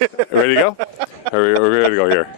Ready to go? Are we ready to go here?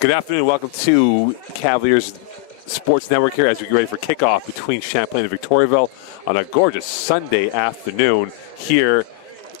Good afternoon. Welcome to Cavaliers Sports Network here as we get ready for kickoff between Champlain and Victoriaville on a gorgeous Sunday afternoon here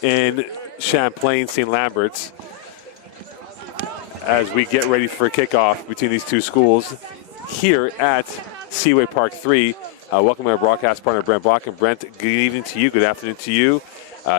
in Champlain, St. Lambert's, as we get ready for kickoff between these two schools here at Seaway Park 3. Welcome to our broadcast partner, Brent Brock. And Brent, good evening to you. Good afternoon to you.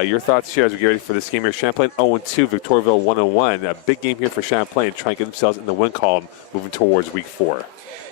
Your thoughts here as we get ready for this game here. Champlain 0-2, Victoriaville 1-1. A big game here for Champlain, trying to get themselves in the win column moving towards week 4.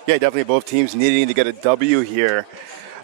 Yeah, definitely both teams needing to get a W here.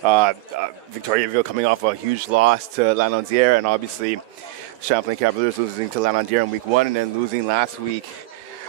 Victoriaville coming off a huge loss to Lanaudière, and obviously Champlain Cavaliers losing to Lanaudière in week 1 and then losing last week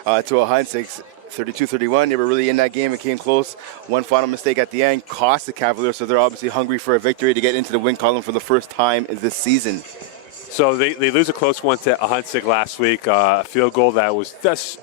to Ahuntsic 32-31. They were really in that game. It came close. One final mistake at the end cost the Cavaliers, so they're obviously hungry for a victory to get into the win column for the first time this season. So they lose a close one to Ahuntsic last week, a field goal that was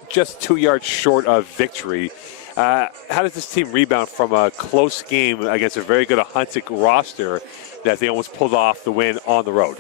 just 2 yards short of victory. How does this team rebound from a close game against a very good Ahuntsic roster that they almost pulled off the win on the road?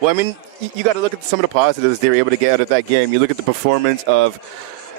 Well, I mean, you got to look at some of the positives they were able to get out of that game. You look at the performance of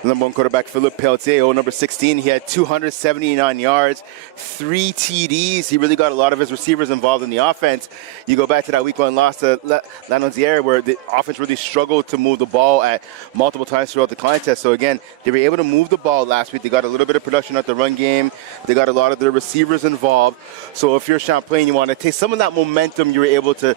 number 1 quarterback Philippe Pelletier, number 16. He had 279 yards, 3 TDs. He really got a lot of his receivers involved in the offense. You go back to that week 1 loss to Lanaudière, where the offense really struggled to move the ball at multiple times throughout the contest. So again, they were able to move the ball last week. They got a little bit of production at the run game. They got a lot of their receivers involved. So if you're Champlain, you want to take some of that momentum you were able to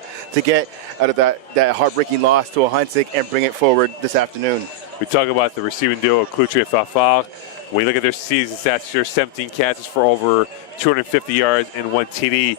get out of that heartbreaking loss to Ahuntsic and bring it forward this afternoon. We talk about the receiving duo of Cloutier and Fafard. When you look at their season stats here, 17 catches for over 250 yards and 1 TD.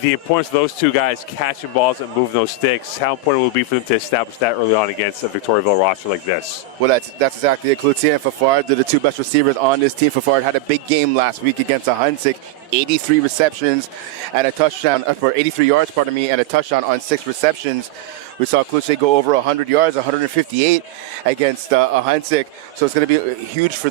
The importance of those two guys catching balls and moving those sticks, how important it will be for them to establish that early on against a Victoriaville roster like this? Well, that's exactly it. Cloutier and Fafard, they're the two best receivers on this team. Fafard had a big game last week against Ahuntsic, 83 receptions and a touchdown, for 83 yards, and a touchdown on 6 receptions. We saw Cloutier go over 100 yards, 158 against Ahuntsic. So it's going to be huge for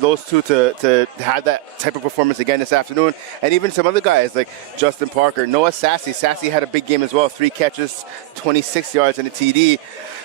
those two to have that type of performance again this afternoon. And even some other guys like Justin Parker, Noah Sassy. Sassy had a big game as well, 3 catches, 26 yards and a TD.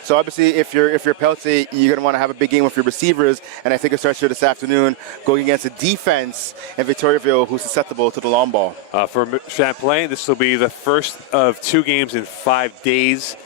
So obviously, if you're Pelletier, you're going to want to have a big game with your receivers. And I think it starts here this afternoon, going against a defense in Victoriaville who's susceptible to the long ball. For Champlain, this will be the first of 2 games in 5 days.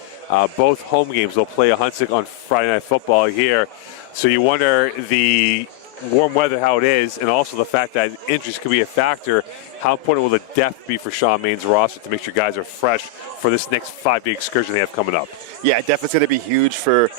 Both home games. They'll play Ahuntsic on Friday Night Football here. So you wonder the warm weather, how it is, and also the fact that injuries could be a factor. How important will the depth be for Sean Main's roster to make sure guys are fresh for this next 5-day excursion they have coming up? Yeah, definitely going to be huge for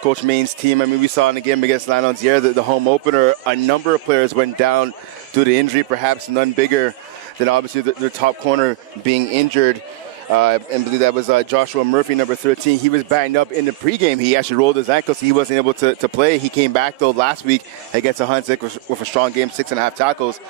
Coach Main's team. I mean, we saw in the game against Lanaudière, the home opener, a number of players went down due to injury, perhaps none bigger than obviously their top corner being injured. And believe that was Joshua Murphy, number 13. He was banged up in the pregame. He actually rolled his ankle, so he wasn't able to play. He came back, though, last week against Ahuntsic with a strong game, 6.5 tackles.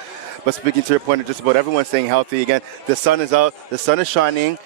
But speaking to your point of just about everyone staying healthy, again, the sun is out, the sun is shining,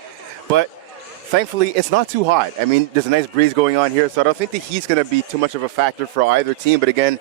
but thankfully it's not too hot. I mean, there's a nice breeze going on here, so I don't think the heat's going to be too much of a factor for either team. But again,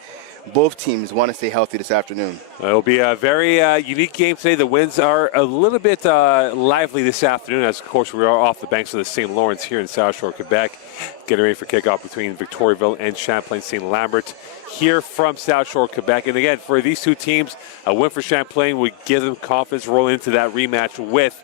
both teams want to stay healthy this afternoon. It'll be a very unique game today. The winds are a little bit lively this afternoon, as, of course, we are off the banks of the St. Lawrence here in South Shore, Quebec, getting ready for kickoff between Victoriaville and Champlain St. Lambert here from South Shore, Quebec. And, again, for these two teams, a win for Champlain would give them confidence rolling into that rematch with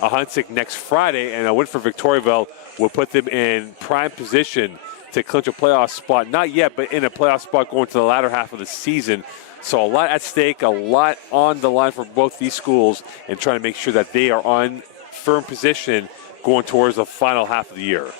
Ahuntsic next Friday, and a win for Victoriaville will put them in prime position to clinch a playoff spot. Not yet, but in a playoff spot going to the latter half of the season. So a lot at stake, a lot on the line for both these schools, and trying to make sure that they are on firm position going towards the final half of the year.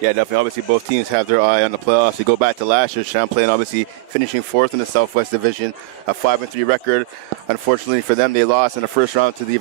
Yeah, definitely. Obviously, both teams have their eye on the playoffs. You go back to last year, Champlain obviously finishing 4th in the Southwest Division, a 5-3 record. Unfortunately for them, they lost in the first round to the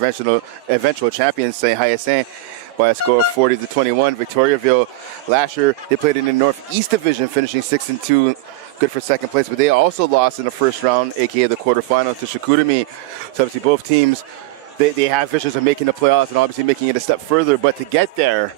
eventual champions, St. Hyacinthe, by a score of 40-21. Victoriaville, last year, they played in the Northeast Division, finishing 6-2, good for second place. But they also lost in the first round, a.k.a. the quarterfinal, to Chicoutimi. So obviously both teams, they have visions of making the playoffs and obviously making it a step further. But to get there,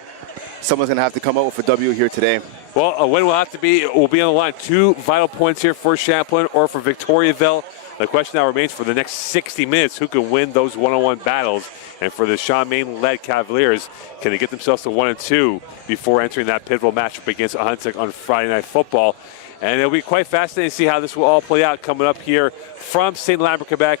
someone's going to have to come out with a W here today. Well, a win will be on the line. 2 vital points here for Champlain or for Victoriaville. The question now remains for the next 60 minutes, who can win those one-on-one battles? And for the Champlain-led Cavaliers, can they get themselves to 1-2 before entering that pivotal matchup against Ahuntsic on Friday Night Football? And it'll be quite fascinating to see how this will all play out coming up here from St. Lambert, Quebec.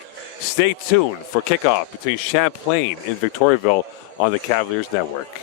Stay tuned for kickoff between Champlain and Victoriaville on the Cavaliers Network.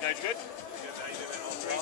Guys good?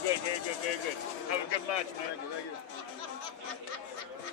Very good. Have a good match, man.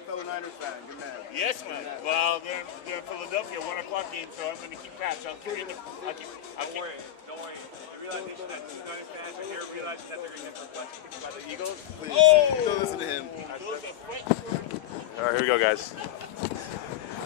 Fellow Niners fan, good man. Yes, man. Well, they're in Philadelphia, 1 o'clock game, so I'm going to keep tabs. Don't worry. I realize that 2 Niners fans are here realizing that they're going to get perplexed by the Eagles. Please, Oh! don't listen to him. All right, here we go, guys.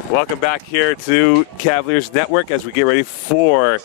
Welcome back here to Cavaliers Network as we get ready for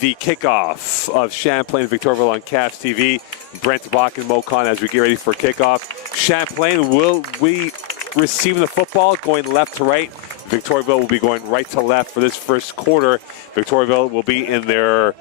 the kickoff of Champlain Victoriaville on Cavs TV. Brent Bach and Mo Khan as we get ready for kickoff. Champlain will be receiving the football, going left to right. Victoriaville will be going right to left for this first quarter. Victoriaville will be in their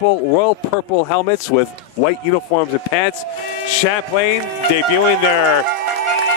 royal purple helmets with white uniforms and pants. Champlain debuting their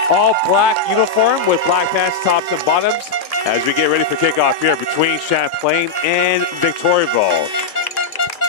all-black uniform with black pants, tops, and bottoms as we get ready for kickoff here between Champlain and Victoriaville.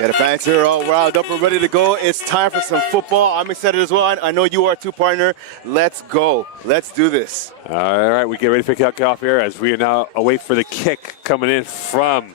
Yeah, the fans here are all riled up and ready to go. It's time for some football. I'm excited as well. I know you are too, partner. Let's go. Let's do this. All right, we get ready for kickoff here as we are now await for the kick coming in from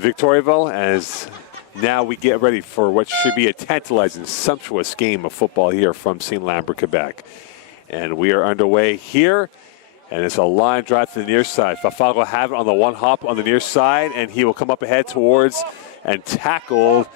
Victoriaville as now we get ready for what should be a tantalizing, sumptuous game of football here from St. Lambert, Quebec. And we are underway here. And it's a line drive to the near side. Fafal will have it on the one hop on the near side, and he will come up ahead towards and tackle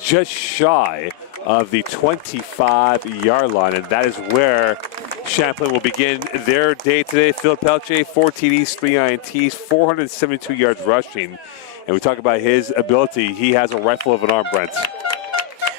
just shy of the 25-yard line. And that is where Champlain will begin their day today. Phil Pelche, 4 TDs, 3 INTs, 472 yards rushing. And we talk about his ability. He has a rifle of an arm, Brent.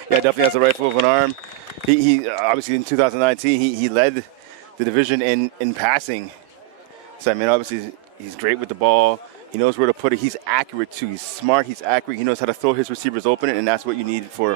Yeah, definitely has a rifle of an arm. He obviously in 2019, he led the division in passing. So, I mean, obviously, he's great with the ball. He knows where to put it. He's accurate, too. He's smart. He's accurate. He knows how to throw his receivers open, and that's what you need from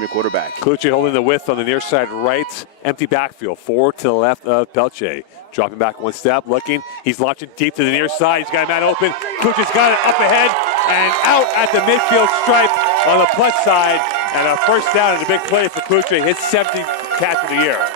your quarterback. Kluche holding the width on the near side right. Empty backfield. 4 to the left of Pelche. Dropping back 1 step, looking. He's launching deep to the near side. He's got a man open. Kluche's got it up ahead and out at the midfield stripe on the plus side. And a first down and a big play for Kluche. His 70th catch of the year.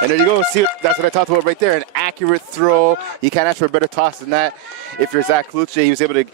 And there you go. See, that's what I talked about right there. An accurate throw. You can't ask for a better toss than that. If you're Zach Kluche, he was able to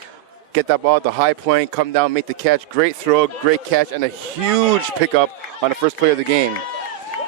get that ball at the high point, come down, make the catch. Great throw, great catch, and a huge pickup on the first play of the game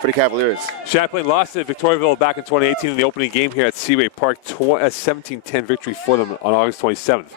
for the Cavaliers. Champlain lost at Victoriaville back in 2018 in the opening game here at Seaway Park. A 17-10 victory for them on August 27th.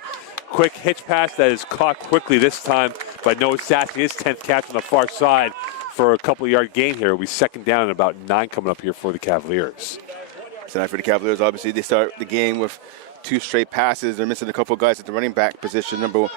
Quick hitch pass that is caught quickly this time by Noah Sassy. His 10th catch on the far side for a couple-yard gain here. It'll be second down and about 9 coming up here for the Cavaliers. Tonight for the Cavaliers, obviously, they start the game with 2 straight passes. They're missing a couple of guys at the running back position. The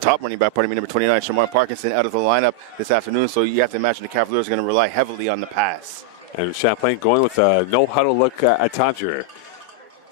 top running back, number 29, Shamar Parkinson, out of the lineup this afternoon. So you have to imagine the Cavaliers are going to rely heavily on the pass. And Champlain going with a no-huddle look at times here.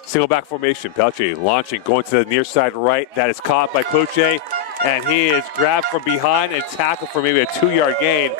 Single back formation. Pelche launching, going to the near side right. That is caught by Kluche. And he is grabbed from behind and tackled for maybe a 2-yard gain.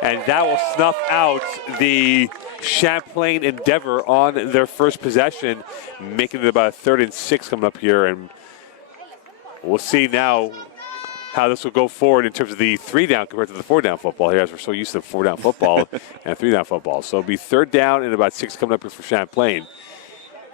And that will snuff out the Champlain endeavor on their first possession, making it about a 3rd and 6 coming up here. And we'll see now how this will go forward in terms of the 3-down compared to the 4-down football here, as we're so used to 4-down football and 3-down football. So it'll be 3rd down and about 6 coming up here for Champlain.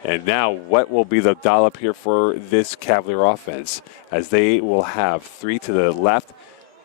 And now what will be the dial-up here for this Cavalier offense, as they will have 3 to the left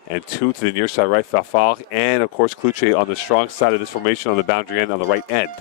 and 2 to the near side right, Fafal, and of course Kluche on the strong side of this formation on the boundary end on the right end.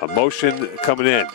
A motion coming in.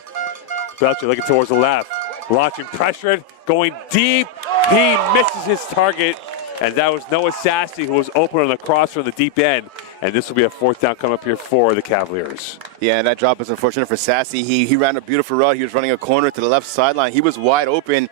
Belcher looking towards the left, launching pressured, going deep. He misses his target, and that was Noah Sassy who was open on the cross from the deep end. And this will be a 4th down coming up here for the Cavaliers. Yeah, and that drop is unfortunate for Sassy. He ran a beautiful route. He was running a corner to the left sideline. He was wide open.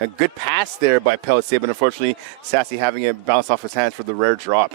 A good pass there by Pelletier, but unfortunately, Sassy having it bounce off his hands for the rare drop.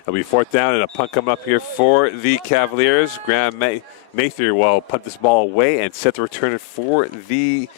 It'll be 4th down and a punt coming up here for the Cavaliers. Graham Mather will punt this ball away and set the return for the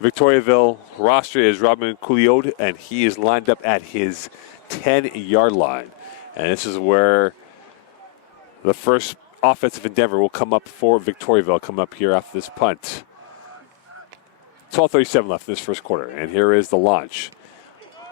Victoriaville roster is Robin Couliot, and he is lined up at his 10-yard line. And this is where the first offensive endeavor will come up for Victoriaville, come up here after this punt. 12:37 left in this first quarter, and here is the launch.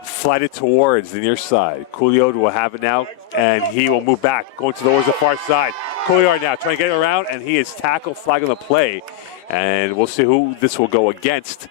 Flighted towards the near side. Couliot will have it now, and he will move back, going towards the far side. Couliot now trying to get it around, and he is tackled, flagging the play. And we'll see who this will go against,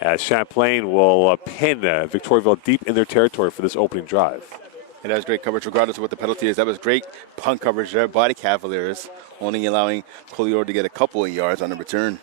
as Champlain will pin Victoriaville deep in their territory for this opening drive. And that was great coverage, regardless of what the penalty is. That was great punt coverage there by the Cavaliers, only allowing Couliot to get a couple of yards on the return.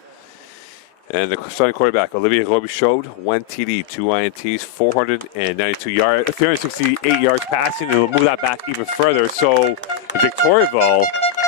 And the starting quarterback, Olivier Robichaud, 1 TD, 2 INTs, 492 yards, 368 yards passing, and we'll move that back even further. So Victoriaville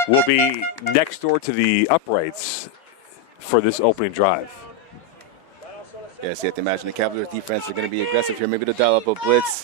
will be next door to the uprights for this opening drive. Yes, you have to imagine the Cavaliers defense are going to be aggressive here. Maybe they'll dial up a blitz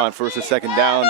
on first or second down,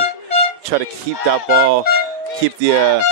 try to keep that ball, keep the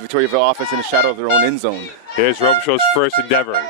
Victoriaville offense in the shadow of their own end zone. Here's Robichaud's first endeavor.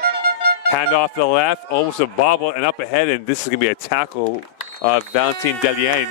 Hand off to the left, almost a bobble, and up ahead, and this is going to be a tackle of Valentin Delien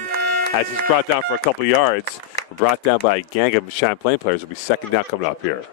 as he's brought down for a couple yards. Brought down by a gang of Champlain players. Will be 2nd down coming up here.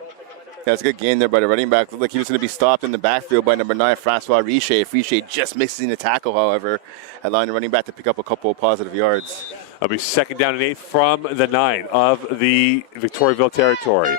That's a good gain there by the running back. Looked like he was going to be stopped in the backfield by number 9, Francois Richer. Richer just missing the tackle, however, allowing the running back to pick up a couple of positive yards. It'll be 2nd down and 8 from the 9 of the Victoriaville territory.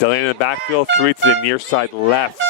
Delien in the backfield, 3 to the near side left.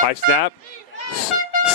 High snap,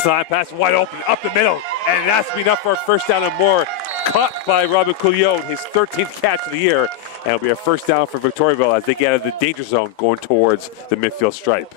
slide pass wide open, up the middle, and that's enough for a first down and more. Caught by Robin Couliot, his 13th catch of the year, and it'll be a first down for Victoriaville as they get out of the danger zone going towards the midfield stripe.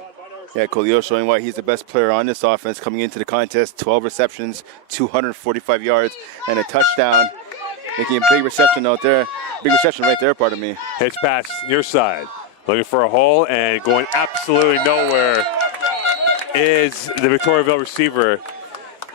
Yeah, Couliot showing why he's the best player on this offense coming into the contest. 12 receptions, 245 yards, and a touchdown. Making a big reception out there. Big reception right there, pardon me. Pitch pass, near side. Looking for a hole and going absolutely nowhere is the Victoriaville receiver.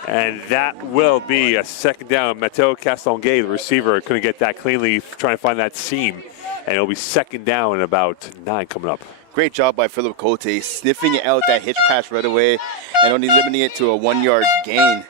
And that will be a 2nd down. Matteo Castonguay, the receiver, couldn't get that cleanly, trying to find that seam. And it'll be 2nd down and about 9 coming up. Great job by Philip Cote, sniffing out that hitch pass right away and only limiting it to a 1-yard gain.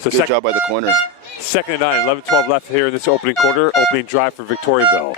So good job by the corner. 2nd and 9, 11-12 left here in this opening quarter. Opening drive for Victoriaville.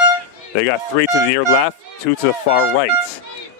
They got 3 to the near left, 2 to the far right.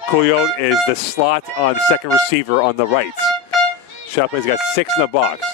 Couliot is the slot on the second receiver on the right. Champlain's got 6 in the box.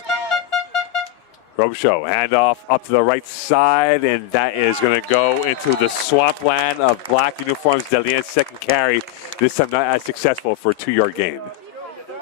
Robichaud, handoff up to the right side, and that is going to go into the swampland of black uniforms. Delien's 2nd carry, this time not as successful for a 2-yard gain.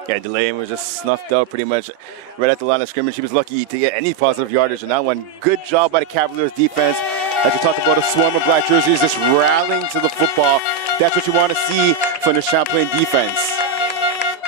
Yeah, Delien was just snuffed out pretty much right at the line of scrimmage. He was lucky to get any positive yardage in that one. Good job by the Cavaliers defense. As you talked about, a swarm of black jerseys just rallying to the football. That's what you want to see from the Champlain defense.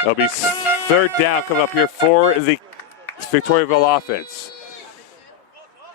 It'll be 3rd down coming up here for the Victoriaville offense.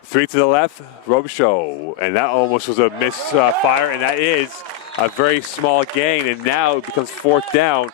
3 to the left, Robichaud, and that almost was a misfire, and that is a very small gain, and now it becomes 4th down,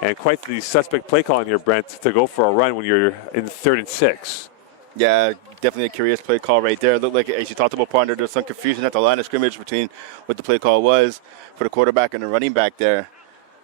and quite the suspect play calling here, Brent, to go for a run when you're in 3rd and 6. Yeah, definitely a curious play call right there. It looked like, as you talked about, Ponder, there's some confusion at the line of scrimmage between what the play call was for the quarterback and the running back there.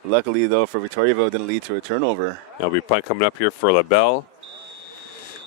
Luckily, though, for Victoriaville, it didn't lead to a turnover. There'll be punt coming up here for LaBelle.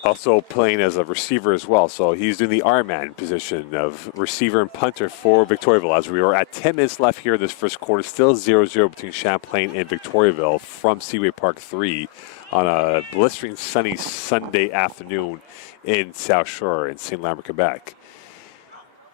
Also playing as a receiver as well, so he's doing the R-man position of receiver and punter for Victoriaville as we are at 10 minutes left here in this first quarter. Still 0-0 between Champlain and Victoriaville from Seaway Park 3 on a blistering sunny Sunday afternoon in South Shore in St. Lambert, Quebec.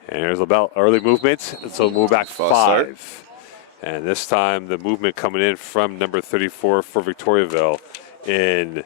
And there's LaBelle, early movement, so move back 5. And this time the movement coming in from number 34 for Victoriaville in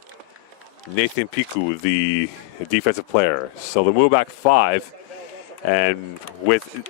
Nathan Piku, the defensive player. So the move back 5, and with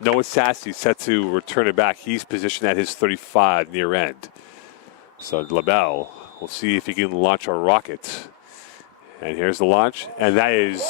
Noah Sassy set to return it back, he's positioned at his 35 near end. So LaBelle, we'll see if he can launch a rocket. And here's the launch, and that is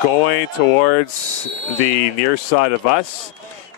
going towards the near side of us.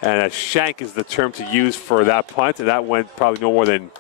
And a shank is the term to use for that punt, and that went probably no more than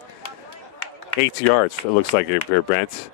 8 yards, it looks like here, Brent.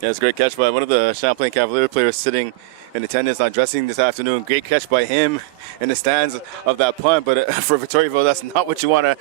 Yeah, it's a great catch by one of the Champlain Cavaliers players sitting in attendance on dressing this afternoon. Great catch by him in the stands of that punt, but for Victoriaville, that's not what you wanted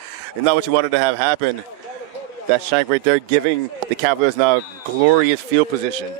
to have happen. That shank right there giving the Cavaliers now glorious field position.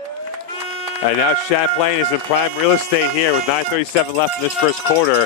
And now Champlain is in prime real estate here with 9:37 left in this first quarter.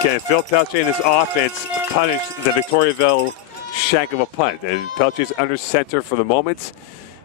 Can Phil Peltier and his offense punish the Victoriaville shank of a punt? And Peltier's under center for the moment,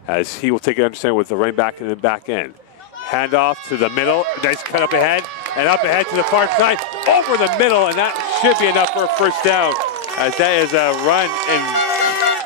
as he will take it under center with the running back in the back end. Handoff to the middle. Nice cut up ahead. And up ahead to the far side. Over the middle. And that should be enough for a first down. As that is a run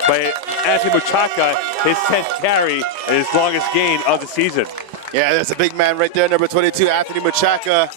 by Anthony Muchaka, his 10th carry and his longest gain of the season. Yeah, there's a big man right there, number 22, Anthony Muchaka.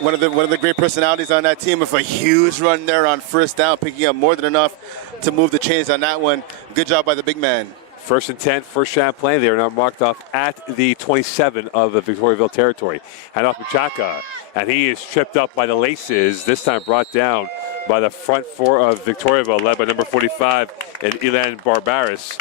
One of the great personalities on that team with a huge run there on first down, picking up more than enough to move the chains on that one. Good job by the big man. 1st and 10 for Champlain. They are now marked off at the 27 of the Victoriaville territory. Hand off Muchaka, and he is tripped up by the laces, this time brought down by the front four of Victoriaville, led by number 45 and Ilan Barbaras,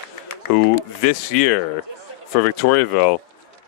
who this year for Victoriaville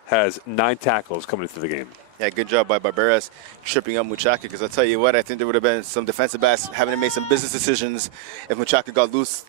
has 9 tackles coming into the game. Yeah, good job by Barbaras tripping up Muchaka, because I'll tell you what, I think there would have been some defensive backs having to make some business decisions if Muchaka got loose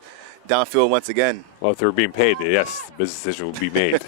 downfield once again. Well, if they were being paid, yes, the business decision would be made.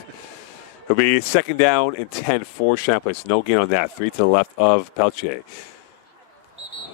It'll be 2nd down and 10 for Champlain, so no gain on that. 3 to the left of Peltier.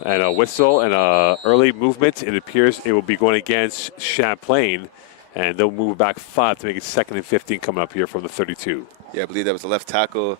And a whistle and a early movement. It appears it will be going against Champlain, and they'll move back 5 to make it 2nd and 15 coming up here from the 32. Yeah, I believe that was the left tackle,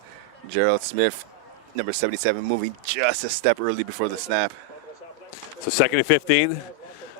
Gerald Smith, number 77, moving just a step early before the snap. So 2nd and 15.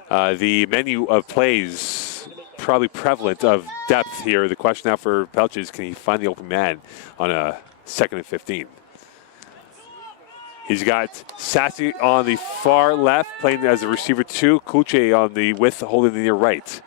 The menu of plays probably prevalent of depth here. The question now for Peltier is, can he find the open man on a 2nd and 15? He's got Sassy on the far left, playing as a receiver 2. Kuche on the width, holding the near right.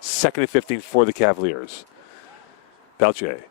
2nd and 15 for the Cavaliers. Peltier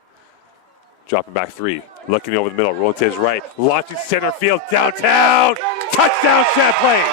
dropping back 3, looking over the middle, rolling to his right, launching center field, downtown, touchdown Champlain!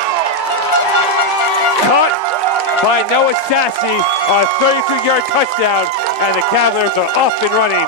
Caught by Noah Sassy on a 33-yard touchdown, and the Cavaliers are off and running.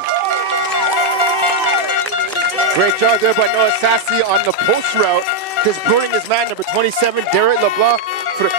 Great job there by Noah Sassy on the post route, just burning his man, number 27, Derek LeBlanc,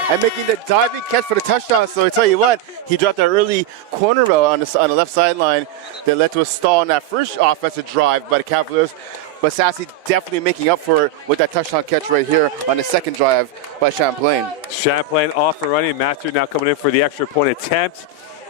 and making the diving catch for the touchdown. So I tell you what, he dropped that early corner route on the left sideline that led to a stall in that first offensive drive by the Cavaliers. But Sassy definitely making up for it with that touchdown catch right here on the second drive by Champlain. Champlain off and running. Matthew now coming in for the extra point attempt.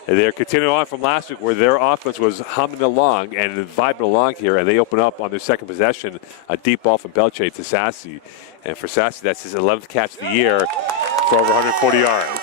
And they're continuing on from last week where their offense was humming along and vibing along here, and they open up on their second possession, a deep ball from Peltier to Sassy. And for Sassy, that's his 11th catch of the year for over 140 yards.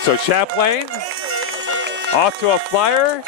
So Champlain off to a flyer.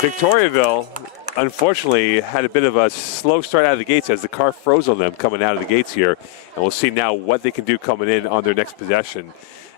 Victoriaville, unfortunately, had a bit of a slow start out of the gates as the car froze on them coming out of the gates here. And we'll see now what they can do coming in on their next possession,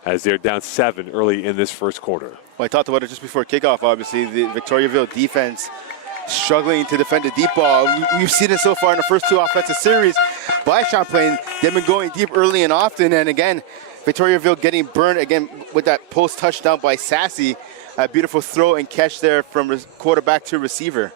as they're down 7 early in this first quarter. Well, I talked about it just before kickoff, obviously. The Victoriaville defense struggling to defend the deep ball. We've seen it so far in the first 2 offensive series by Champlain. They've been going deep early and often, and again, Victoriaville getting burned again with that post touchdown by Sassy. A beautiful throw and catch there from quarterback to receiver.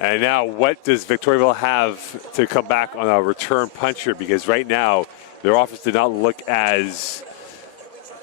And now what does Victoriaville have to come back on a return punch here? Because right now, their offense did not look as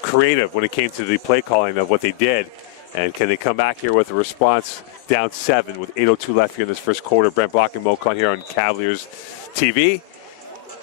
creative when it came to the play calling of what they did. And can they come back here with a response down 7 with 8:02 left here in this first quarter? Brent Brock and Mo Khan here on Cavaliers TV.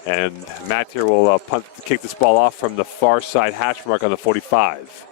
And Matt here will kick this ball off from the far side hash mark on the 45.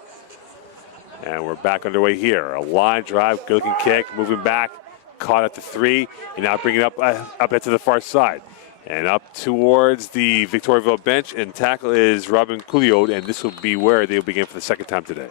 And we're back underway here. A line drive, good looking kick, moving back, caught at the 3, and now bringing it up to the far side. And up towards the Victoriaville bench, and tackle is Robin Couliot, and this will be where they'll begin for the second time today.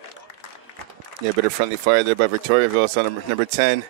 Yeah, bit of friendly fire there by Victoriaville. So number 10,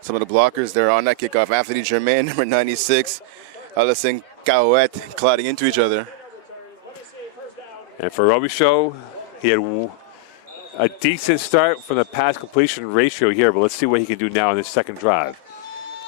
some of the blockers there on that kickoff. Anthony Germain, number 96, Alison Cahouette colliding into each other. And for Robichaud, he had a decent start from the pass completion ratio here, but let's see what he can do now in this second drive.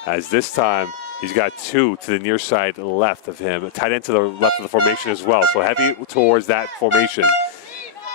As this time, He's got 2 to the near side left of him. Tight end to the left of the formation as well. So heavy towards that formation.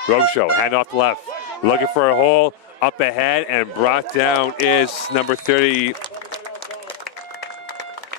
Robichaud, hand off the left. Looking for a hole. Up ahead and brought down is number 30,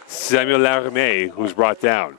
Samuel Laramie, who's brought down.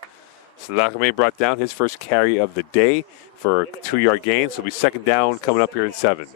So Laramie brought down his first carry of the day for a 2-yard gain. So it'll be second down coming up here in 7.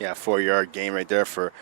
Yeah, 4-yard gain right there for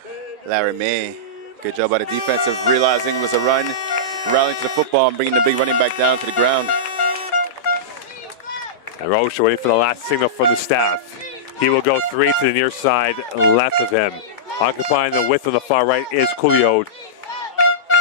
Laramie. Good job by the defense of realizing it was a run, rallying to the football and bringing the big running back down to the ground. And Robichaud waiting for the last signal from the staff. He will go 3 to the near side left of him. Occupying the width on the far right is Couliot.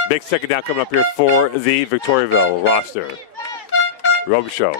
Big second down coming up here for the Victoriaville roster. Robichaud.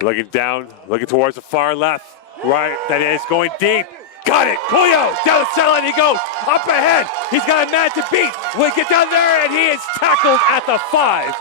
Looking down, looking towards the far left. Right, that is going deep. Got it. Couliot down the sideline. He goes up ahead. He's got a man to beat. Will get down there, and he is tackled at the 5.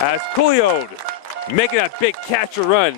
As Couliot making that big catch and run,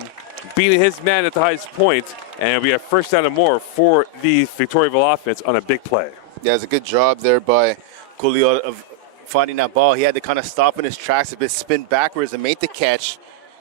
beating his man at the highest point, and it'll be a first down and more for the Victoriaville offense on a big play. Yeah, it's a good job there by Couliot of finding that ball. He had to kind of stop in his tracks a bit, spin backwards, and make the catch.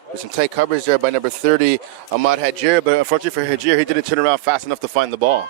There's some tight coverage there by number 30, Ahmad Hajir, but unfortunately for Hajir, he didn't turn around fast enough to find the ball.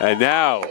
And now,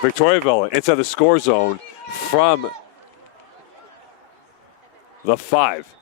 Victoriaville inside the score zone from the 5.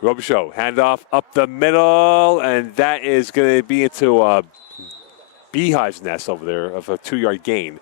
Robichaud, handoff up the middle, and that is going to be into a beehive's nest over there of a 2-yard gain.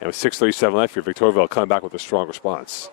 And with 6:37 left here, Victoriaville coming back with a strong response.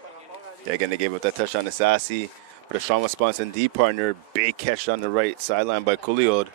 Yeah, again, they gave up that touchdown to Sassy, but a strong response in D partner. Big catch on the right sideline by Couliot.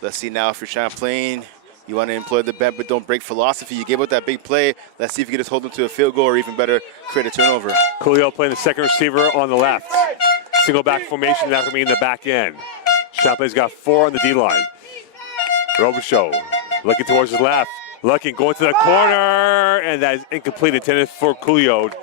Let's see now for Champlain. You want to employ the bend but don't break philosophy. You gave up that big play. Let's see if you can just hold them to a field goal or even better, create a turnover. Couliot playing the second receiver on the left. Single back formation, that will be in the back end. Champlain's got 4 on the D-line. Robichaud looking towards his left. Looking, going to the corner, and that is incomplete, intended for Couliot.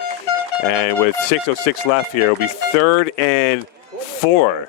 And with 6:06 left here, it'll be 3rd and 4.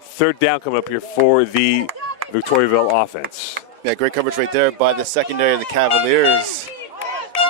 Third down coming up here for the Victoriaville offense. Yeah, great coverage right there by the secondary of the Cavaliers.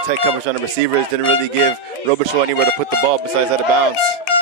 Tight coverage on the receivers. Didn't really give Robichaud anywhere to put the ball besides out of bounds.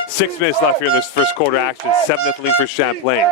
6 minutes left here in this first quarter action. 7th lead for Champlain.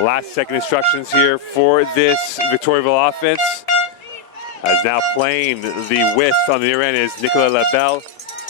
Last second instructions here for this Victoriaville offense. As now playing the width on the near end is Nicolas Labelle,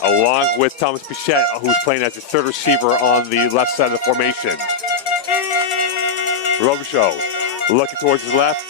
along with Thomas Pichette, who's playing as the 3rd receiver on the left side of the formation. Robichaud looking towards his left,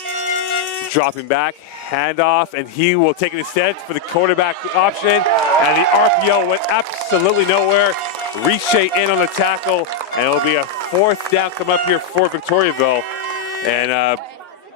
dropping back, handoff, and he will take it instead for the quarterback option. And the RPO went absolutely nowhere. Riche in on the tackle, and it'll be a 4th down coming up here for Victoriaville. And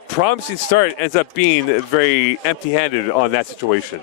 promising start ends up being very empty-handed on that situation.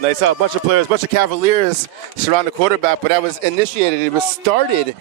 They saw a bunch of players, a bunch of Cavaliers surround the quarterback, but that was initiated. It was started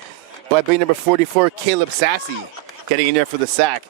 by big number 44, Caleb Sassy, getting in there for the sack.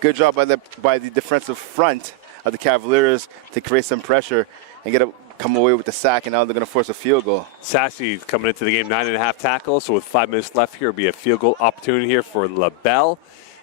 Good job by the defensive front of the Cavaliers to create some pressure and come away with the sack, and now they're going to force a field goal. Sassy coming into the game 9.5 tackles, so with 5 minutes left here, it'll be a field goal opportunity here for LaBelle.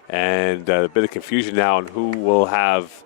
And a bit of confusion now on who will have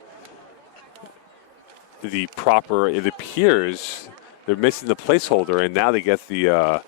the proper, it appears they're missing the placeholder, and now they get the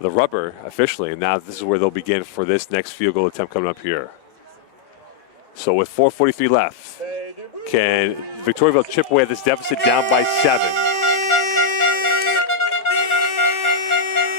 rubber officially, and now this is where they'll begin for this next field goal attempt coming up here. So with 4:43 left, can Victoriaville chip away at this deficit down by 7?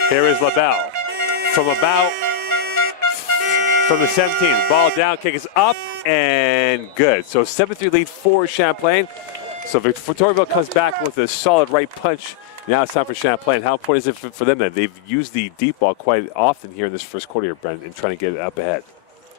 Here is LaBelle from the 17. Ball down, kick is up, and good. So 7-3 lead for Champlain. So Victoriaville comes back with a solid right punch. Now it's time for Champlain. How important is it for them then? They've used the deep ball quite often here in this first quarter here, Brent, in trying to get it up ahead.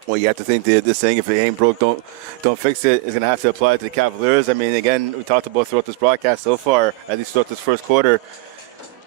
Well, you have to think this saying, if it ain't broke, don't fix it, is going to have to apply to the Cavaliers. I mean, again, we talked about throughout this broadcast so far, at least throughout this first quarter,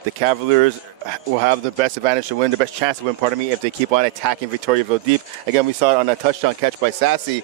the Cavaliers will have the best advantage to win, the best chance to win, if they keep on attacking Victoriaville deep. Again, we saw it on that touchdown catch by Sassy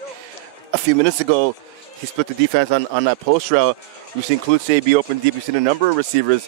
a few minutes ago. He split the defense on that post route. We've seen Klutze be open deep. We've seen a number of receivers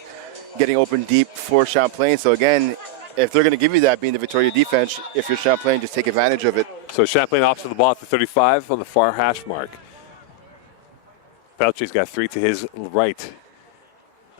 getting open deep for Champlain. So, again, if they're going to give you that, being the Victoria defense, if you're Champlain, just take advantage of it. So Champlain opts for the ball at the 35 on the far hash mark. Belche's got 3 to his right.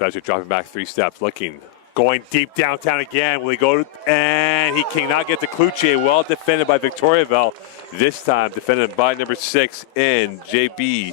Belcher dropping back 3 steps, looking. Going deep downtown again. Will he go? And he cannot get to Cloutier. Well defended by Victoriaville. This time defended by number 6 in J.B.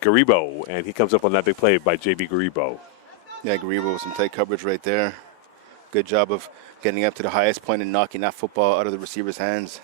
Garibo. And he comes up on that big play by J.B. Garibo. Yeah, Garibo with some tight coverage right there. Good job of getting up to the highest point and knocking that football out of the receiver's hands.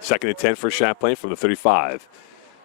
2nd and 10 for Champlain from the 35.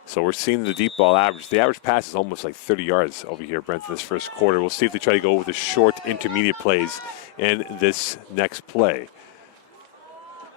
So we're seeing the deep ball average. The average pass is almost like 30 yards over here, Brent, in this first quarter. We'll see if they try to go with the short intermediate plays in this next play.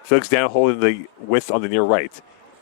Felix Daniel holding the width on the near right.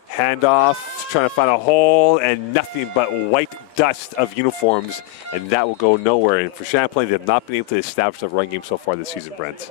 Handoff, trying to find a hole, and nothing but white dust of uniforms, and that will go nowhere. And for Champlain, they have not been able to establish a run game so far this season, Brent.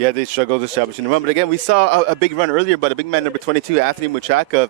Yeah, they struggled establishing the run. But again, we saw a big run earlier, but a big man, number 22, Anthony Muchaka.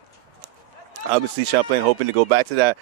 Obviously, Champlain hoping to go back to that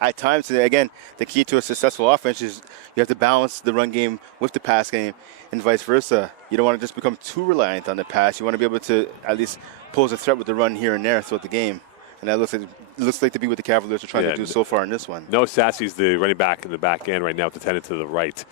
at times. And again, the key to a successful offense is you have to balance the run game with the pass game and vice versa. You don't want to just become too reliant on the pass. You want to be able to at least pose a threat with the run here and there throughout the game. And that looks like to be what the Cavaliers are trying to do so far in this one. No, Sassy's the running back in the back end right now with the tenant to the right.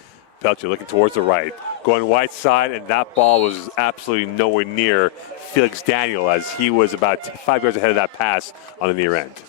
Belcher looking towards the right, going right side, and that ball was absolutely nowhere near Felix Daniel as he was about 5 yards ahead of that pass on the near end.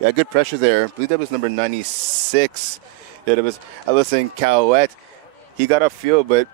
Yeah, good pressure there. I believe that was number 96. That it was Ellison Cowett. He got upfield, but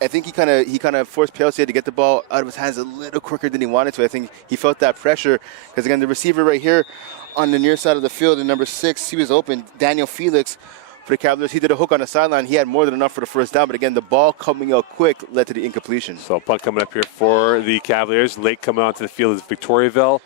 I think he kind of forced Peltier to get the ball out of his hands a little quicker than he wanted to. I think he felt that pressure because, again, the receiver right here on the near side of the field, in number 6, he was open. Daniel Felix for the Cavaliers, he did a hook on the sideline. He had more than enough for the first down, but again, the ball coming out quick led to the incompletion. So a punt coming up here for the Cavaliers. Late coming onto the field is Victoriaville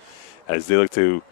as they look to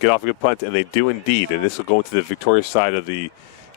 get off a good punt, and they do indeed. And this will go into the Victoria side of the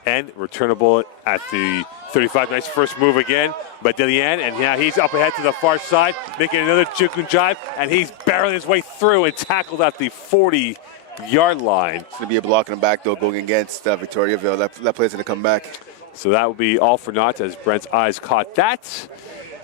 end. Returnable at the 35. Nice first move again by Delian, and yeah, he's up ahead to the far side, making another juke and jive, and he's barreling his way through and tackled at the 40-yard line. It's going to be a block in the back, though, going against Victoriaville. That play's going to come back. So that will be all for naught as Brent's eyes caught that.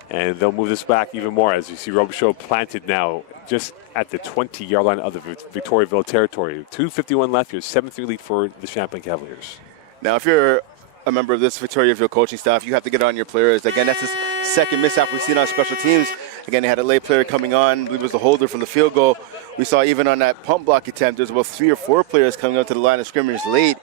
And they'll move this back even more as you see Robichaud planted now just at the 20-yard line of the Victoriaville territory. 2:51 left here, 7-3 lead for the Champlain Cavaliers. Now, if you're a member of this Victoriaville coaching staff, you have to get on your players. Again, that's his second mishap we've seen on special teams. Again, they had a late player coming on. I believe it was the holder from the field goal. We saw even on that pump block attempt, there's about 3 or 4 players coming up to the line of scrimmage late.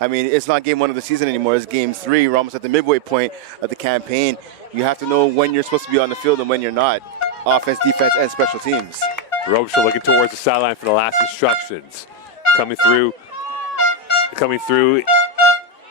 I mean, it's not game 1 of the season anymore. It's game 3. We're almost at the midway point of the campaign. You have to know when you're supposed to be on the field and when you're not. Offense, defense, and special teams. Robichaud looking towards the sideline for the last instructions. Coming through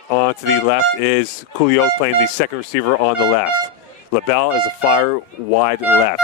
onto the left is Coolio playing the second receiver on the left. LaBelle is a far wide left.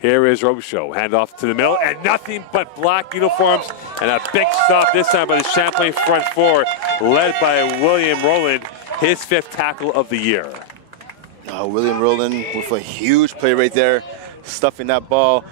Here is Robichaud, handoff to the middle, and nothing but black uniforms, and a big stop this time by the Champlain front four, led by William Rowland, his 5th tackle of the year. William Rowland with a huge play right there, stuffing that ball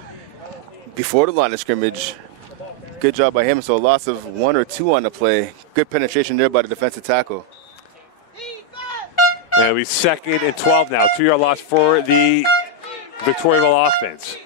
before the line of scrimmage. Good job by him. So a loss of 1 or 2 on the play. Good penetration there by the defensive tackle. And we 2nd and 12 now. 2-yard loss for the Victoriaville offense.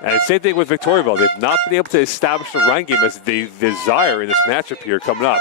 And same thing with Victoriaville. They've not been able to establish the run game as they desire in this matchup here coming up.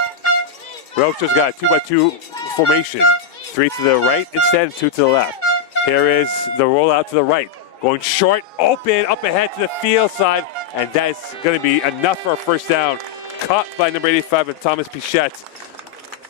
Robichaud's got a 2-by-2 formation. 3 to the right instead and 2 to the left. Here is the rollout to the right. Going short, open, up ahead to the field side. And that's going to be enough for a first down. Caught by number 85 and Thomas Pichette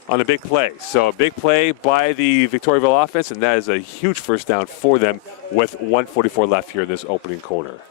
on a big play. So a big play by the Victoriaville offense, and that is a huge first down for them with 1:44 left here in this opening quarter.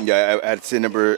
Yeah, I'd say number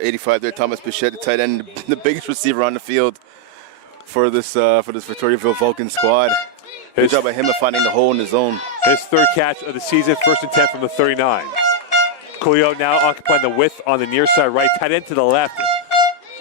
85 there, Thomas Pichette, the tight end, the biggest receiver on the field for this Victoriaville Vulcan squad. Good job by him of finding the hole in the zone. His 3rd catch of the season, 1st and 10 from the 39. Coolio now occupying the width on the near side right, tight end to the left,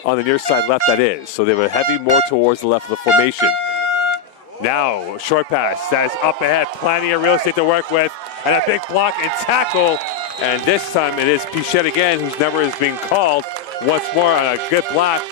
on the near side left that is. So they have a heavy more towards the left of the formation. Now, short pass, that is up ahead, plenty of real estate to work with, and a big block and tackle. And this time it is Pichette again, whose number is being called once more on a good block.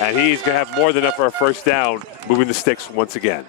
And he's going to have more than enough for a first down, moving the sticks once again.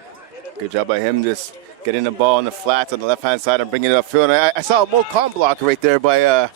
Good job by him just getting the ball on the flats on the left-hand side and bringing it upfield. And I saw a Mo Khan block right there by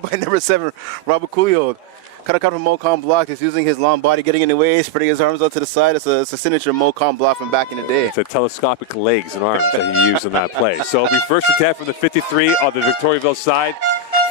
by number 7, Robert Coolio. cut from Mocon block. He's using his long body, getting in the way, spreading his arms out to the side. It's a signature Mocon block from back in the day. It's a telescopic legs and arms that he used in that play. So it'll be first attack from the 53 on the Victoriaville side.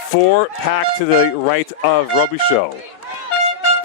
4 pack to the right of Robichaud.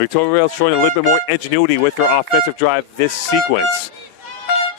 Victoriaville showing a little bit more ingenuity with their offensive drive this sequence.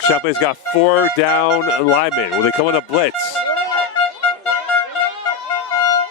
Champlain's got 4 down linemen. Will they come on a blitz?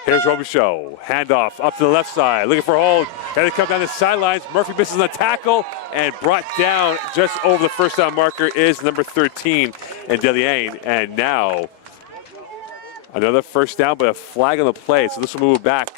Here's Robichaud. Handoff up to the left side. Looking for a hold. And they come down the sidelines. Murphy misses on the tackle and brought down just over the first down marker is number 13 in Deliane. And now another first down, but a flag on the play. So this will move back.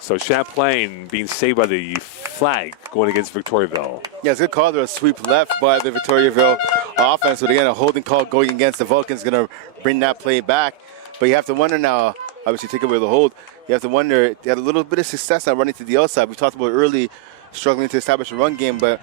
So Champlain being saved by the flag going against Victoriaville. Yeah, it's a good call there. A sweep left by the Victoriaville offense. But again, a holding call going against the Vulcans going to bring that play back. But you have to wonder now, obviously take away the hold, you have to wonder, they had a little bit of success now running to the outside. We talked about early struggling to establish a run game, but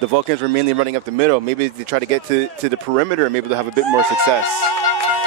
the Vulcans were mainly running up the middle. Maybe they try to get to the perimeter, maybe they'll have a bit more success.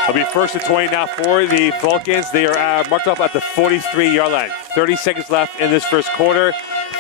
It'll be first and 20 now for the Vulcans. They are marked up at the 43-yard line. 30 seconds left in this first quarter.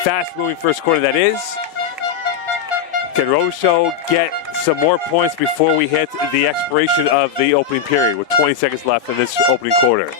Fast-moving first quarter, that is. Can Robichaud get some more points before we hit the expiration of the opening period with 20 seconds left in this opening quarter?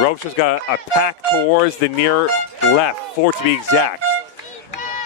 Robichaud's got a pack towards the near left, 4 to be exact.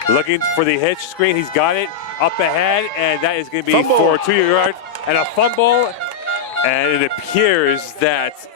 Looking for the hitch screen, he's got it up ahead, and that is going to be fumble for 2 yards and a fumble. And it appears that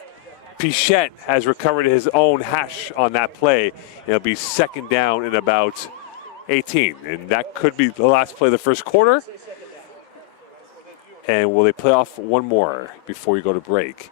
Pichette has recovered his own hash on that play. It'll be second down in about 18, and that could be the last play of the first quarter. And will they play off one more before we go to break?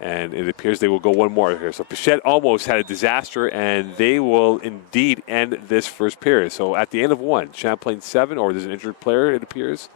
And it appears they will go one more here. So Pichette almost had a disaster, and they will indeed end this first period. So at the end of one, Champlain 7, or there's an injured player, it appears.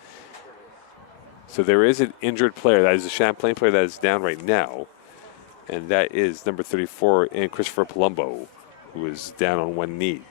So there is an injured player. That is a Champlain player that is down right now. And that is number 34 in Christopher Palumbo, who is down on one knee.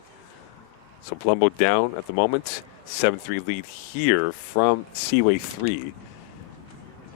So Palumbo down at the moment. 7-3 lead here from Seaway 3.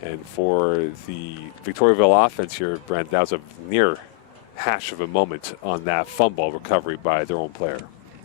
And for the Victoriaville offense here, Brent, that was a near hash of a moment on that fumble recovery by their own player.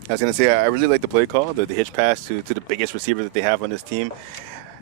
I was going to say, I really like the play call, the hitch pass to the biggest receiver that they have on this team.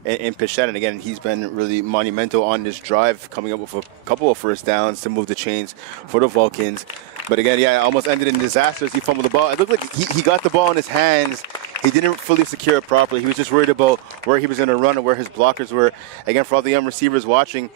In Pichette, and again, he's been really monumental on this drive, coming up with a couple of first downs to move the chains for the Vulcans. But again, yeah, almost ended in disaster as he fumbled the ball. It looked like he got the ball in his hands. He didn't fully secure it properly. He was just worried about where he was going to run and where his blockers were. Again, for all the young receivers watching,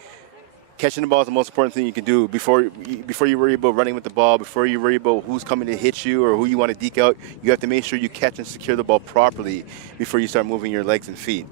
catching the ball is the most important thing you can do before you worry about running with the ball, before you worry about who's coming to hit you or who you want to deke out. You have to make sure you catch and secure the ball properly before you start moving your legs and feet.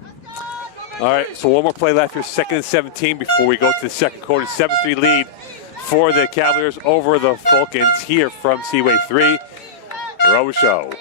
All right, so one more play left here, 2nd and 17 before we go to the second quarter. 7-3 lead for the Cavaliers over the Vulcans here from Seaway 3. Robichaud.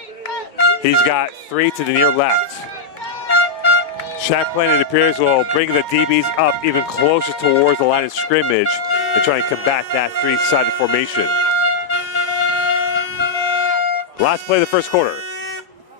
He's got 3 to the near left. Champlain, it appears, will bring the DBs up even closer towards the line of scrimmage and try and combat that 3-sided formation. Last play of the first quarter.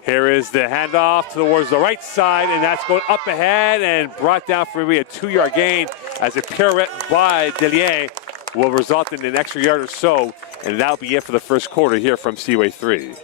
Here is the handoff towards the right side, and that's going up ahead and brought down for maybe a 2-yard gain as a pirouette by Deliane will result in an extra yard or so, and that'll be it for the first quarter here from Seaway 3.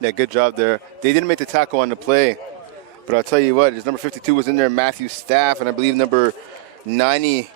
Yeah, good job there. They didn't make the tackle on the play, but I'll tell you what, his number 52 was in there, Matthew Staff, and I believe number 90,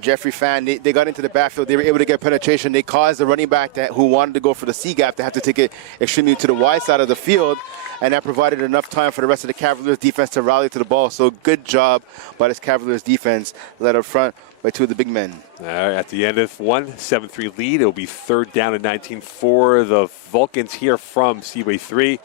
Jeffrey Fan. They got into the backfield. They were able to get penetration. They caused the running back who wanted to go for the C gap to have to take it extremely to the wide side of the field, and that provided enough time for the rest of the Cavaliers defense to rally to the ball. So good job by this Cavaliers defense, led up front by 2 of the big men. All right, at the end of one, 7-3 lead. It'll be 3rd down and 19 for the Vulcans here from Seaway 3.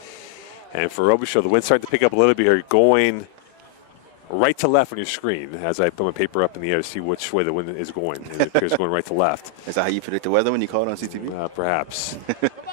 And for Robichaud, the wind's starting to pick up a little bit here, going right to left on your screen as I put my paper up in the air to see which way the wind is going. It appears going right to left. Is that how you predict the weather when you call it on CTV? Perhaps.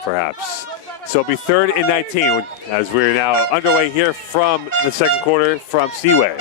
Perhaps. So it'll be 3rd and 19 as we're now underway here from the second quarter from Seaway.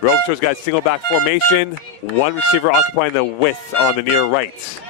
Robichaud's got single back formation. One receiver occupying the width on the near right.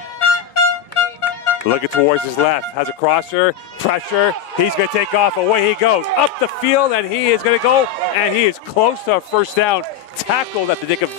Looking towards his left, has a crosser, pressure. He's going to take off. Away he goes up the field, and he is going to go, and he is close to a first down. Tackled at the nick of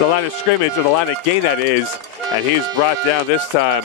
the line of scrimmage, or the line of gain that is, and he's brought down this time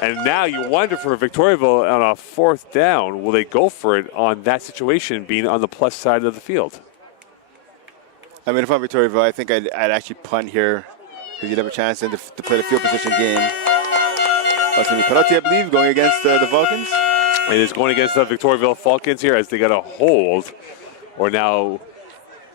And now you wonder for Victoriaville on a 4th down, will they go for it on that situation being on the plus side of the field? I mean, if I'm Victoriaville, I think I'd actually punt here because you'd have a chance then to play the field position game. That's any penalty, I believe, going against the Falcons. It is going against the Victoriaville Falcons here as they got a hold, or now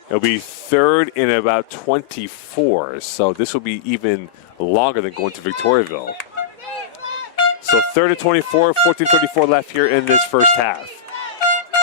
it'll be 3rd and about 24. So this will be even longer than going to Victoriaville. So 3rd and 24, 14:34 left here in this first half.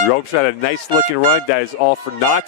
Robichaud had a nice looking run. That is all for naught.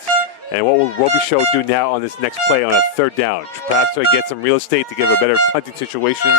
And what will Robichaud do now on this next play on a 3rd down? Perhaps try to get some real estate to give a better punting situation.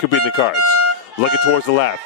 Could be in the cards. Looking towards the left.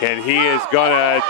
And he is going to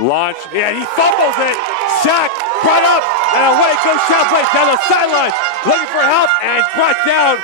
launch. Yeah, he fumbles it. Sack, brought up, and away goes Champlain down the sideline. Looking for help and brought down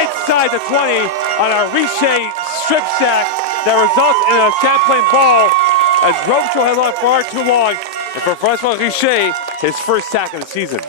inside the 20 on a Richer strip sack that results in a Champlain ball as Robichaud held on far too long. And for Francois Richer, his first sack of the season.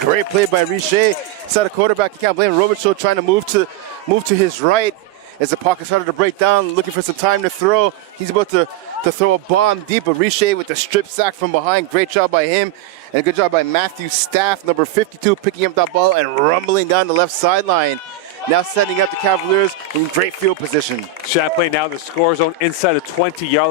Great play by Richer. Inside a quarterback, you can't blame Robichaud trying to move to his right as the pocket started to break down, looking for some time to throw. He's about to throw a bomb deep, but Richer with the strip sack from behind. Great job by him. And a good job by Matthew Staff, number 52, picking up that ball and rumbling down the left sideline. Now setting up the Cavaliers in great field position. Champlain now in the score zone inside the 20-yard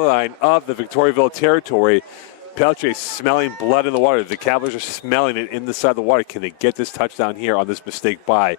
line of the Victoriaville territory. Peltier smelling blood in the water. The Cavaliers are smelling it inside the water. Can they get this touchdown here on this mistake by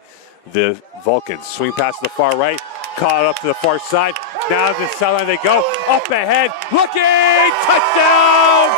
the Vulcans? Swing pass to the far right. Caught up to the far side. Now to the sideline they go. Up ahead. Looking. Touchdown.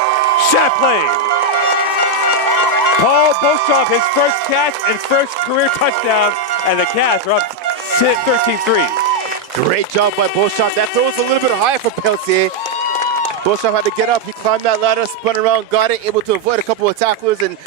Champlain. Paul Beauchamp, his first catch and first career touchdown. And the Cavs are up 13-3. Great job by Beauchamp. That throw was a little bit high for Peltier. Beauchamp had to get up. He climbed that ladder, spun around, got it, able to avoid a couple of tacklers and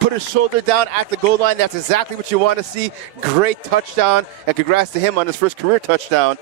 put his shoulder down at the goal line. That's exactly what you want to see. Great touchdown, and congrats to him on his first career touchdown,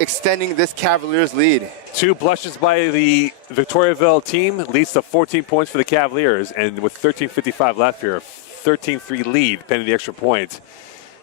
extending this Cavaliers lead. 2 blushes by the Victoriaville team leads to 14 points for the Cavaliers, and with 13:55 left here, 13-3 lead pending the extra point.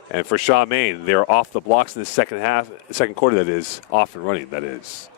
And for Champlain, they're off the blocks in the second quarter, that is, off and running, that is.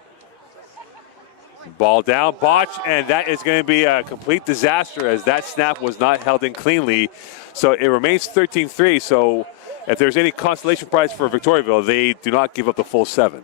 Ball down, botch, and that is going to be a complete disaster as that snap was not held in cleanly. So it remains 13-3. So if there's any consolation prize for Victoriaville, they do not give up the full 7.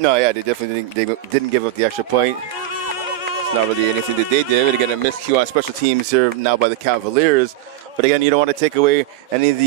No, yeah, they definitely didn't give up the extra point. It's not really anything that they did. They get a miscue on special teams here now by the Cavaliers. But again, you don't want to take away any of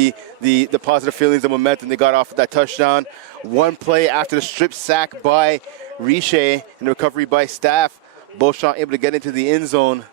the positive feelings and momentum they got off of that touchdown. One play after the strip sack by Richer and the recovery by Staff, Beauchamp able to get into the end zone.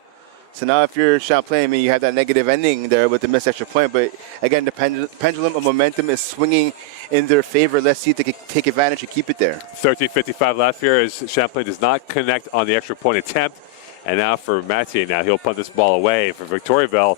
So now if you're Champlain, I mean, you have that negative ending there with the missed extra point. But again, the pendulum of momentum is swinging in their favor. Let's see if they can take advantage and keep it there. 13:55 left here as Champlain does not connect on the extra point attempt. And now for Mathieu, now he'll punt this ball away. For Victoriaville,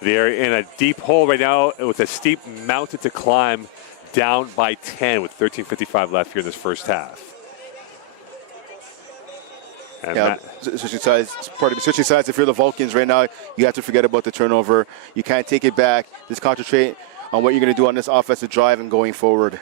they're in a deep hole right now with a steep mountain to climb, down by 10 with 13:55 left here in this first half. And yeah, switching sides. If you're the Vulcans right now, you have to forget about the turnover. You can't take it back. Just concentrate on what you're going to do on this offensive drive and going forward.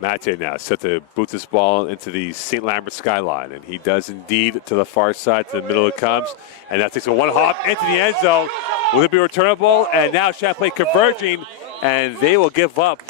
Mate now set to boot this ball into the St. Lambert skyline, and he does indeed to the far side, to the middle it comes, and that takes a one hop into the end zone. Will it be returnable? And now Champlain converging, and they will give up.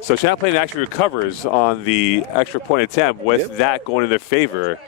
So Champlain actually recovers on the extra point attempt with that going in their favor.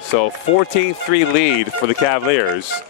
So 14-3 lead for the Cavaliers.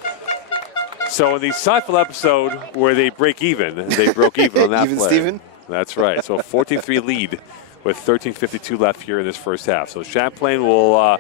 So in the Seinfeld episode where they break even, they broke even on that even play. Steven? That's right. So 14-3 lead with 13:52 left here in this first half. So Champlain will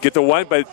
get the one, but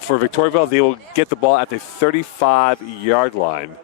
for Victoriaville, they will get the ball at the 35-yard line.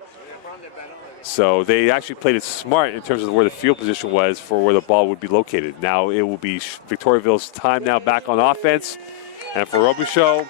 So they actually played it smart in terms of where the field position was for where the ball would be located. Now it will be Victoriaville's time now back on offense. And for Robichaud,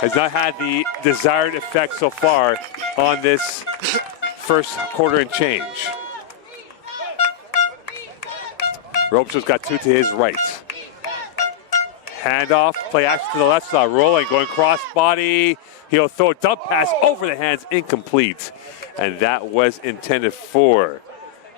has not had the desired effect so far on this first quarter and change. Robichaud's got 2 to his right. Handoff, play action to the left side, rolling, going cross body. He'll throw a dump pass over the hands, incomplete. And that was intended for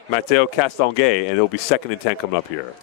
Mateo Castonguay, and it'll be 2nd and 10 coming up here.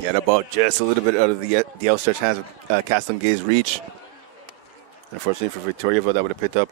Yeah, the ball just a little bit out of the outstretched hands of Castonguay's reach. Unfortunately for Victoriaville, that would have picked up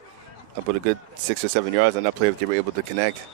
about a good 6 or 7 yards on that play if they were able to connect.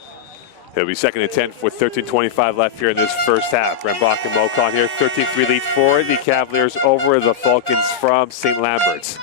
It'll be 2nd and 10 with 13:25 left here in this first half. Rembach and Mocon here, 13-3 lead for the Cavaliers over the Falcons from St. Lambert's.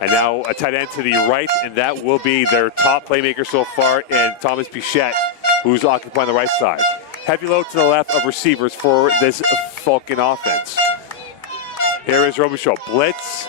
And now a tight end to the right, and that will be their top playmaker so far in Thomas Pichette, who's occupying the right side. Heavy load to the left of receivers for this Falcon offense. Here is Robichaud. Blitz,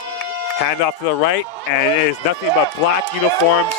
handoff to the right, and it is nothing but black uniforms.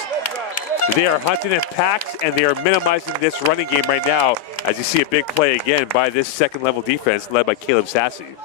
They are hunting in packs, and they are minimizing this running game right now as you see a big play again by this second-level defense led by Caleb Sassy.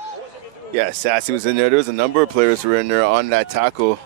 Yeah, Sassy was in there. There was a number of players who were in there on that tackle.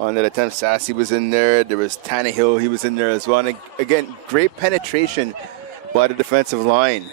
On that attempt, Sassy was in there. There was Tannehill. He was in there as well. And again, great penetration by the defensive line.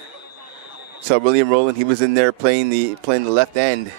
So William Rowland, he was in there playing the left end.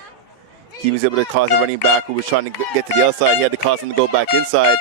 He was able to cause a running back who was trying to get to the outside. He had to cause him to go back inside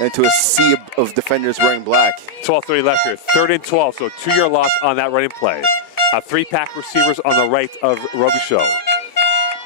into a sea of defenders wearing black. 12:30 left here. 3rd and 12, so 2-yard loss on that running play. 3-pack receivers on the right of Robichaud.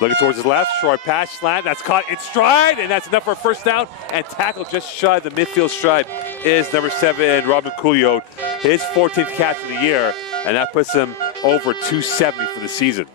Looking towards his left, short pass slant. That's caught in stride, and that's enough for a first down. And tackle just shy of the midfield stride is number 7, Robin Couliot. His 14th catch of the year, and that puts him over 270 for the season.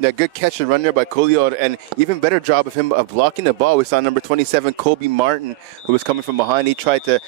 Yeah, good catch and run there by Couliot, and even better job of him of blocking the ball. We saw number 27, Kobe Martin, who was coming from behind. He tried to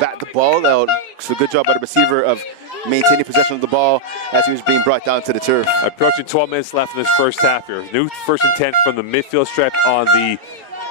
bat the ball out. So good job by the receiver of maintaining possession of the ball as he was being brought down to the turf. Approaching 12 minutes left in this first half here. New 1st and 10 from the midfield stripe on the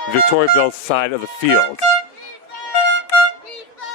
Victoriaville side of the field.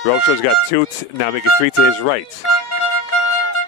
Robichaud's got 2, now making 3 to his right.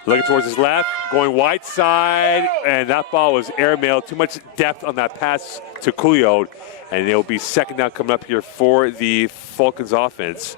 Looking towards his left, going wide side, and that ball was airmailed. Too much depth on that pass to Couliot, and it'll be 2nd down coming up here for the Falcons offense.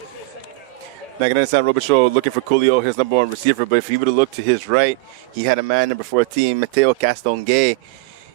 Now, I can understand Robichaud looking for Couliot, his number 1 receiver, but if he would have looked to his right, he had a man, number 14, Mateo Castonguay.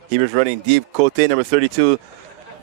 He was running deep. Cote, number 32,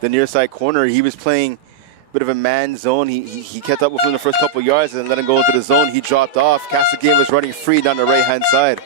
the near side corner. He was playing a bit of a man zone. He kept up with him the first couple yards and let him go into the zone. He dropped off. Castonguay was running free down the right-hand side.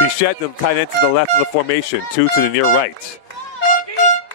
Pichette, the tight end to the left of the formation, 2 to the near right.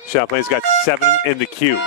Champlain's got 7 in the queue.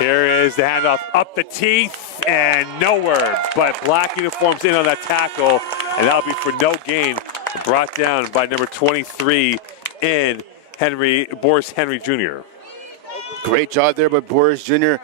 Here is the handoff up the teeth and nowhere, but black uniforms in on that tackle, and that'll be for no gain. Brought down by number 23 in Boris Henry Jr. Great job there by Boris Jr.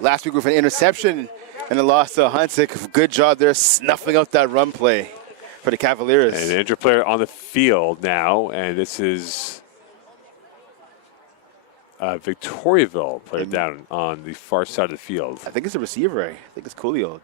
last week with an interception and a loss to Hunsick. Good job there snuffing out that run play for the Cavaliers. And an injured player on the field now, and this is Victoriaville player down on the far side of the field. I think it's a receiver. I think it's Couliot.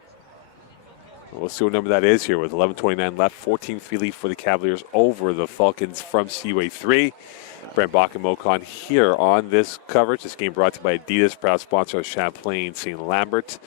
We'll see what number that is here with 11:29 left. 14-3 lead for the Cavaliers over the Falcons from Seaway 3. Brent Bach and Mocon here on this coverage. This game brought to you by Adidas, proud sponsor of Champlain St. Lambert.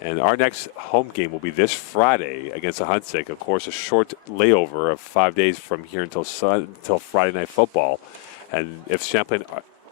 And our next home game will be this Friday against the Hunsick. Of course, a short layover of 5 days from here until Friday Night Football. And if Champlain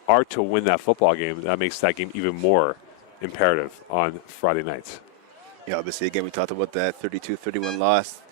are to win that football game, that makes that game even more imperative on Friday nights. Yeah, obviously, again, we talked about that 32-31 loss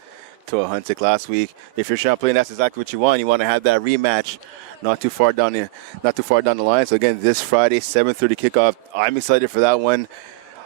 to a Hunsick last week. If you're Champlain, that's exactly what you want. You want to have that rematch not too far down the line. So again, this Friday, 7:30 kickoff. I'm excited for that one.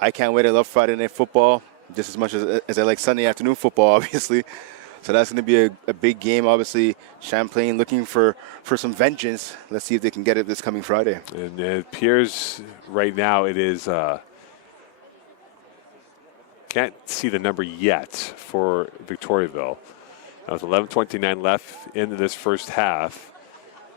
I can't wait. I love Friday Night Football just as much as I like Sunday afternoon football, obviously. So that's going to be a big game. Obviously, Champlain looking for some vengeance. Let's see if they can get it this coming Friday. And it appears right now it is, can't see the number yet for Victoriaville. Now with 11:29 left into this first half.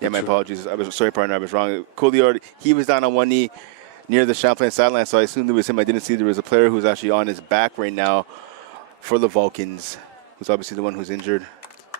Yeah, my apologies. I was sorry, partner. I was wrong. Couliot, he was down on one knee near the Champlain sideline, so I assumed it was him. I didn't see there was a player who's actually on his back right now for the Vulcans, who's obviously the one who's injured.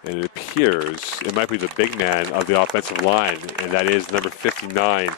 And it appears it might be the big man of the offensive line, and that is number 59.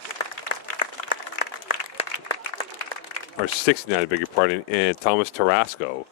Or 69, I beg your pardon, and Thomas Tarasco.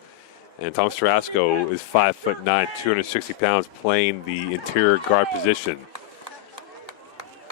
And Thomas Tarasco is 5'9", 260 pounds, playing the interior guard position.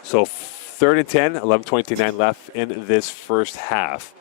So 3rd and 10, 11:29 left in this first half.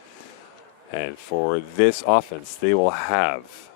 And for this offense, they will have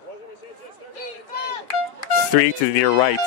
3 to the near right.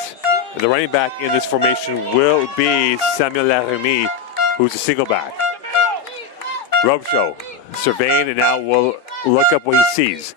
The running back in this formation will be Samuel Laremy, who's a single back. Robichaud surveying, and now will look up what he sees.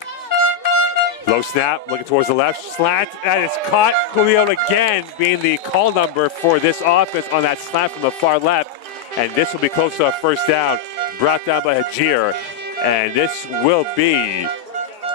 Low snap, looking towards the left, slant, and it's caught. Coolio again being the call number for this offense on that slant from the far left. And this will be close to a first down, brought down by Hajir. And this will be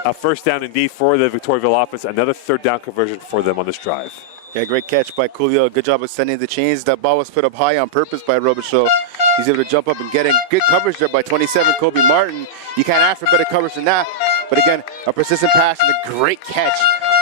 a first down indeed for the Victoriaville offense. Another third down conversion for them on this drive. Yeah, great catch by Coolio. Good job of sending the chains. That ball was put up high on purpose by Robichaud. He's able to jump up and get in. Good coverage there by 27, Kobe Martin. You can't ask for better coverage than that. But again, a persistent pass and a great catch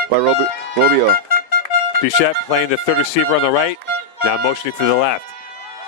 by Robio. Bichette playing the third receiver on the right, now motioning to the left.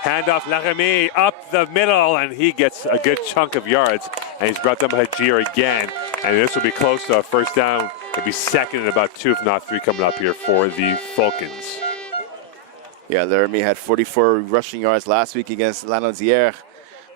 Handoff, Laremy up the middle, and he gets a good chunk of yards. And he's brought down by Hajir again. And this will be close to a first down. It'll be second and about 2, if not 3, coming up here for the Falcons. Yeah, Laremy had 44 rushing yards last week against Lanaudière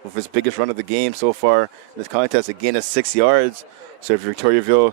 with his biggest run of the game so far in this contest, a gain of 6 yards. So if Victoriaville,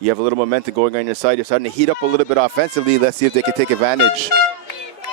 you have a little momentum going on your side, you're starting to heat up a little bit offensively. Let's see if they can take advantage.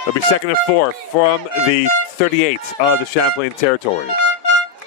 It'll be second and 4 from the 38 of the Champlain territory.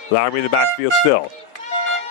Laremy in the backfield still.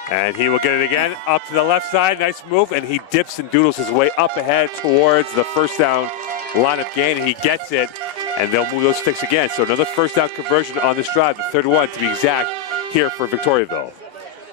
And he will get it again up to the left side. Nice move, and he dips and doodles his way up ahead towards the first down line of gain, and he gets it, and they'll move those sticks again. So another first down conversion on this drive, the third one to be exact, here for Victoriaville.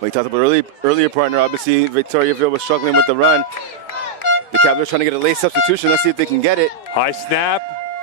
Well, you talked about earlier partner. Obviously, Victoriaville was struggling with the run. The Cavaliers trying to get a late substitution. Let's see if they can get it. High snap,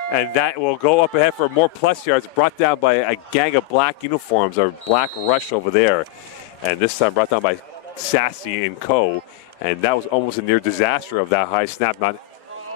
and that will go up ahead for more plus yards, brought down by a gang of black uniforms, or black rush over there. And this time brought down by Sassy and co. And that was almost a near disaster of that high snap, not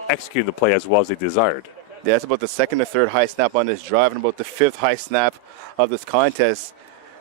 executing the play as well as they desired. Yeah, that's about the second or third high snap on this drive, and about the 5th high snap of this contest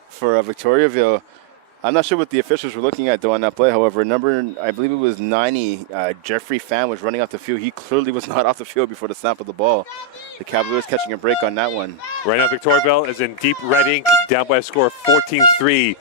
for Victoriaville. I'm not sure what the officials were looking at, though, on that play. However, I believe it was 90, Jeffrey Pham was running off the field. He clearly was not off the field before the snap of the ball. The Cavaliers catching a break on that one. Right now, Victoriaville is in deep red ink, down by a score of 14-3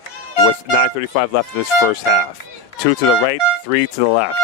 with 9:35 left in this first half. 2 to the right, 3 to the left.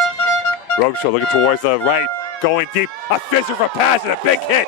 Robichaud looking towards the right, going deep. A fissure for a pass and a big hit.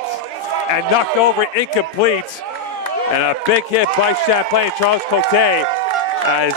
And knocked over, incomplete. And a big hit by Champlain, Charles Cote, as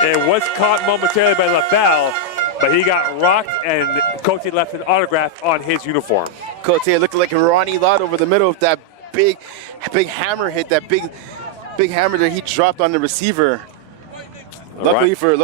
it was caught momentarily by LaBelle, but he got rocked, and Cote left an autograph on his uniform. Cote looked like Ronnie Lott over the middle of that big hammer hit, that big hammer that he dropped on the receiver. Luckily for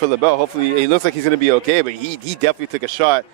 LaBelle, hopefully he looks like he's going to be okay, but he definitely took a shot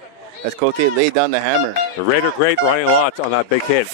as Cote laid down the hammer. The Raider great Ronnie Lott on that big hit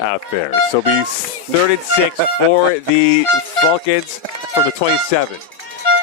out there. So it'll be 3rd and 6 for the Falcons from the 27.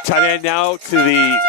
Tight end now to the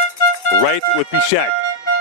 right with Bichette.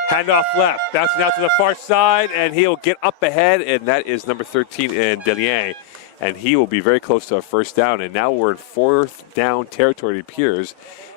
Handoff left, bouncing out to the far side, and he'll get up ahead, and that is number 13 in Delien. And he will be very close to a first down, and now we're in 4th down territory, it appears.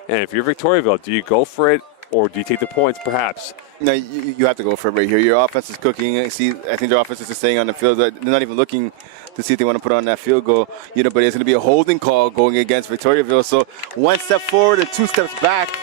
And if you're Victoriaville, do you go for it, or do you take the points, perhaps? No, you have to go for it right here. Your offense is cooking. I think their offense is staying on the field. They're not even looking to see if they want to put on that field goal. But it's going to be a holding call going against Victoriaville. So 1 step forward and 2 steps back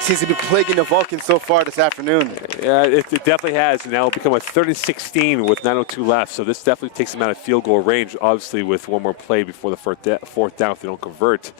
seems to be plaguing the Vulcans so far this afternoon. Yeah, it definitely has. And now it'll become a 3rd and 16 with 9:02 left. So this definitely takes them out of field goal range, obviously with one more play before the fourth down if they don't convert.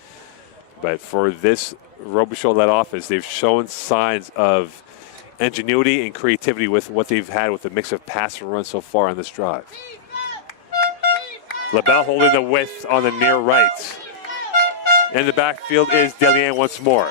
But for this Robichaud-led offense, they've shown signs of ingenuity and creativity with what they've had with a mix of pass and run so far on this drive. LaBelle holding the width on the near right. In the backfield is Delien once more.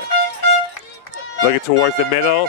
Looking towards the middle.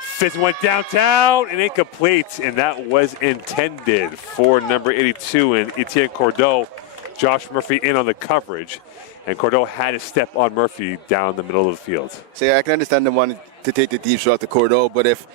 Fizz went downtown and incomplete, and that was intended for number 82 and Etienne Cordeau. Josh Murphy in on the coverage, and Cordeau had to step on Murphy down the middle of the field. So I can understand them wanting to take the deep shot to Cordeau, but if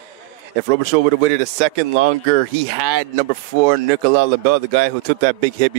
Robichaud would have waited a second longer, he had number 4, Nicolas LaBelle, the guy who took that big hit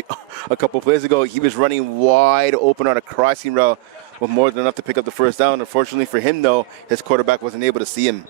a couple plays ago. He was running wide open on a crossing route with more than enough to pick up the first down. Unfortunately for him, though, his quarterback wasn't able to see him.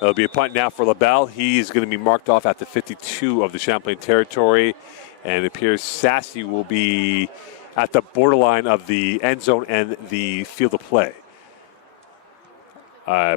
It'll be a punt now for LaBelle. He's going to be marked off at the 52 of the Champlain territory, and it appears Sassy will be at the borderline of the end zone and the field of play.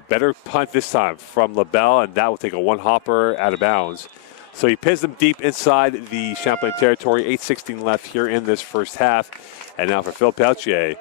Better punt this time from LaBelle, and that will take a one-hopper out of bounds. So he pins them deep inside the Champlain territory. 8:16 left here in this first half. And now for Phil Peltier,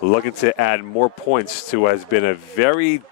looking to add more points to what has been a very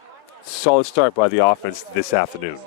solid start by the offense this afternoon.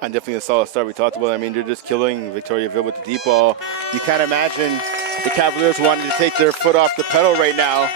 And definitely a solid start. We talked about, I mean, they're just killing Victoriaville with the deep ball. You can't imagine the Cavaliers wanting to take their foot off the pedal right now.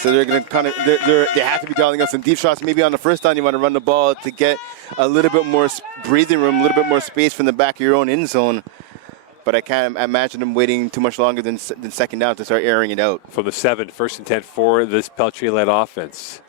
So they're going to kind of, they have to be dialing up some deep shots. Maybe on the first down, you want to run the ball to get a little bit more breathing room, a little bit more space from the back of your own end zone. But I can't imagine them waiting too much longer than second down to start airing it out. From the 7, 1st and 10 for this Peltier-led offense.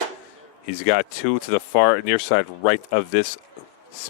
He's got 2 to the far near side right of this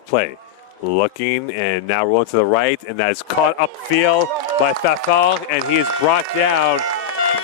play. Looking and now rolling to the right, and that is caught upfield by Fafal, and he is brought down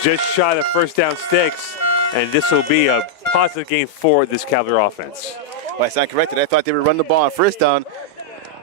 just shy of first down sticks. And this will be a positive gain for this Cavalier offense. Well, I stand corrected. I thought they would run the ball on first down.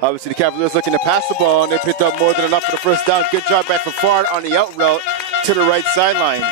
Obviously, the Cavaliers looking to pass the ball, and they picked up more than enough for the first down. Good job by Fafard on the out route to the right sideline.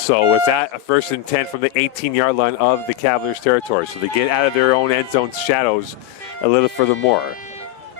So with that, a 1st and 10 from the 18-yard line of the Cavaliers territory. So they get out of their own end zone shadows a little further more.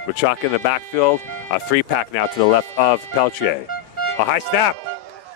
Machaka in the backfield, a 3-pack now to the left of Peltier. A high snap,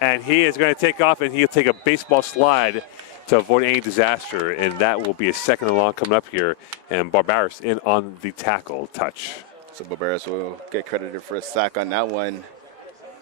and he is going to take off, and he'll take a baseball slide to avoid any disaster, and that will be a 2nd and long coming up here, and Barbaros in on the tackle touch. So Barbaros will get credited for a sack on that one.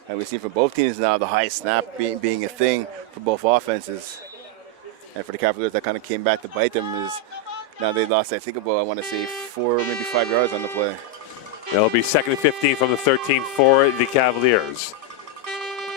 And we've seen from both teams now the high snap being a thing for both offenses. And for the Cavaliers, that kind of came back to bite them. Is now they lost, I think, about, I want to say, 4, maybe 5 yards on the play. It'll be 2nd and 15 from the 13 for the Cavaliers.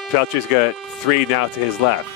Peltier's got 3 now to his left.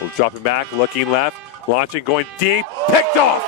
We'll drop him back, looking left, launching, going deep, picked off.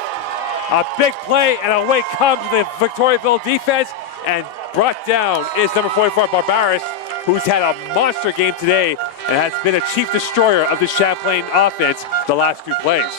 A big play, and away comes the Victoriaville defense, and brought down is number 44, Barbaros, who's had a monster game today and has been a chief destroyer of the Champlain offense the last 2 plays.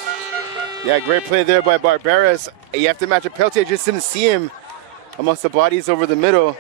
Yeah, great play there by Barbaros. You have to imagine Peltier just didn't see him amongst the bodies over the middle.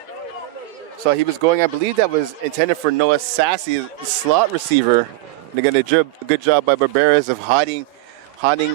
So he was going, I believe that was intended for Noah Sassy, the slot receiver. And again, a good job by Barbaros of hiding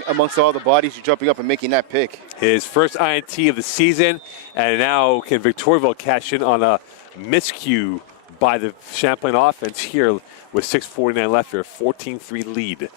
amongst all the bodies, jumping up and making that pick. His first INT of the season, and now can Victoriaville cash in on a miscue by the Champlain offense here with 6:49 left here, 14-3 lead.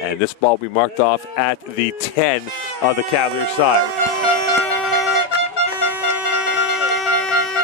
And this ball will be marked off at the 10 of the Cavaliers side.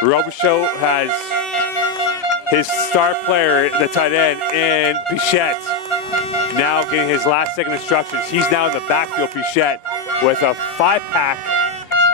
Robichaud has his star player, the tight end, in Pichette, now getting his last second instructions. He's now in the backfield, Pichette, with a 5-pack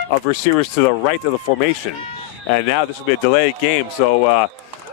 of receivers to the right of the formation. And now this will be a delayed game, so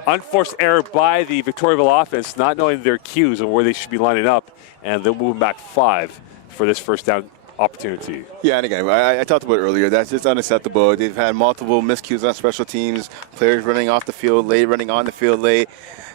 unforced error by the Victoriaville offense, not knowing their cues and where they should be lining up, and they'll move back 5 for this first down opportunity. Yeah, and again, I talked about it earlier. That's just unacceptable. They've had multiple miscues on special teams, players running off the field late, running on the field late.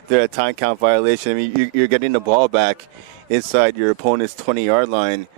They're a time count violation. I mean, you're getting the ball back inside your opponent's 20-yard line.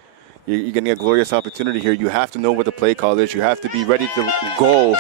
You're getting a glorious opportunity here. You have to know what the play call is. You have to be ready to go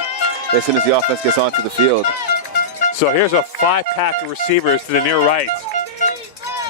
as soon as the offense gets onto the field. So here's a 5-pack of receivers to the near right.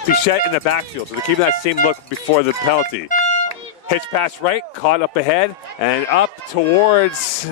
Pichette in the backfield, so they're keeping that same look before the penalty. Hitch pass right, caught up ahead, and up towards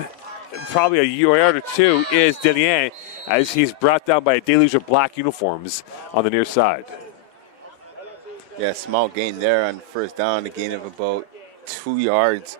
probably a yard or 2 is Delien, as he's brought down by a deluge of black uniforms on the near side. Yeah, small gain there on first down, a gain of about 2 yards.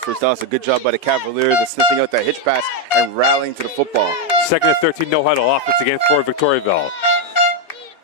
First down, it's a good job by the Cavaliers of sniffing out that hitch pass and rallying to the football. 2nd and 13, no huddle, offense again for Victoriaville.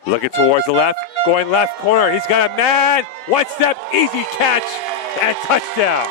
Looking towards the left, going left corner. He's got a man. 1 step, easy catch, and touchdown.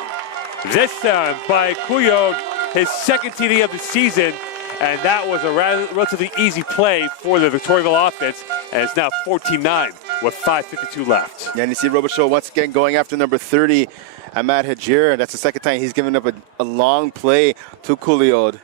This time by Couillard, his 2nd TD of the season, and that was a relatively easy play for the Victoriaville offense, and it's now 14-9 with 5:52 left. Yeah, and you see Robichaud once again going after number 30, Ahmad Hajir, and that's the 2nd time he's given up a long play to Couillard.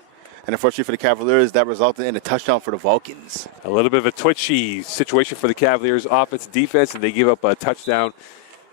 And unfortunately for the Cavaliers, that resulted in a touchdown for the Vulcans. A little bit of a twitchy situation for the Cavaliers offense and defense, and they give up a touchdown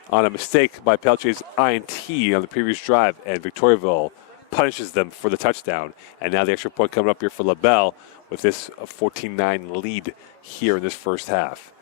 on a mistake by Peltier's INT on the previous drive, and Victoriaville punishes them for the touchdown. And now the extra point coming up here for LaBelle with this 14-9 lead here in this first half.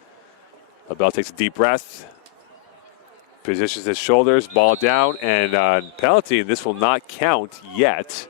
LaBelle takes a deep breath, positions his shoulders, ball down, and penalty. This will not count yet.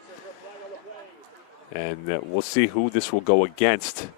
And we'll see who this will go against.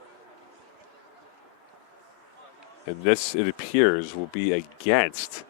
And this, it appears, will be against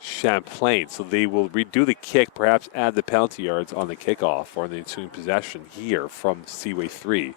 Champlain. So they will redo the kick, perhaps add the penalty yards on the kickoff or in the ensuing possession here from Seaway 3.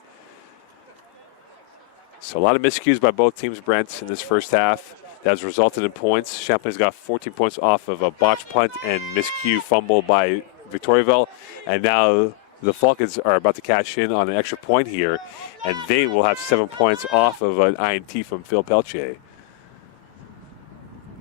So a lot of miscues by both teams, Brent, in this first half. That has resulted in points. Champlain's got 14 points off of a botched punt and miscue fumble by Victoriaville. And now the Falcons are about to cash in on an extra point here, and they will have 7 points off of an INT from Phil Peltier.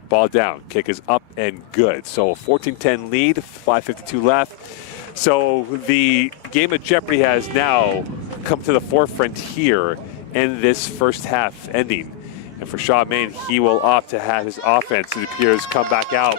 Ball down, kick is up and good. So 14-10 lead, 5:52 left. So the game of Jeopardy has now come to the forefront here in this first half ending. And for Champlain, he will opt to have his offense, it appears, come back out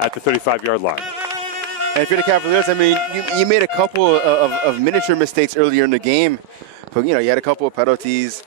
at the 35-yard line. And if you're the Cavaliers, I mean, you made a couple of miniature mistakes earlier in the game. But, you had a couple of penalties.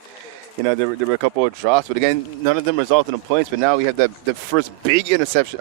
There were a couple of drops. But, again, none of them resulted in points. But now we have the first big interception,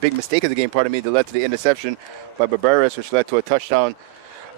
big mistake of the game, that led to the interception by Barbaras, which led to a touchdown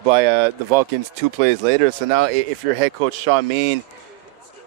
by the Vulcans 2 plays later. So now if you're head coach Sean Main,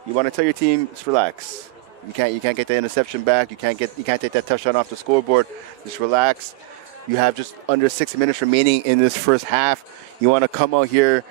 you want to tell your team, just relax. You can't get the interception back. You can't take that touchdown off the scoreboard. Just relax. You have just under 6 minutes remaining in this first half. You want to come out here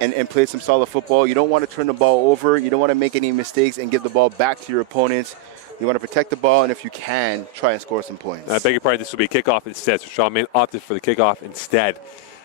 and play some solid football. You don't want to turn the ball over. You don't want to make any mistakes and give the ball back to your opponents. You want to protect the ball, and if you can, try and score some points. I beg your pardon, this will be a kickoff instead. So Champlain opted for the kickoff instead,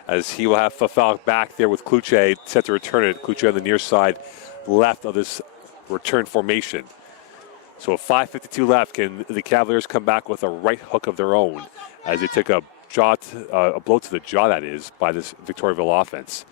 as he will have Fafal back there with Kluche set to return it. Kluche on the near side left of this return formation. So 5:52 left. Can the Cavaliers come back with a right hook of their own as they took a blow to the jaw, that is, by this Victoriaville offense?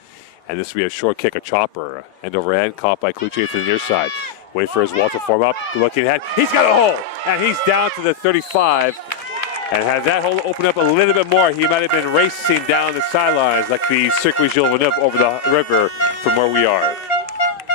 And this will be a short kick, a chopper, end over end, caught by Kluche to the near side. Waiting for his wall to form up, looking ahead. He's got a hole, and he's down to the 35. And had that hole opened up a little bit more, he might have been racing down the sidelines like the Circuit Gilles Villeneuve over the river from where we are.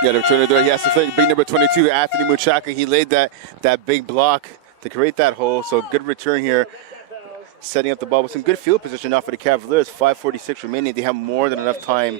Yeah, the returner there, he has to thank big number 22, Anthony Muchaka. He laid that big block to create that hole. So good return here, setting up the ball with some good field position now for the Cavaliers. 5:46 remaining. They have more than enough time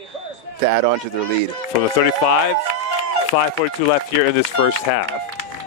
to add on to their lead. From the 35, 5:42 left here in this first half.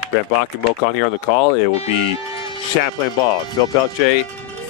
Grant Bach and Mocon here on the call. It will be Champlain ball. Phil Peltier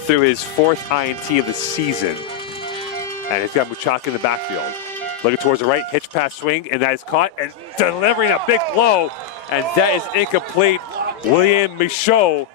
threw his 4th INT of the season. And he's got Muchaka in the backfield. Looking towards the right, hitch pass swing, and that is caught and delivering a big blow. And that is incomplete. William Michaud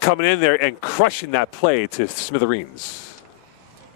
coming in there and crushing that play to smithereens.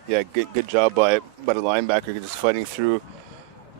Yeah, good job by the linebacker, just fighting through.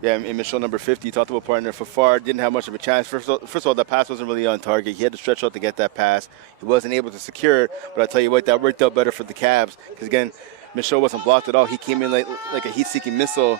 Yeah, in Michaud number 50, talked about partner Fafard, didn't have much of a chance. First of all, that pass wasn't really on target. He had to stretch out to get that pass. He wasn't able to secure it, but I tell you what, that worked out better for the Cavs. Because again, Michaud wasn't blocked at all. He came in like a heat-seeking missile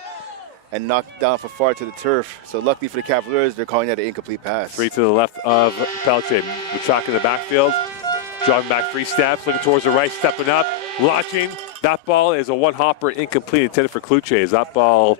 and knocked down Fafard to the turf. So luckily for the Cavaliers, they're calling that an incomplete pass. 3 to the left of Peltier. Muchaka in the backfield, jogging back 3 steps, looking towards the right, stepping up, launching. That ball is a one-hopper, incomplete, intended for Kluche, as that ball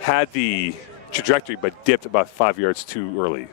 had the trajectory but dipped about 5 yards too early.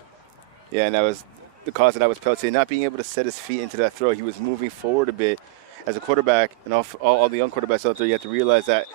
Yeah, and that was the cause of that was Peltier not being able to set his feet into that throw. He was moving forward a bit. As a quarterback, and all the young quarterbacks out there, you have to realize that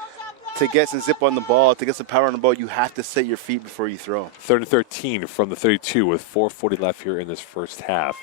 to get some zip on the ball, to get some power on the ball, you have to set your feet before you throw. 3rd and 13 from the 32 with 4:40 left here in this first half.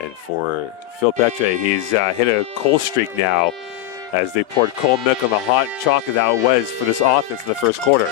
And for Phil Peltier, he's hit a cold streak now as they poured cold milk on the hot chocolate that was for this offense in the first quarter.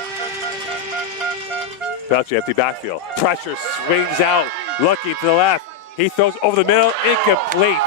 Peltier, empty backfield. Pressure, swings out, looking to the left. He throws over the middle, incomplete.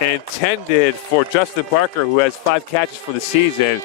Intended for Justin Parker, who has 5 catches for the season.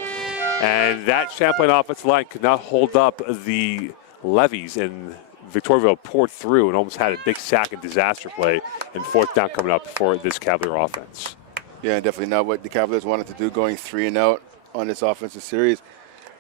And that Champlain offensive line could not hold up the levies, and Victoriaville poured through and almost had a big sack and disaster play, and 4th down coming up for this Cavalier offense. Yeah, definitely not what the Cavaliers wanted to do, going 3 and out on this offensive series.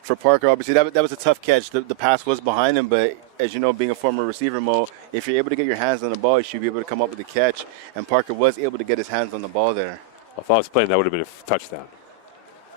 For Parker, obviously, that was a tough catch. The pass was behind him, but as you know, being a former receiver, Mo, if you're able to get your hands on the ball, you should be able to come up with the catch. And Parker was able to get his hands on the ball there. If I was playing, that would have been a touchdown.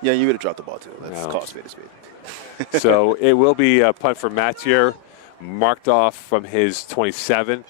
Yeah, you would have dropped the ball, too. Let's call a spade a spade. So it will be a punt for Mathieu, marked off from his 27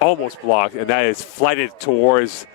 almost blocked, and that is flighted towards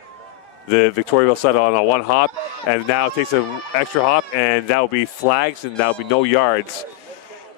the Victoriaville side on a one hop, and now takes an extra hop, and that will be flags, and that will be no yards.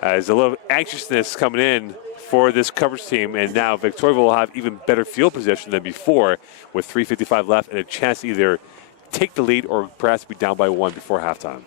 There's a little anxiousness coming in for this coverage team, and now Victoriaville will have even better field position than before with 3:55 left and a chance to either take the lead or perhaps be down by 1 before halftime.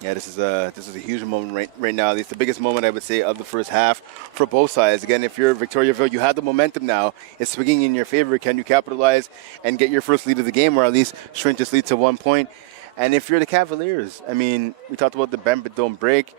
Yeah, this is a huge moment right now. It's the biggest moment, I would say, of the first half for both sides. Again, if you're Victoriaville, you have the momentum now. It's swinging in your favor. Can you capitalize and get your first lead of the game, or at least shrink this lead to 1 point? And if you're the Cavaliers, I mean, we talked about the bend but don't break.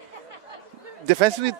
Defensively,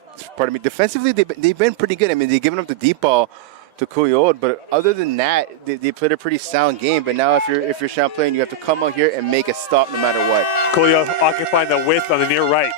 they've been pretty good. I mean, they've given up the deep ball to Couillard, but other than that, they played a pretty sound game. But now, if you're Champlain, you have to come out here and make a stop no matter what. Couillard occupying the width on the near right.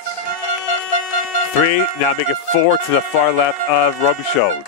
3, now make it 4 to the far left of Robichaud.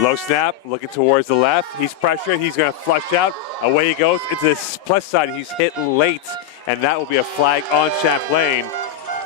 Low snap, looking towards the left. He's pressured. He's going to flush out. Away he goes into the plus side. He's hit late, and that will be a flag on Champlain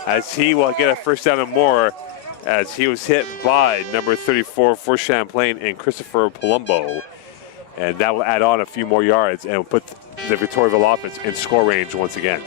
as he will get a first down and more, as he was hit by number 34 for Champlain and Christopher Palumbo. And that will add on a few more yards and will put the Victoriaville offense in score range once again.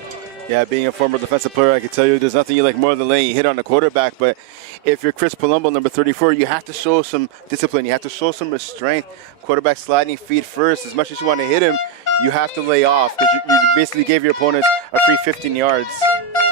Yeah, being a former defensive player, I can tell you there's nothing you like more than laying a hit on the quarterback. But if you're Chris Palumbo, number 34, you have to show some discipline. You have to show some restraint. Quarterback sliding feet first. As much as you want to hit him, you have to lay off because you basically gave your opponents a free 15 yards.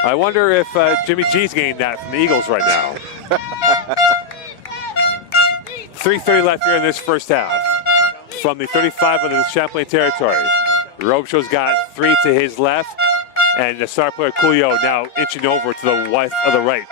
I wonder if Jimmy G's gained that from the Eagles right now. 3:30 left here in this first half. From the 35 of the Champlain territory, Robichaud's got 3 to his left, and the star player Couillard now inching over to the left of the right.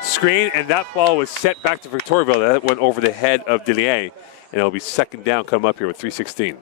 Screen, and that ball was sent back to Victoriaville. That went over the head of Delier, and it'll be second down coming up here with 3:16.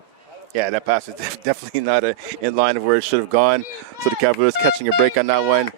Yeah, that pass is definitely not in line of where it should have gone. So the Cavaliers catching a break on that one.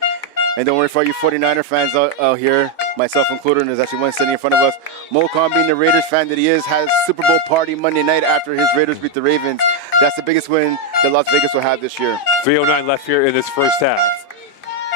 And don't worry for all you 49er fans out here, myself included, and there's actually one sitting in front of us. Mo Khan, being the Raiders fan that he is, has Super Bowl party Monday night after his Raiders beat the Ravens. That's the biggest win that Las Vegas will have this year. 3:09 left here in this first half.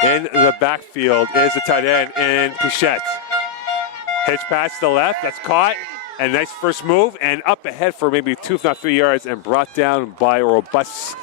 In the backfield is the tight end in Pichette. Hitch pass to the left, that's caught. And nice first move, and up ahead for maybe 2, if not 3 yards, and brought down by a robust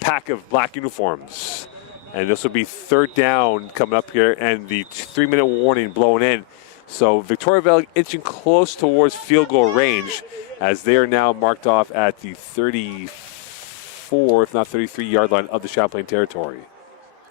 pack of black uniforms. And this will be third down coming up here, and the 3-minute warning blowing in. So Victoriaville inching close towards field goal range, as they are now marked off at the 34, if not 33-yard line of the Champlain territory.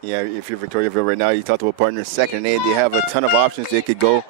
Yeah, if you're Victoriaville right now, you talked about partners second and 8. They have a ton of options they could go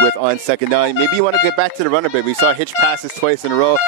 with on second down. Maybe you want to get back to the run a bit. We saw hitch passes twice in a row.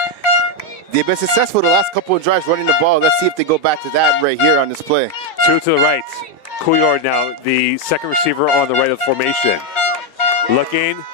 They've been successful the last couple of drives running the ball. Let's see if they go back to that right here on this play. 2 to the right. Couillard now, the second receiver on the right of the formation. Looking,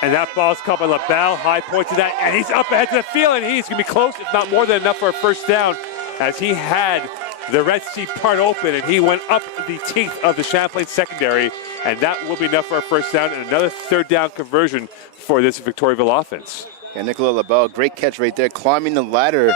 and that ball is caught by LaBelle. High point to that, and he's up ahead to the field, and he's going to be close, if not more than enough for a first down, as he had the Red Sea part open, and he went up the teeth of the Champlain secondary, and that will be enough for a first down and another third down conversion for this Victoriaville offense. Yeah, Nicolas LaBelle, great catch right there, climbing the ladder.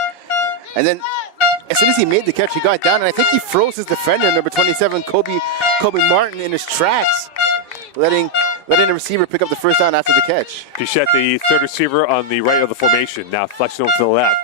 And then as soon as he made the catch, he got down, and I think he froze his defender, number 27, Kobe Martin, in his tracks, letting the receiver pick up the first down after the catch. Pichette, the third receiver on the right of the formation, now flexing over to the left.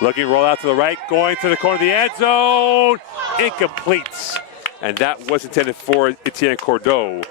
Looking, roll out to the right, going to the corner of the end zone. Incomplete. And that was intended for Etienne Cordeau.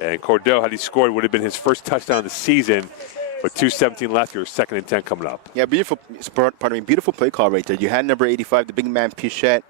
And Cordeau, had he scored, would have been his first touchdown of the season. With 2:17 left, your 2nd and 10 coming up. Yeah, beautiful play call right there. You had number 85, the big man Pichette.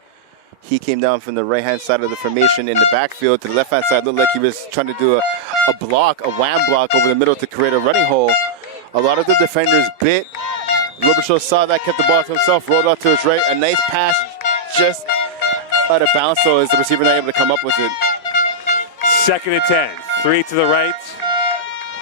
He came down from the right-hand side of the formation in the backfield to the left-hand side. Looked like he was trying to do a block, a wham block over the middle to create a running hole. A lot of the defenders bit. Robichaud saw that, kept the ball to himself, rolled out to his right. A nice pass just out of bounds, so is the receiver not able to come up with it. 2nd and 10. 3 to the right.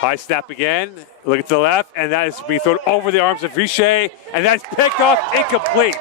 High snap again. Looking to the left, and that is being thrown over the arms of Richer, and that's picked off incomplete.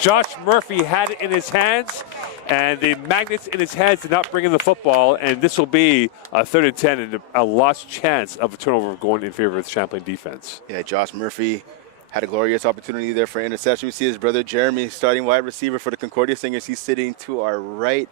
Josh Murphy had it in his hands, and the magnets in his hands did not bring in the football, and this will be a 3rd and 10 and a lost chance of a turnover going in favor of the Champlain defense. Yeah, Josh Murphy had a glorious opportunity there for interception. We see his brother Jeremy, starting wide receiver for the Concordia Singers. He's sitting to our right.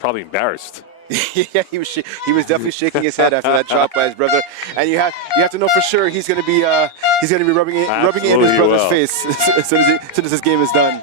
Probably embarrassed. Yeah, he was definitely shaking his head after that drop by his brother. And you have to know for sure he's going to be rubbing it in his brother's face as soon as this game is done.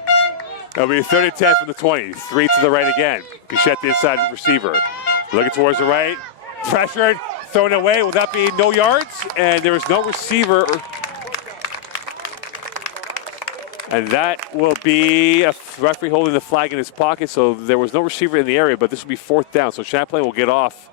It'll be 3rd and 10 from the 20. 3 to the right again. Bichette, the inside receiver. Looking towards the right. Pressured. Thrown away. Will that be no yards? And there is no receiver. And that will be a referee holding the flag in his pocket. So there was no receiver in the area, but this will be 4th down. So Champlain will get off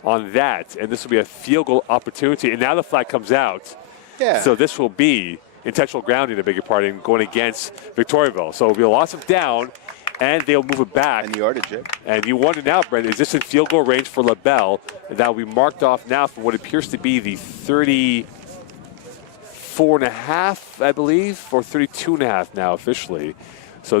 on that. And this will be a field goal opportunity. And now the flag comes out. Yeah. So this will be intentional grounding, I beg your pardon, going against Victoriaville. So it'll be a loss of down, and they'll move it back. And yardage, yeah. And you wonder now, Brent, is this in field goal range for LaBelle? And that will be marked off now from what appears to be the 34.5, I believe, or 32.5 now officially. So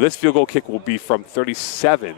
this field goal kick will be from 37.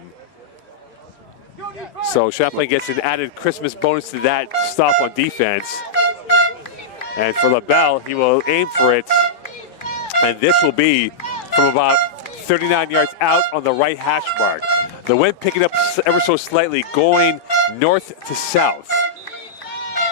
So Champlain gets an added Christmas bonus to that stop on defense. And for LaBelle, he will aim for it. And this will be from about 39 yards out on the right hash mark. The wind picking up ever so slightly, going north to south.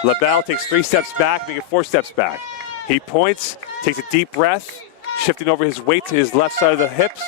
LaBelle takes 3 steps back, making 4 steps back. He points, takes a deep breath, shifting over his weight to his left side of the hips.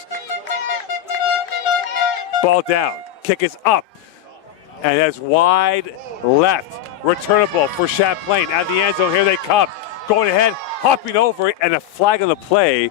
Ball down. Kick is up. And that's wide left. Returnable for Champlain at the end zone. Here they come. Going ahead, hopping over it, and a flag on the play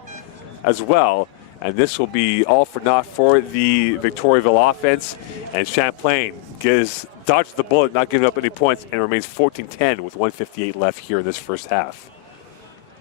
as well. And this will be all for naught for the Victoriaville offense. And Champlain dodges the bullet, not giving up any points, and remains 14-10 with 1:58 left here in this first half.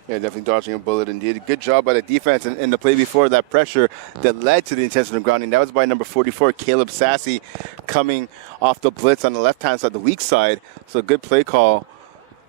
Yeah, definitely dodging a bullet indeed. Good job by the defense and the play before that pressure that led to the intentional grounding. That was by number 44, Caleb Sassy, coming off the blitz on the left-hand side, the weak side. So good play call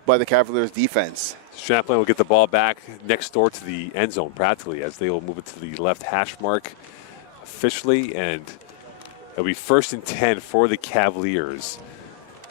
by the Cavaliers defense. Champlain will get the ball back next door to the end zone practically as they will move it to the left hash mark officially. And it'll be 1st and 10 for the Cavaliers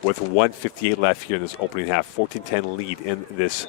with 1:58 left here in this opening half. 14-10 lead in this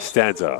stanza.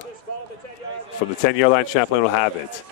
From the 10-yard line, Champlain will have it.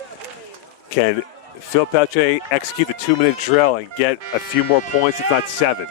Can Phil Pelche execute the 2-minute drill and get a few more points, if not 7?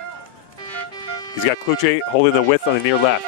He's got Cloutier holding the width on the near left.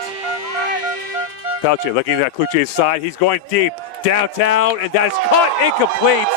Pelche looking at Cloutier's side. He's going deep downtown, and that is caught incomplete.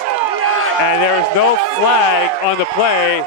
And there is no flag on the play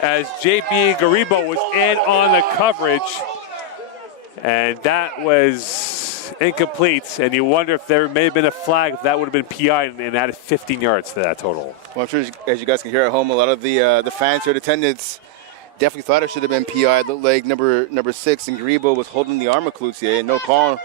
as J.B. Garibo was in on the coverage. And that was incomplete, and you wonder if there may have been a flag, if that would have been PI and added 15 yards to that total. Well, I'm sure, as you guys can hear at home, a lot of the fans here, the attendants, definitely thought it should have been PI. It looked like number 6, and Garibo was holding the arm of Cloutier, and no call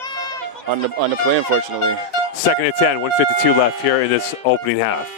on the play, unfortunately. 2nd and 10, 1:52 left here in this opening half.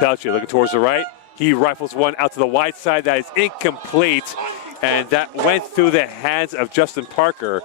Pelche looking towards the right. He rifles one out to the wide side. That is incomplete, and that went through the hands of Justin Parker.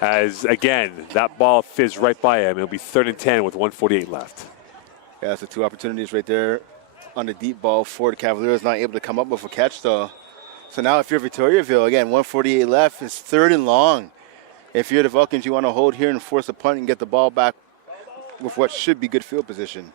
As, again, that ball fizzed right by him. It'll be 3rd and 10 with 1:48 left. Yeah, that's the 2 opportunities right there on the deep ball for the Cavaliers. Not able to come up with a catch, though. So now if you're Victoriaville, again, 1:48 left. It's 3rd and long. If you're the Vulcans, you want to hold here and force a punt and get the ball back with what should be good field position.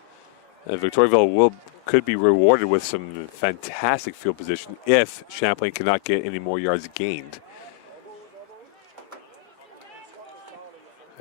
And Victoriaville could be rewarded with some fantastic field position if Champlain cannot get any more yards gained.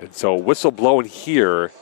And so whistle blowing here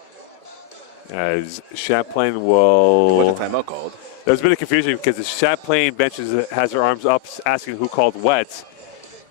as Champlain will... What's the timeout called? There's been a confusion because the Champlain bench has their arms up asking who called what.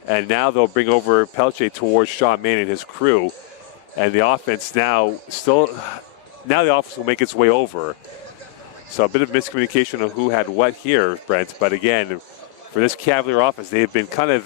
And now they'll bring over Pelche towards Sean Mann and his crew. And the offense now the offense will make its way over. So a bit of miscommunication on who had what here, Brent. But again, for this Cavalier offense, they have been kind of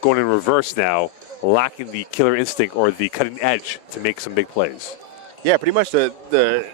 going in reverse now, lacking the killer instinct or the cutting edge to make some big plays. Yeah, pretty much the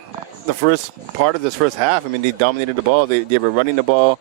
first part of this first half, I mean, they dominated the ball. They were running the ball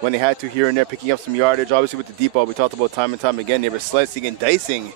when they had to here and there, picking up some yardage. Obviously, with the deep ball, we talked about time and time again, they were slicing and dicing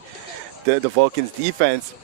the Vulcans' defense.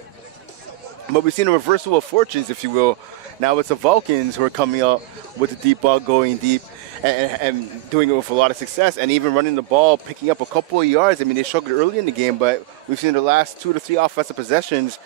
But we've seen a reversal of fortunes, if you will. Now it's the Vulcans who are coming up with the deep ball, going deep, and doing it with a lot of success, and even running the ball, picking up a couple of yards. I mean, they struggled early in the game, but we've seen the last 2 to 3 offensive possessions,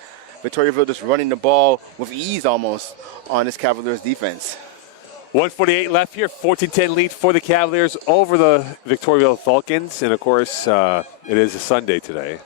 Victoriaville just running the ball with ease almost on this Cavaliers defense. 1:48 left here, 14-10 lead for the Cavaliers over the Victoriaville Falcons. And, of course, it is a Sunday today.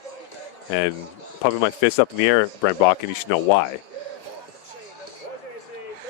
And pumping my fist up in the air, Brent Bach, and you should know why.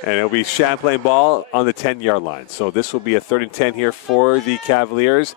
And it'll be Champlain ball on the 10-yard line. So this will be a 3rd and 10 here for the Cavaliers.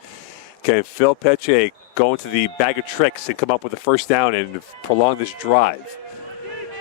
Can Phil Peche go into the bag of tricks and come up with a first down and prolong this drive?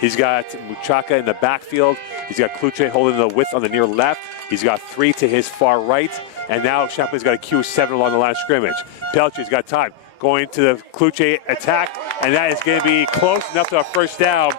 He's got Muchaka in the backfield. He's got Kluche holding the width on the near left. He's got 3 to his far right. And now Champlain's got a Q7 along the line of scrimmage. Pelche's got time. Going to the Kluche attack. And that is going to be close enough to a first down.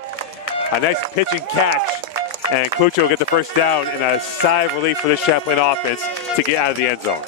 A nice pitch and catch. And Kluche will get the first down in a sigh of relief for this Champlain offense to get out of the end zone.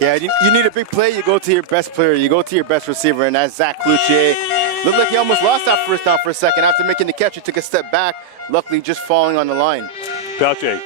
Yeah, you need a big play. You go to your best player. You go to your best receiver, and that's Zach Kluche. Looked like he almost lost that first down for a second. After making the catch, he took a step back, luckily just falling on the line. Pelche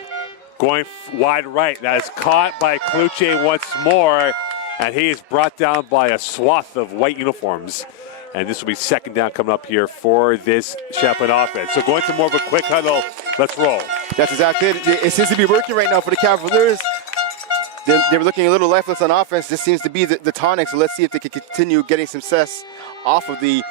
going wide right. That is caught by Kluche once more, and he is brought down by a swath of white uniforms. And this will be 2nd down coming up here for this Champlain offense. So going to more of a quick huddle. Let's roll. That's exactly it. It seems to be working right now for the Cavaliers. They were looking a little lifeless on offense. This seems to be the tonic, so let's see if they can continue getting success off of the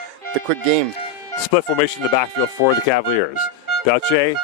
quick game. Split formation in the backfield for the Cavaliers. Pelche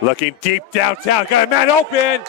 looking deep downtown. Got a man open.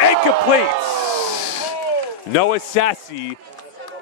Incomplete. Noah Sassy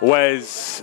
was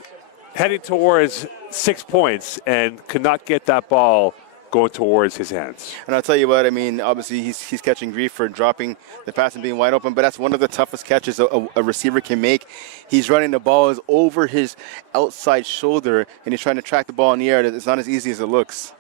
heading towards 6 points and could not get that ball going towards his hands. And I'll tell you what, I mean, obviously he's catching grief for dropping the pass and being wide open, but that's one of the toughest catches a receiver can make. He's running the ball is over his outside shoulder, and he's trying to track the ball in the air. It's not as easy as it looks.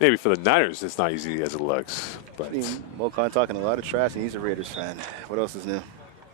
Maybe for the Niners, it's not easy as it looks. But Mokan talking a lot of trash, and he's a Raiders fan. What else is new?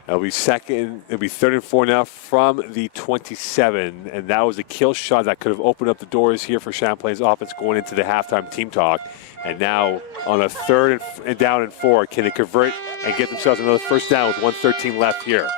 It'll be 3rd and 4 now from the 27, and that was a kill shot that could have opened up the doors here for Champlain's offense going into the halftime team talk. And now on a 3rd and down and 4, can they convert and get themselves another first down with 1:13 left here?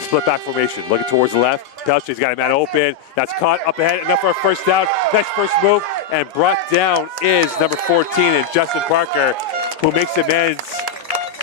Split back formation, looking towards the left. Pelche's got a man open. That's caught up ahead, enough for a first down. Nice first move, and brought down is number 14 and Justin Parker, who makes amends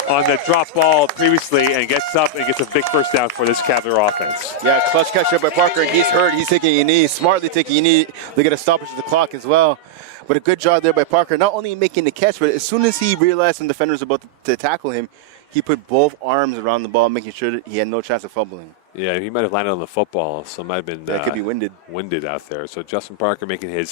on the drop ball previously and gets up and gets a big first down for this Cavalier offense. Yeah, clutch catch up by Parker. He's hurt. He's taking a knee, smartly taking a knee. They get a stoppage of the clock as well. But a good job there by Parker, not only making the catch, but as soon as he realized some defender was about to tackle him, he put both arms around the ball, making sure that he had no chance of fumbling. Yeah, he might have landed on the football, so it might have been that could be winded out there. So Justin Parker making his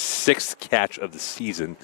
6th catch of the season,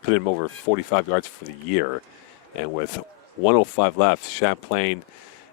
putting him over 45 yards for the year. And with 1:05 left, Champlain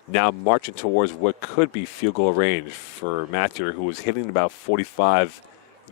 now marching towards what could be field goal range for Mathieu, who was hitting about 45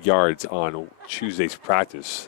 yards on Tuesday's practice.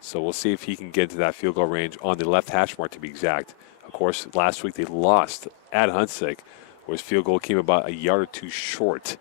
So we'll see if he can get into that field goal range on the left hash mark, to be exact. Of course, last week they lost at Huntsick, where his field goal came about a yard or two short.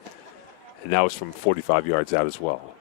And that was from 45 yards out as well.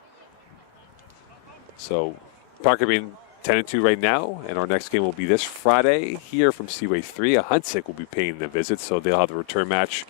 So Parker being 10-2 right now, and our next game will be this Friday here from Seaway 3. Huntsick will be paying the visit, so they'll have the return match,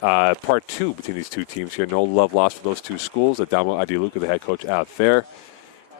part 2 between these two teams here. No love lost for those two schools. Adamo Adiluka, the head coach, out there,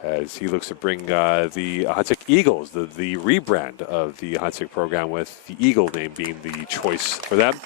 as he looks to bring the Huntsick Eagles, the rebrand of the Huntsick program, with the Eagle name being the choice for them.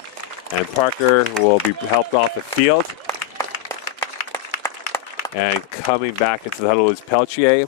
And Parker will be helped off the field. And coming back into the huddle is Pelche.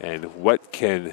And what can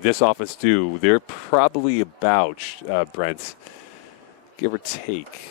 this offense do? They're probably about, Brent, give or take,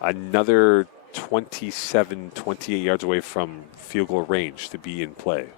another 27, 28 yards away from field goal range to be in play.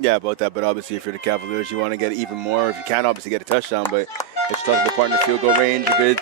Yeah, about that. But obviously, if you're the Cavaliers, you want to get even more. If you can, obviously get a touchdown. But it's tough to partner field goal range. A good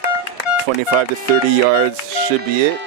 25 to 30 yards should be it.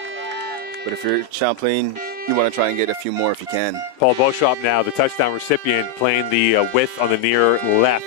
But if you're Champlain, you want to try and get a few more if you can. Paul Beauchamp now, the touchdown recipient, playing the width on the near left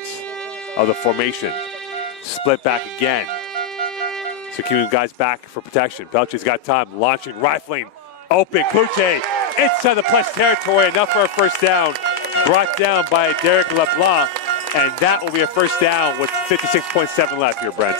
of the formation. Split back again. So keeping guys back for protection. Pelche's got time, launching, rifling, open. Kluche inside the plus territory, enough for a first down. Brought down by Derek LeBlanc, and that will be a first down with 56.7 left here, Brent.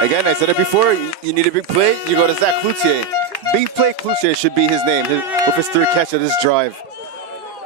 Again, I said it before, you need a big play, you go to Zach Kluche. Big play Kluche should be his name with his 3rd catch of this drive.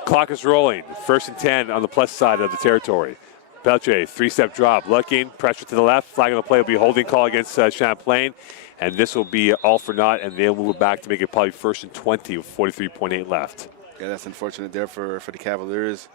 Clock is rolling. 1st and 10 on the plus side of the territory. Pelche, three-step drop, looking, pressure to the left, flag on the play will be a holding call against Champlain, and this will be all for naught, and they'll move back to make it probably 1st and 20 with 43.8 left. Yeah, that's unfortunate there for the Cavaliers.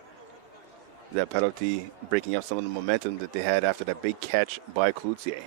That penalty breaking up some of the momentum that they had after that big catch by Cloutier.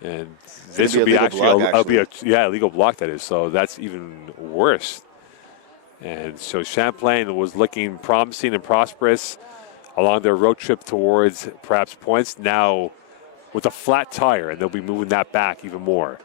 And this will be a legal block, that is, so that's even worse. And so Champlain was looking promising and prosperous along their road trip towards perhaps points. Now with a flat tire, and they'll be moving that back even more.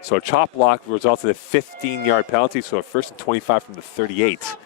So a chop block results in a 15-yard penalty, so a 1st and 25 from the 38.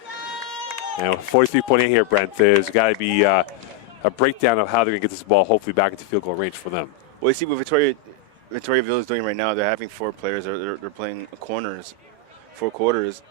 Now 43.8 here, Brent. There's got to be a breakdown of how they're going to get this ball hopefully back into field goal range for them. Well, you see what Victoriaville is doing right now. They're having 4 players. They're playing corners, 4 quarters.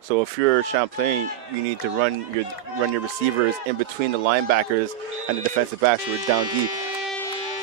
So if you're Champlain, you need to run your receivers in between the linebackers and the defensive backs who are down deep.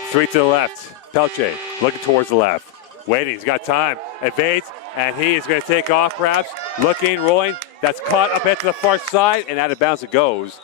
3 to the left. Pelche looking towards the left. Waiting. He's got time. Evades, and he is going to take off perhaps. Looking, rolling. That's caught up into the far side, and out of bounds it goes.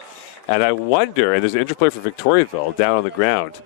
And I wonder, and there's an injured player for Victoriaville down on the ground,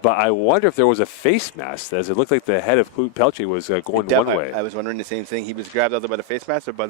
but I wonder if there was a face mask, as it looked like the head of Pelche was going one way. I was wondering the same thing. He was grabbed either by the face mask or by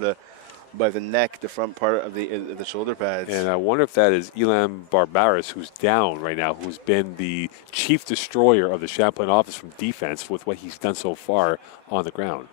the neck, the front part of the shoulder pads. And I wonder if that is Elam Barbaras, who's down right now, who's been the chief destroyer of the Champlain offense from defense with what he's done so far on the ground.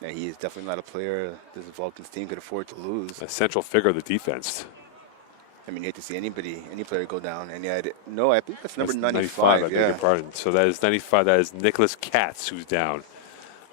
Yeah, he is definitely not a player this Vulcans team could afford to lose. A central figure of the defense. I mean, you hate to see any player go down. And I believe that's number 95. I beg your pardon. So that is 95. That is Nicholas Katz, who's down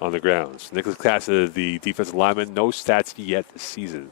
on the grounds. Nicholas Katz is the defensive lineman. No stats yet this season.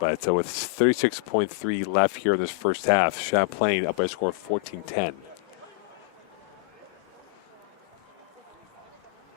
But with 36.3 left here in this first half, Champlain up by a score of 14-10.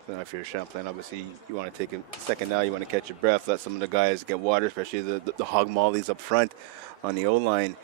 So if you're Champlain, obviously you want to take a second now. You want to catch your breath, let some of the guys get water, especially the hog mollies up front on the O-line,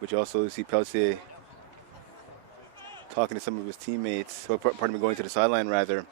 which also see Peltier talking to some of his teammates. Going to the sideline rather.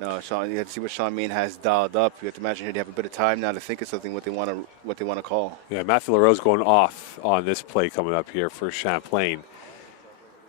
No, Sean, you have to see what Sean Main has dialed up. You have to imagine they have a bit of time now to think of something what they want to call. Yeah, Matthew LaRose going off on this play coming up here for Champlain.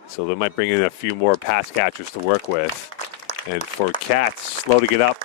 So they might bring in a few more pass catchers to work with. And for Katz, slow to get up.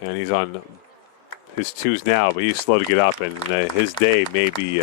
And he's on his 2s now, but he's slow to get up, and his day may be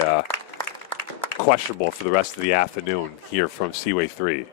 questionable for the rest of the afternoon here from Seaway 3.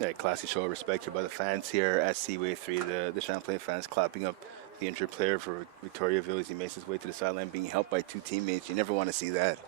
Yeah, classy show of respect here by the fans here at Seaway 3. The Champlain fans clapping up the injured player for Victoriaville as he makes his way to the sideline, being helped by 2 teammates. You never want to see that.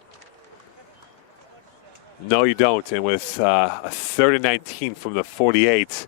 No, you don't. And with a 3rd and 19 from the 48,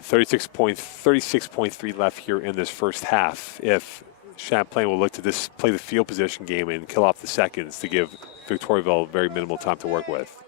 36.3 left here in this first half. If Champlain will look to play the field position game and kill off the seconds to give Victoriaville very minimal time to work with.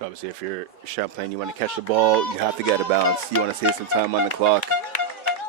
Obviously, if you're Champlain, you want to catch the ball, you have to get a bounce. You want to save some time on the clock.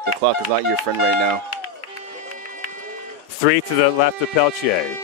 The clock is not your friend right now. 3 to the left of Peltier.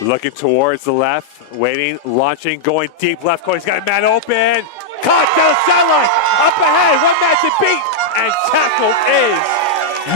Looking towards the left, waiting, launching, going deep left corner. He's got a man open. Caught down the sideline. Up ahead, 1 man to beat. And tackled is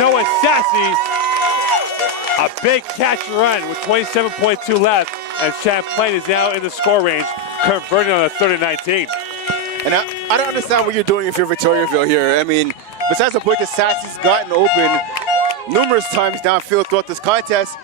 Noah Sassy. A big catch and run with 27.2 left. And Champlain is now in the score range, converting on a 3rd and 19. And I don't understand what you're doing if you're Victoriaville here. I mean, besides the point that Sassy's gotten open numerous times downfield throughout this contest,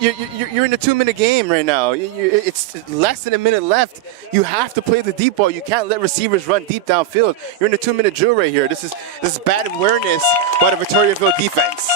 you're in a 2-minute game right now. It's less than a minute left. You have to play the deep ball. You can't let receivers run deep downfield. You're in a 2-minute drill right here. This is bad awareness by the Victoriaville defense.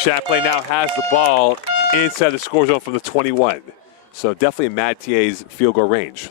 Champlain now has the ball inside the score zone from the 21. So definitely in Mattier's field goal range.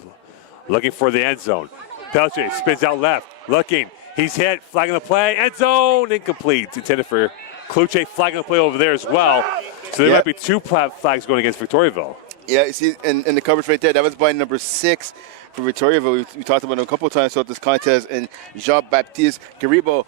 Looking for the end zone. Peltier spins out left. Looking. He's hit. Flagging the play. End zone. Incomplete. Intended for Cloutier, flagging the play over there as well. So there might be 2 flags going against Victoriaville. Yeah, you see, and the coverage right there, that was by number 6 for Victoriaville. We talked about it a couple of times throughout this contest. And Jean-Baptiste Garibo,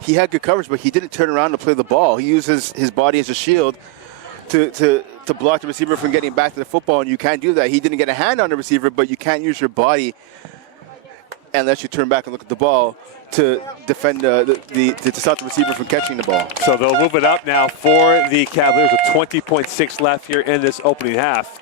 he had good coverage, but he didn't turn around to play the ball. He used his body as a shield to block the receiver from getting back to the football, and you can't do that. He didn't get a hand on the receiver, but you can't use your body and lets you turn back and look at the ball to defend to stop the receiver from catching the ball. So they'll move it up now for the Cavaliers with 20.6 left here in this opening half.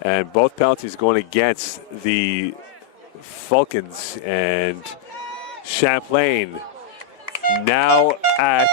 And both penalties going against the Falcons, and Champlain now at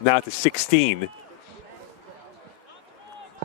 the 16.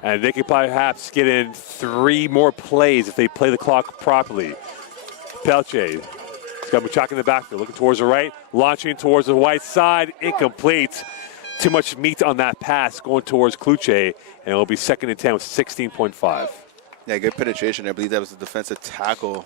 And they could perhaps get in 3 more plays if they play the clock properly. Pelche, he's got Machak in the backfield, looking towards the right, launching towards the right side, incomplete. Too much meat on that pass going towards Kluche, and it'll be 2nd and 10 with 16.5. Yeah, good penetration. I believe that was a defensive tackle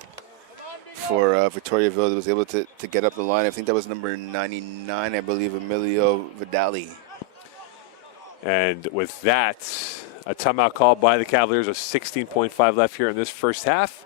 for Victoriaville that was able to get up the line. I think that was number 99, I believe, Emilio Vidali. And with that, a timeout call by the Cavaliers with 16.5 left here in this first half.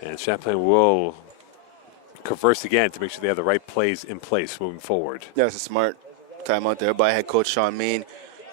And Champlain will converse again to make sure they have the right plays in place moving forward. Yeah, it's a smart timeout there by head coach Sean Main.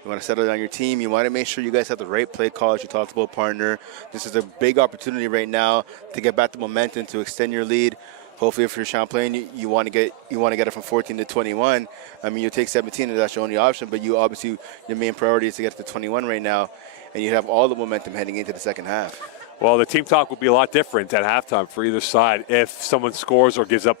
You want to settle down your team. You want to make sure you guys have the right play call, as you talked about, partner. This is a big opportunity right now to get back the momentum, to extend your lead. Hopefully, if you're Champlain, you want to get it from 14 to 21. I mean, you take 17, and that's your only option. But you obviously, your main priority is to get to 21 right now, and you have all the momentum heading into the second half. Well, the team talk will be a lot different at halftime for either side if someone scores or gives up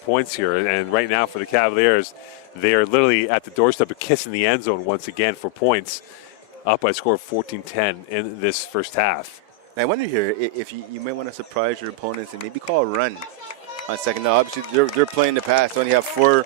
points here. And right now for the Cavaliers, they are literally at the doorstep of kissing the end zone once again for points, up by a score of 14-10 in this first half. Now, I wonder here if you may want to surprise your opponents and maybe call a run on second. Now, obviously, they're playing the pass. They only have four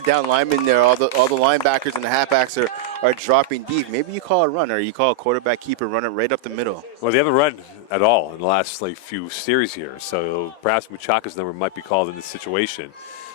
down linemen there. All the linebackers and the halfbacks are dropping deep. Maybe you call a run, or you call a quarterback keeper, run it right up the middle. Well, they haven't run at all in the last few series here, so perhaps Muchaka's number might be called in this situation.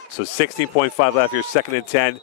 So 16.5 left here, 2nd and 10.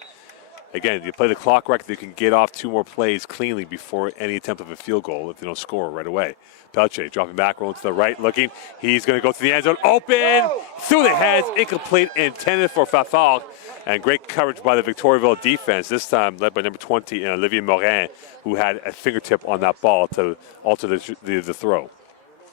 Again, you play the clock right, they can get off 2 more plays cleanly before any attempt of a field goal if they don't score right away. Pelche dropping back, rolling to the right, looking. He's going to go to the end zone, open, through the hands, incomplete, intended for Fafal. And great coverage by the Victoriaville defense, this time led by number 20, Olivier Morin, who had a fingertip on that ball to alter the throw.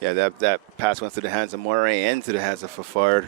Yeah, that pass went to the hands of Morin and to the hands of Fafard.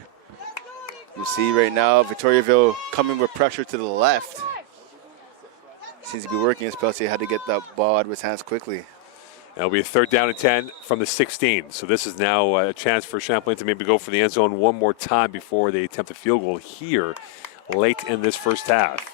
You see right now, Victoriaville coming with pressure to the left. Seems to be working, as Peltier had to get that ball out of his hands quickly. It'll be a 3rd down and 10 from the 16. So this is now a chance for Champlain to maybe go for the end zone one more time before they attempt a field goal here late in this first half.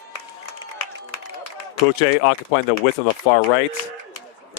Cloche occupying the width on the far right.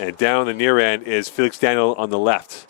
And down the near end is Felix Daniel on the left.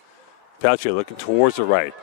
Peltier looking towards the right.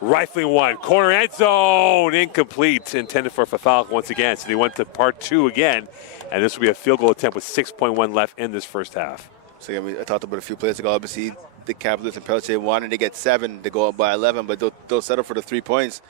Rifling one, corner end zone, incomplete, intended for Fafal once again. So they went to part 2 again, and this will be a field goal attempt with 6.1 left in this first half. So I talked about a few plays ago. Obviously, the Cavaliers and Peltier wanted to get 7 to go up by 11, but they'll settle for the 3 points.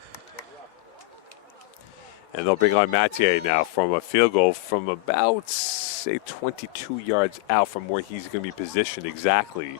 And they'll bring on Mathieu now from a field goal from about, say, 22 yards out from where he's going to be positioned exactly.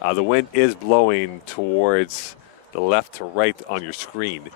The wind is blowing towards the left to right on your screen.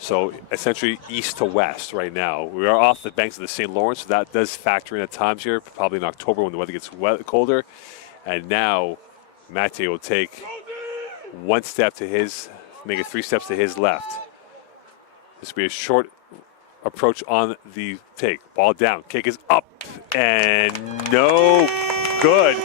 So essentially east to west right now. We are off the banks of the St. Lawrence, so that does factor in at times here, probably in October when the weather gets colder. And now Mathieu will take 1 step to his, make it 3 steps to his left. This will be a short approach on the take. Ball down, kick is up, and no good.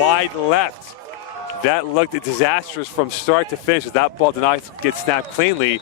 Wide left. That looked disastrous from start to finish. That ball did not get snapped cleanly.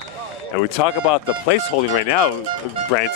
And we talk about the place holding right now, Brent,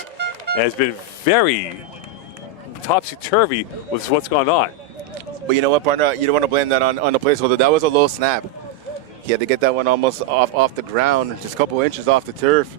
has been very topsy-turvy with what's going on. But you know what, partner? You don't want to blame that on the placeholder. That was a low snap. He had to get that one almost off the ground, just a couple inches off the turf.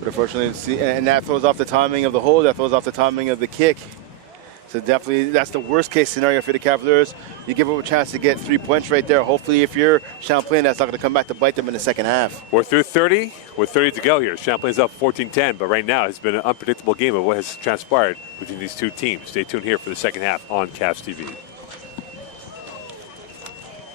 But unfortunately, and that throws off the timing of the hold, that throws off the timing of the kick. So definitely, that's the worst-case scenario for the Cavaliers. You give them a chance to get 3 points right there. Hopefully, if you're Champlain, that's not going to come back to bite them in the second half. We're through 30. With 30 to go here. Champlain's up 14-10, but right now it's been an unpredictable game of what has transpired between these two teams. Stay tuned here for the second half on Cavs TV.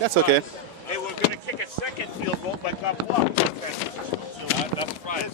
That's okay. Hey, we're going to kick a second field goal by Cavaliers. That's right.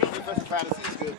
Defensive fantasy is good.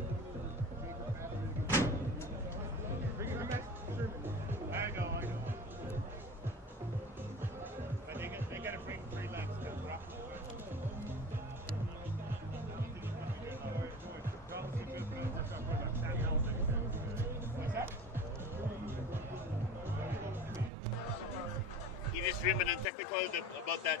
just dreaming in technical about that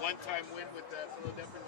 one-time win with the Philadelphia.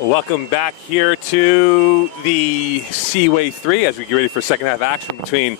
Welcome back here to the Seaway 3 as we get ready for second half action between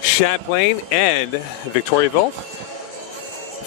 Champlain and Victoriaville.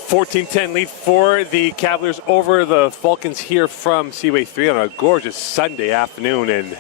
14-10 lead for the Cavaliers over the Falcons here from Seaway 3 on a gorgeous Sunday afternoon in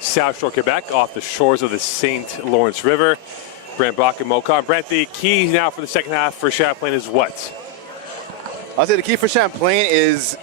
South Shore, Quebec, off the shores of the St. Lawrence River. Brent Brock and Mocon. Brent, the key now for the second half for Champlain is what? I'll say the key for Champlain is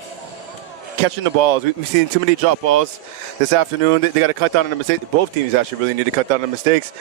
catching the balls. We've seen too many drop balls this afternoon. They got to cut down on the mistakes. Both teams actually really need to cut down on the mistakes.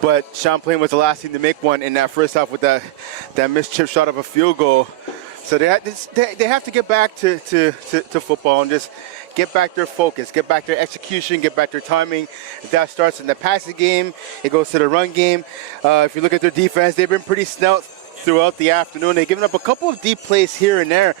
But Champlain was the last team to make one in that first half with that missed chip shot of a field goal. So they have to get back to football and just get back their focus, get back their execution, get back their timing. If that starts in the passing game, it goes to the run game. If you look at their defense, they've been pretty stout throughout the afternoon. They've given up a couple of deep plays here and there.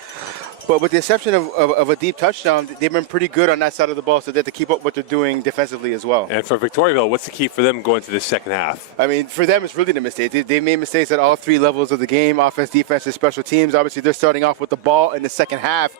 But with the exception of a deep touchdown, they've been pretty good on that side of the ball, so they have to keep up what they're doing defensively as well. And for Victoriaville, what's the key for them going to the second half? I mean, for them, it's really the mistakes. They've made mistakes at all three levels of the game, offense, defense, and special teams. Obviously, they're starting off with the ball in the second half.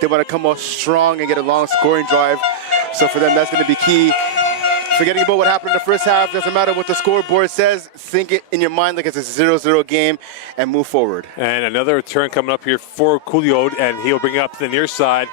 They want to come out strong and get a long scoring drive. So for them, that's going to be key. Forgetting about what happened in the first half, doesn't matter what the scoreboard says. Think it in your mind like it's a 0-0 game and move forward. And another return coming up here for Couliot, and he'll bring it up to the near side,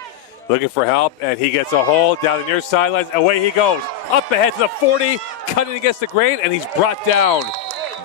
looking for help, and he gets a hold down the near sidelines. Away he goes, up ahead to the 40, cutting against the grain, and he's brought down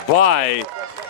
by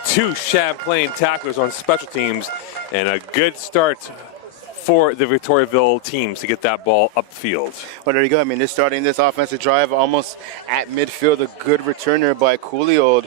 two Champlain tacklers on special teams, and a good start for the Victoriaville teams to get that ball upfield. Well, there you go. I mean, they're starting this offensive drive almost at midfield. A good returner by Couliot.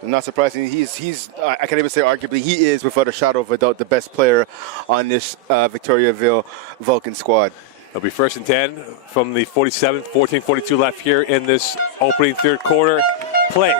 Not surprising. I can't even say arguably, he is without a shadow of a doubt the best player on this Victoriaville Vulcan squad. It'll be 1st and 10 from the 47, 14:42 left here in this opening third quarter. Play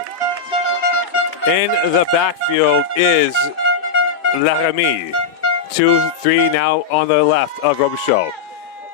in the backfield is Laramie. 2-3 now on the left of Robichaud.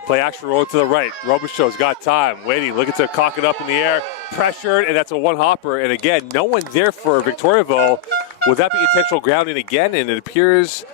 Play action roll to the right. Robichaud's got time, waiting, looking to cock it up in the air. Pressured, and that's a one-hopper. And again, no one there for Victoriaville. Would that be intentional grounding again? And it appears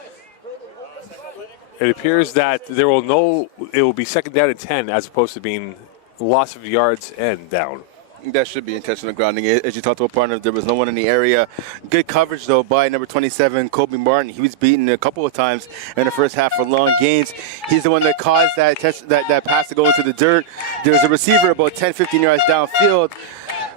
that it will be second down and 10 as opposed to being loss of yards and down. That should be intentional grounding. As you talked to a partner, there was no one in the area. Good coverage, though, by number 27, Kobe Martin. He was beaten a couple of times in the first half for long gains. He's the one that caused that pass to go into the dirt. There was a receiver about 10, 15 yards downfield.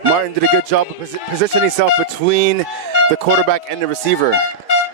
Martin did a good job of positioning himself between the quarterback and the receiver.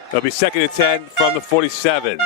It'll be second and 10 from the 47.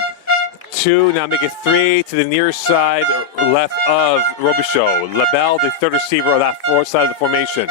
2, now make it 3 to the near side left of Robichaud. LaBelle, the third receiver of that side of the formation.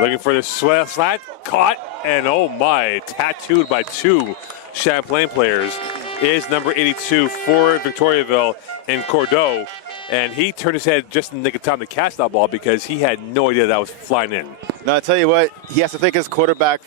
Looking for the slant, caught, and oh my, tattooed by two Champlain players is number 82 for Victoriaville in Cordeaux. And he turned his head just in the nick of time to catch that ball because he had no idea that was flying in. Now, I'll tell you what, he has to thank his quarterback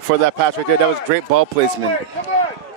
for that pass right there. That was great ball placement.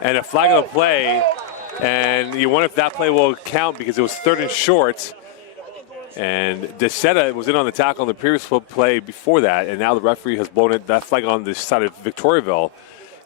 And a flag on the play, and you wonder if that play will count because it was 3rd and short. And DeSeta was in on the tackle on the previous play before that, and now the referee has blown that flag on the side of Victoriaville,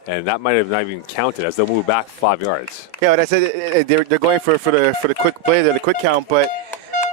and that might have not even counted as they'll move back 5 yards. Yeah, but I said they're going for the quick play there, the quick count, but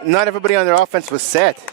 not everybody on their offense was set.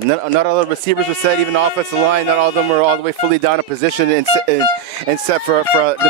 Not all the receivers were set, even the offensive line. Not all of them were all the way fully down in position and set for the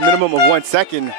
minimum of 1 second.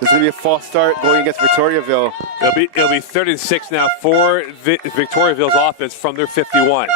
There's going to be a false start going against Victoriaville. It'll be 3rd and 6 now for Victoriaville's offense from their 51.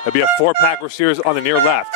It'll be a 4-pack receivers on the near left.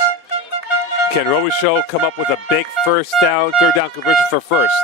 Can Robichaud come up with a big third down conversion for first?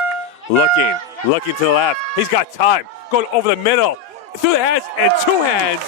Looking to the left. He's got time. Going over the middle, through the hands and 2 hands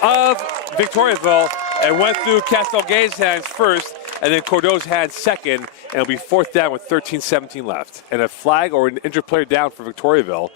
of Victoriaville, and went through Castelgain's hands first, and then Cordeaux's hands second, and it'll be 4th down with 13-17 left. And a flag or an injured player down for Victoriaville.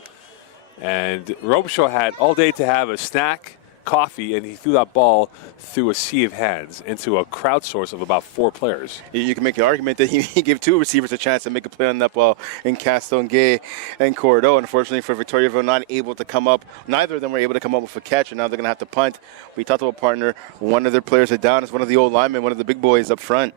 And Robichaud had all day to have a snack, coffee, and he threw that ball through a sea of hands into a crowd source of about 4 players. You can make the argument that he gave 2 receivers a chance to make a play on that ball in Castonguay and Cordeaux. Unfortunately for Victoriaville, not able to come up. Neither of them were able to come up with a catch, and now they're going to have to punt. We talked about partner. One of their players are down. It's one of the old linemen, one of the big boys up front.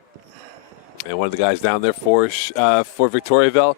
And one of the guys down there for Victoriaville.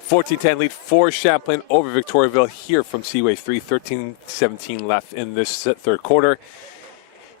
14-10 lead for Champlain over Victoriaville here from Seaway 3. 13-17 left in this third quarter.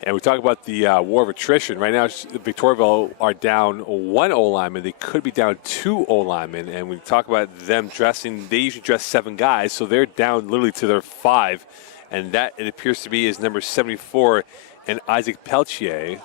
And we talk about the war of attrition. Right now, Victoriaville are down 1 O-lineman. They could be down 2 O-linemen. And we talk about them dressing. They usually dress 7 guys, so they're down literally to their 5. And that, it appears to be, is number 74, and Isaac Peltier.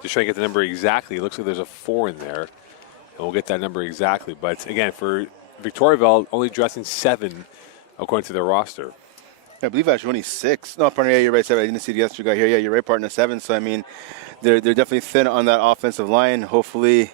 Just trying to get the number exactly. It looks like there's a 4 in there. And we'll get that number exactly. But, again, for Victoriaville, only dressing 7 according to their roster. I believe actually only 6. No, partner, yeah, you're right, 7. I didn't see the extra guy here. Yeah, you're right, partner, 7. So, I mean, they're definitely thin on that offensive line. Hopefully,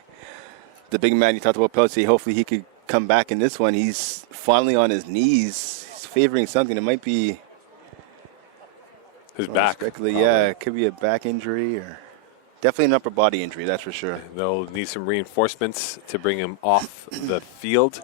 the big man you talked about, Peltier, hopefully he could come back in this one. He's finally on his knees. He's favoring something. It might be his back. Yeah, it could be a back injury or definitely an upper body injury, that's for sure. They'll need some reinforcements to bring him off the field.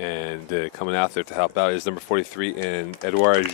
And coming out there to help out is number 43 in Edouard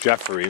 Jeffrey.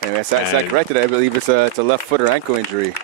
And that's corrected. I believe it's a left foot or ankle injury.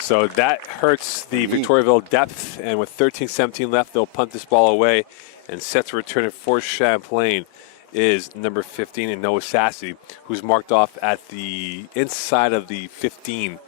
So that hurts the Victoriaville depth. And with 13-17 left, they'll punt this ball away. And set to return it for Champlain is number 15 in Noah Sassy, who's marked off at the inside of the 15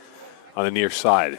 on the near side.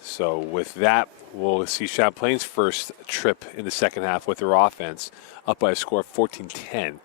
So with that, we'll see Champlain's first trip in the second half with their offense, up by a score of 14-10.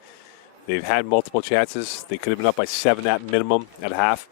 They've had multiple chances. They could have been up by 7 at minimum at half,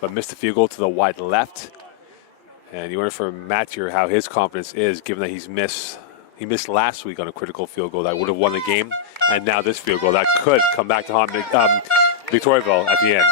but missed a field goal to the wide left. And you wonder for Mathieu how his confidence is, given that he missed last week on a critical field goal that would have won the game, and now this field goal that could come back to haunt Victoriaville at the end.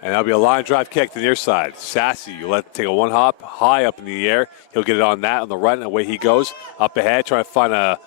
And that'll be a line drive kick to the near side. Sassy, you let take a one hop high up in the air. He'll get it on that on the run, and away he goes. Up ahead, trying to find a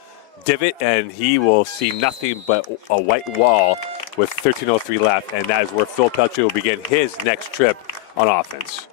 divot, and he will see nothing but a white wall with 13:03 left, and that is where Phil Peltier will begin his next trip on offense.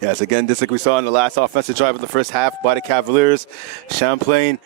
Yes, again, just like we saw in the last offensive drive of the first half by the Cavaliers. Champlain,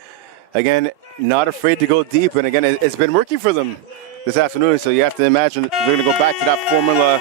again, not afraid to go deep, and again, it's been working for them this afternoon, so you have to imagine they're going to go back to that formula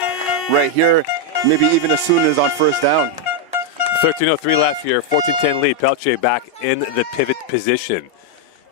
right here, maybe even as soon as on first down. 13:03 left here, 14-10 lead. Peltier back in the pivot position.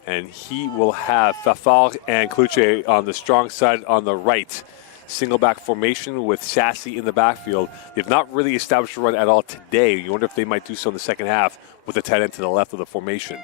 And he will have Fafard and Cloutier on the strong side on the right. Single back formation with Sassy in the backfield. They've not really established a run at all today. You wonder if they might do so in the second half with the tight end to the left of the formation.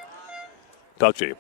Peltier,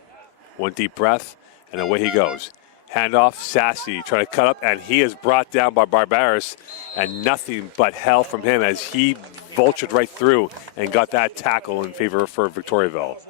one deep breath, and away he goes. Handoff, Sassy trying to cut up, and he is brought down by Barbaros, and nothing but hell from him as he vultured right through and got that tackle in favor for Victoriaville.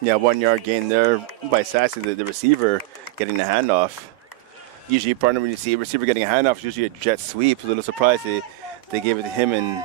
Yeah, 1 yard gain there by Sassy, the receiver getting the handoff. Usually, partner, when you see a receiver getting a handoff, it's usually a jet sweep. A little surprised they gave it to him and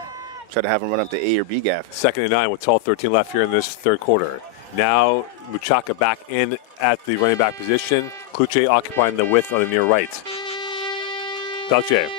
tried to have him run up the A or B gap. 2nd and 9 with 12:13 left here in this third quarter. Now Muchaka back in at the running back position. Cloutier occupying the width on the near right. Peltier,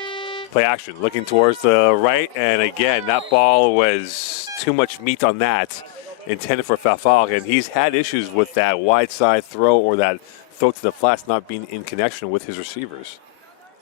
play action, looking towards the right, and again, that ball was too much meat on that, intended for Fafard, and he's had issues with that wide side throw or that throw to the flats not being in connection with his receivers.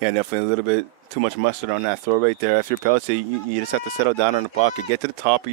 Yeah, definitely a little bit too much mustard on that throw right there. If you're Peltier, you just have to settle down on the pocket, get to the top of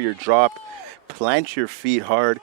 your drop, plant your feet hard,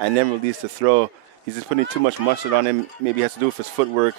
and then release the throw. He's just putting too much mustard on him. Maybe he has to do with his footwork,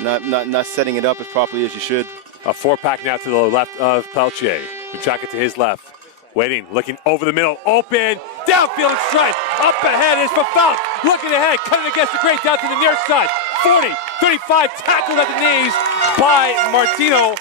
not setting it up as properly as you should. A 4-pack now to the left of Peltier. Muchaka to his left. Waiting, looking over the middle, open, downfield and strike. Up ahead is Fafard, looking ahead, cutting against the great down to the near side. 40, 35, tackled at the knees by Martino.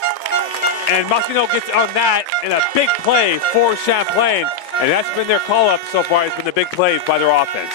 And Martino gets on that, and a big play for Champlain. And that's been their call-up so far, has been the big play by their offense.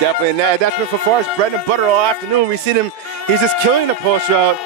Definitely, and that's been Fafard's bread and butter all afternoon. We see him, he's just killing the post route,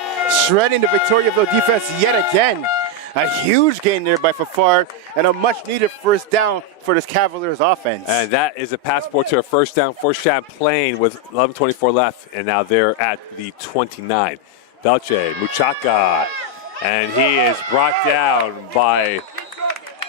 shredding the Victoriaville defense yet again. A huge gain there by Fafard, and a much-needed first down for this Cavaliers offense. And that is a passport to a first down for Champlain with 11:24 left, and now they're at the 29. Peltier, Muchaka, and he is brought down by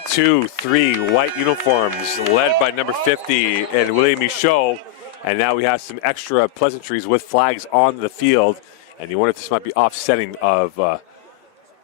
2-3 white uniforms, led by number 50 and William Michaud. And now we have some extra pleasantries with flags on the field, and you wonder if this might be offsetting of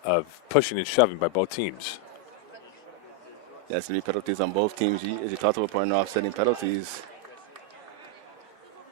of pushing and shoving by both teams. Yeah, it's going to be penalties on both teams. As you talked about, partner offsetting penalties.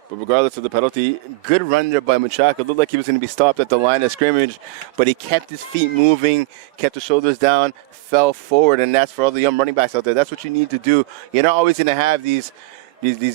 But regardless of the penalty, good run there by Machaka. It looked like he was going to be stopped at the line of scrimmage, but he kept his feet moving, kept his shoulders down, fell forward, and that's for all the young running backs out there. That's what you need to do. You're not always going to have these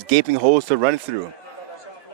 gaping holes to run through.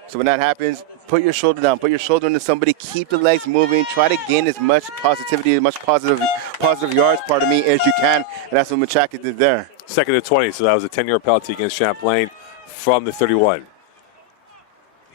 So when that happens, put your shoulder down, put your shoulder into somebody, keep the legs moving, try to gain as much positivity, as much positive yards, as you can, and that's what Machaka did there. 2nd and 20, so that was a 10-yard penalty against Champlain from the 31.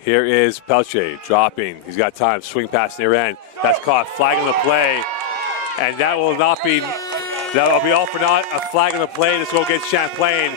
Here is Pelche dropping. He's got time. Swing pass near end. That's caught. Flag on the play. And that will be all for naught. A flag on the play. This will go against Champlain.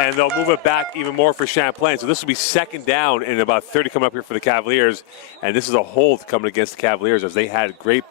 And they'll move it back even more for Champlain. So this will be 2nd down and about 30 coming up here for the Cavaliers. And this is a hold coming against the Cavaliers as they had great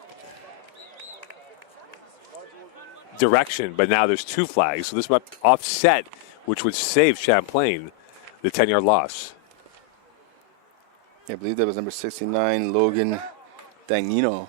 direction. But now there's 2 flags. So this might offset, which would save Champlain the 10-yard loss. Yeah, I believe that was number 69, Logan Dagnino.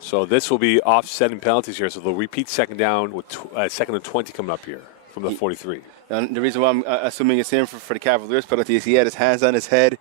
So this will be offsetting penalties here. So they'll repeat 2nd down with 2nd and 20 coming up here from the 43. And the reason why I'm assuming it's him for the Cavaliers penalty is he had his hands on his head,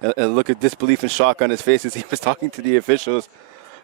a look of disbelief and shock on his face as he was talking to the officials.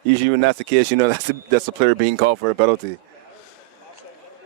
Usually when that's the case, you know that's the player being called for a penalty.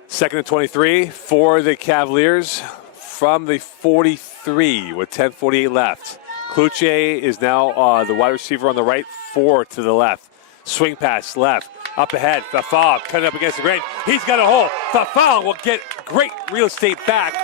2nd and 23 for the Cavaliers from the 43 with 10:48 left. Kluche is now the wide receiver on the right, 4 to the left. Swing pass left, up ahead. Fafal cutting up against the grain. He's got a hole. Fafal will get great real estate back,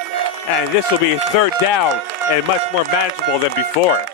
and this will be 3rd down and much more manageable than before.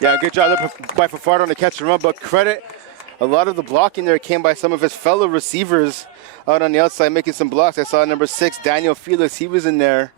Yeah, good job by Fafard on the catch and run, but credit, a lot of the blocking there came by some of his fellow receivers out on the outside making some blocks. I saw number 6, Daniel Felix, he was in there.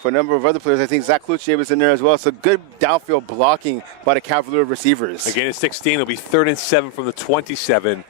For a number of other players, I think Zach Kluche was in there as well. So good downfield blocking by the Cavalier receivers. Again, at 16, it'll be 3rd and 7 from the 27.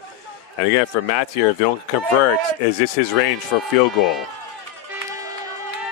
And again, for Matt here, if they don't convert, is this his range for a field goal?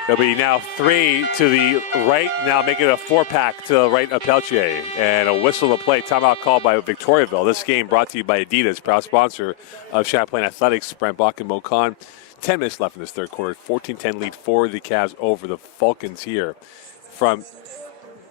There'll be now 3 to the right, now making it a 4-pack to the right of Pelche. And a whistle to play, timeout called by Victoriaville. This game brought to you by Adidas, proud sponsor of Champlain Athletics. Brent Bach and Mo Khan. 10 minutes left in this 3rd quarter. 14-10 lead for the Cavs over the Falcons here from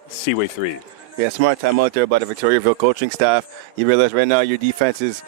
Seaway 3. Yeah, smart time out there by the Victoriaville coaching staff. You realize right now your defense is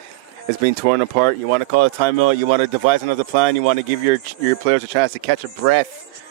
being torn apart. You want to call a timeout. You want to devise another plan. You want to give your players a chance to catch a breath.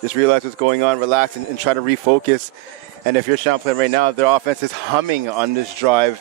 Just realize what's going on, relax, and try to refocus. And if you're Champlain right now, their offense is humming on this drive.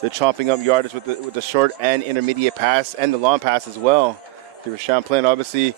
They're chomping up yardage with the short and intermediate pass and the long pass as well. They were Champlain, obviously,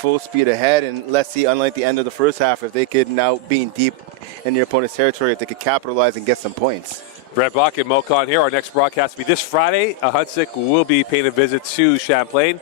full speed ahead. And let's see, unlike the end of the first half, if they could now, being deep in their opponent's territory, if they could capitalize and get some points. Brett Bach and Mo Khan here. Our next broadcast will be this Friday. Huntsick will be paying a visit to Champlain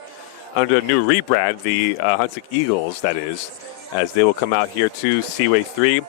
under a new rebrand, the Huntsick Eagles, that is, as they will come out here to Seaway 3 for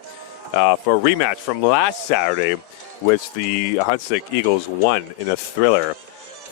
a rematch from last Saturday, which the Huntsick Eagles won in a thriller,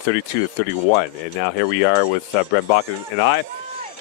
32-31. And now here we are with Brent Bach and I.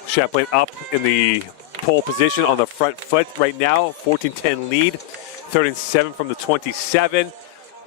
Champlain up in the pole position on the front foot right now, 14-10 lead, 3rd and 7 from the 27.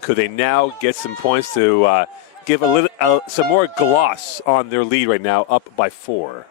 Could they now get some points to give a little some more gloss on their lead right now, up by 4?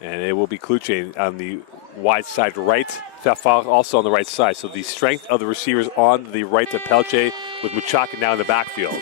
And it will be Kluche on the wide side right. Fafal also on the right side. So the strength of the receivers on the right to Pelche with Muchaka now in the backfield.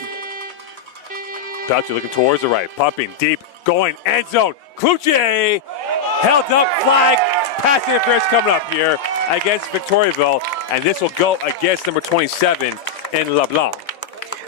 Pelche looking towards the right, pumping deep, going end zone. Kluche held up, flag, pass interference coming up here against Victoriaville, and this will go against number 27 in LeBlanc.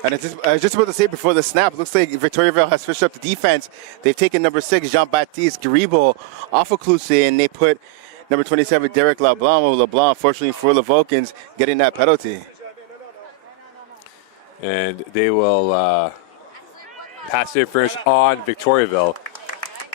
And I was just about to say before the snap, it looks like Victoriaville has switched up the defense. They've taken number 6, Jean-Baptiste Garibo, off of Kluche, and they put number 27, Derek LeBlanc. LeBlanc, fortunately for the Vulcans, getting that penalty. And they will pass interference on Victoriaville.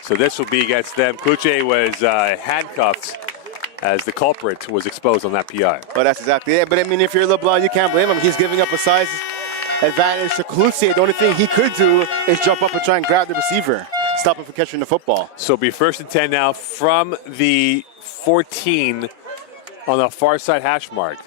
So this will be against them. Kluche was handcuffed as the culprit was exposed on that PI. Well, that's exactly it. But, I mean, if you're LeBlanc, you can't blame him. He's giving up a size advantage to Kluche. The only thing he could do is jump up and try and grab the receiver, stop him from catching the football. So it'll be 1st and 10 now from the 14 on the far side hash mark.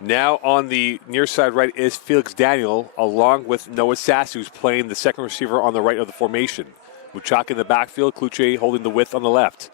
Now on the near side right is Felix Daniel, along with Noah Sass, who's playing the second receiver on the right of the formation. Muchaka in the backfield, Kluche holding the width on the left.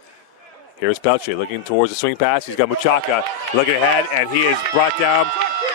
Here's Pelche looking towards the swing pass. He's got Muchaka looking ahead, and he is brought down.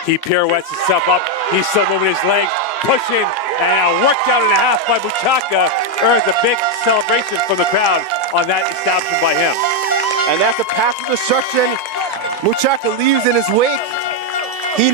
He pirouettes himself up. He's still moving his legs, pushing, and a work down and a half by Muchaka earns a big celebration from the crowd on that establishment by him. And that's a path of destruction. Muchaka leaves in his wake. He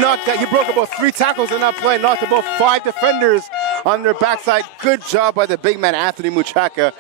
broke about 3 tackles in that play, knocked about 5 defenders on their backside. Good job by the big man, Anthony Muchaka,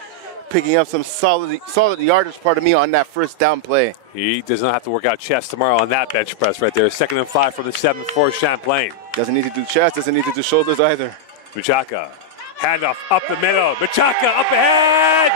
picking up some solid yardage, on that first down play. He does not have to work out chest tomorrow on that bench press right there. 2nd and 5 from the 7 for Champlain. Doesn't need to do chest, doesn't need to do shoulders either. Muchaka, handoff up the middle. Muchaka up ahead.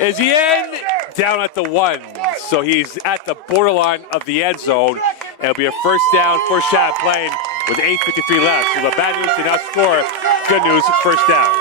Is he in? Down at the 1. So he's at the borderline of the end zone. It'll be a first down for Champlain with 8:53 left. So the bad news did not score. Good news, first down.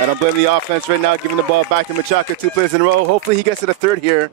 I don't blame the offense right now, giving the ball back to Muchaka 2 plays in a row. Hopefully he gets to the 3rd here.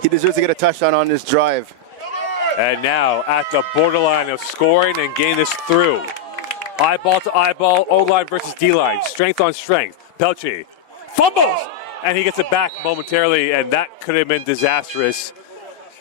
He deserves to get a touchdown on this drive. And now at the borderline of scoring and getting this through. Eyeball to eyeball, O-line versus D-line. Strength on strength. Pelche fumbles, and he gets it back momentarily, and that could have been disastrous.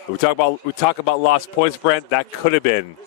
We talk about lost points, Brent. That could have been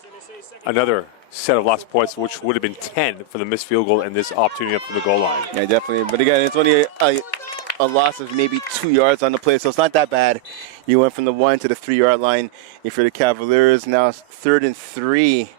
another set of lost points, which would have been 10 for the missed field goal and this opportunity up from the goal line. Yeah, definitely. But again, it's only a loss of maybe 2 yards on the play, so it's not that bad. You went from the 1 to the 3-yard line. If you're the Cavaliers, now it's 3rd and 3.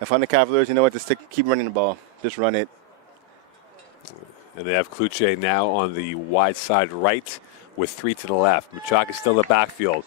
If I'm the Cavaliers, you know what? Just keep running the ball. Just run it. And they have Kluche now on the wide side right with 3 to the left. Muchaka still in the backfield.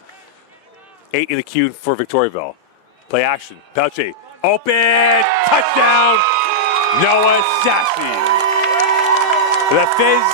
8 in the queue for Victoriaville. Play action. Pelche. Open. Touchdown. Noah Sassy. The fizz,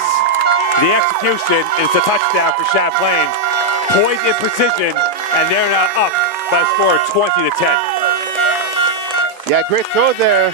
the execution, is a touchdown for Champlain. Poise and precision, and they're now up by a score of 20-10. Yeah, great throw there.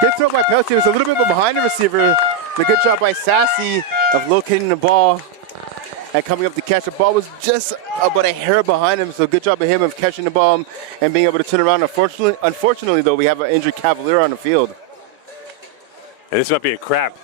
Good throw by Pelche. It was a little bit behind the receiver. A good job by Sassy of locating the ball and coming up to catch. The ball was just about a hair behind him, so good job of him of catching the ball and being able to turn around. Unfortunately, though, we have an injured Cavalier on the field. And this might be a cramp.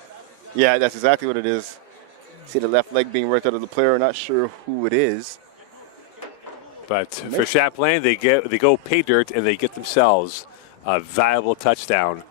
Yeah, that's exactly what it is. See the left leg being worked out of the player. Not sure who it is. But for Champlain, they go pay dirt and they get themselves a valuable touchdown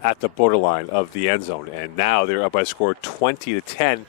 at the borderline of the end zone. And now they're up by a score 20-10.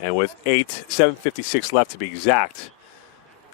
And with 7:56 left to be exact,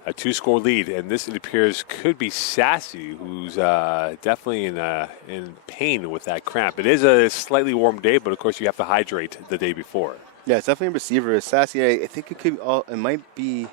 a 2-score lead. And this, it appears, could be Sassy, who's definitely in pain with that cramp. It is a slightly warm day, but of course you have to hydrate the day before. Yeah, it's definitely a receiver. Sassy, I think it could it might be,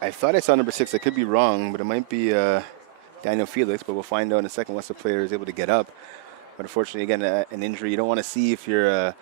I thought I saw number 6. I could be wrong, but it might be Daniel Felix, but we'll find out in a second once the player is able to get up. But unfortunately, again, an injury you don't want to see if you're a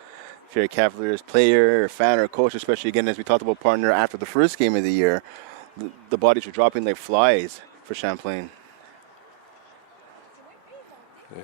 Cavaliers player or fan or coach, especially, again, as we talked about, partner, after the first game of the year, the bodies were dropping like flies for Champlain.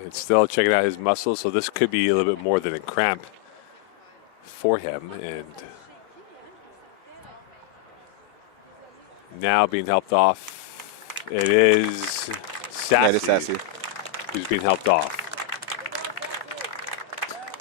It's still checking out his muscles, so this could be a little bit more than a cramp for him. And now being helped off, it is Sassy, Yeah, it is Sassy who's being helped off.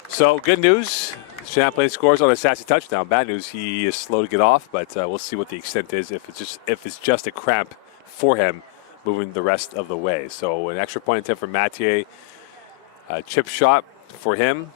So good news, Champlain scores on a Sassy touchdown. Bad news, he is slow to get off, but we'll see what the extent is. If it's just a cramp for him, moving the rest of the way. So an extra point attempt for Mathieu. Chip shot for him,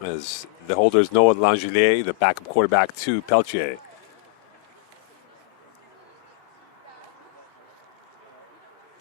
as the holder is Noah Langelier, the backup quarterback to Pelche.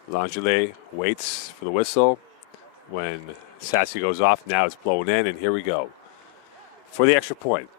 Langelier waits for the whistle. When Sassy goes off, now it's blown in, and here we go. For the extra point.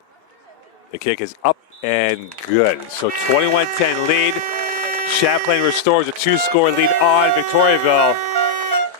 The kick is up and good. So 21-10 lead. Champlain restores a 2-score lead on Victoriaville.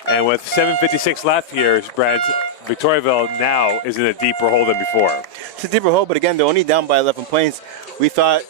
And with 7:56 left here, Brent, Victoriaville now is in a deeper hole than before. It's a deeper hole, but again, they're only down by 11 points. We thought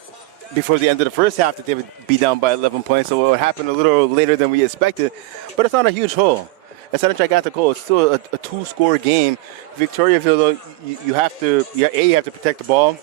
before the end of the first half that they would be down by 11 points, so it would happen a little later than we expected. But it's not a huge hole. It's not a gigantic hole. It's still a 2-score game. Victoriaville, though, you have to protect the ball.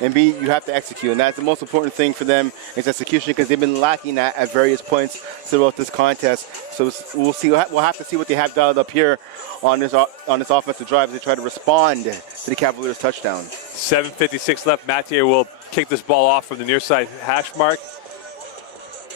and B, you have to execute. And that's the most important thing for them is execution because they've been lacking that at various points throughout this contest. So we'll see. We'll have to see what they have dialed up here on this offensive drive as they try to respond to the Cavaliers' touchdown. 7:56 left. Mathieu will kick this ball off from the near side hash mark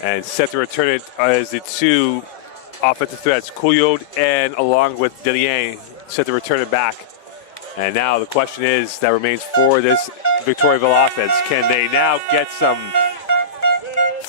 and set to return it as the two offensive threats, Couillard and along with Delien, set to return it back. And now the question is that remains for this Victoriaville offense. Can they now get some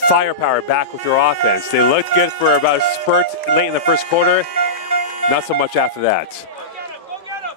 firepower back with their offense? They looked good for about a spurt late in the first quarter. Not so much after that.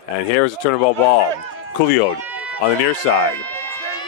And here's a turnable ball. Couillard on the near side.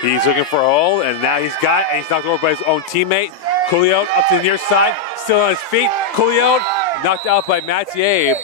He's looking for a hole, and now he's got it, and he's knocked over by his own teammate. Couillard up to the near side, still on his feet. Couillard knocked out by Mathieu,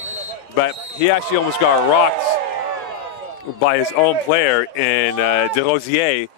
but he actually almost got rocked by his own player in Desrosiers,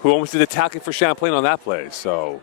who almost did the tackling for Champlain on that play. So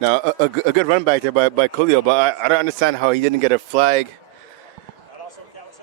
now a good run back there by Couillard, but I don't understand how he didn't get a flag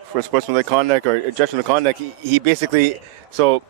for sportsmanlike conduct or judgmental conduct. He basically, so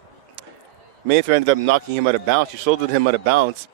Mayfair ended up knocking him out of bounds. He shouldered him out of bounds.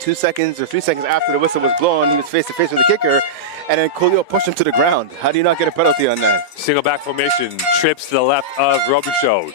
2 seconds or 3 seconds after the whistle was blown, he was face to face with the kicker, and then Couillard pushed him to the ground. How do you not get a penalty on that? Single back formation, trips to the left of Robichaud.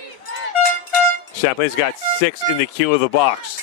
Champlain's got 6 in the queue of the box.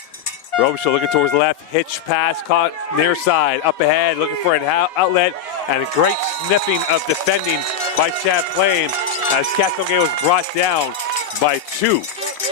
Robichaud looking towards the left, hitch pass, caught near side, up ahead, looking for an outlet, and a great sniffing of defending by Champlain as Castonguay was brought down by 2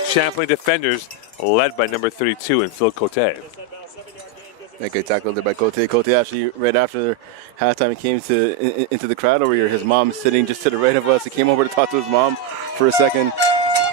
Champlain defenders, led by number 32 in Phil Cote. That good tackle there by Cote. Cote actually, right after halftime, he came into the crowd over here. His mom sitting just to the right of us. He came over to talk to his mom for a second.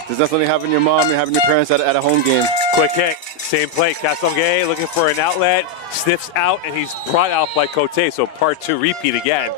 There's nothing like having your mom and having your parents at a home game. Quick hit, same play. Castonguay looking for an outlet, sniffs out, and he's brought out by Cote. So part 2 repeat again.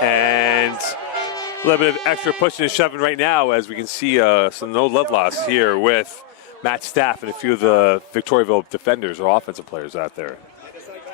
And a little bit of extra pushing and shoving right now as we can see some no love loss here with Matt Staff and a few of the Victoriaville defenders or offensive players out there.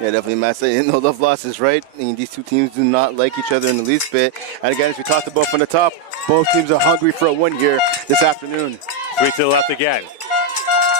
Yeah, definitely, Matt. No love loss is right. I mean, these two teams do not like each other in the least bit. And again, as we talked about from the top, both teams are hungry for a win here this afternoon. 3 to the left again.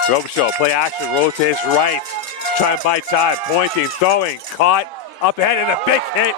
Robichaud, play action, rolls to his right. Try and buy time, pointing, throwing, caught, up ahead, and a big hit.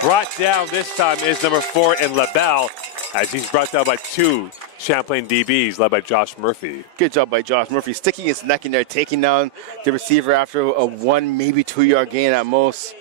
Brought down this time is number 4 in LaBelle, as he's brought down by 2 Champlain DBs, led by Josh Murphy. Good job by Josh Murphy, sticking his neck in there, taking down the receiver after a 1, maybe 2 yard gain at most.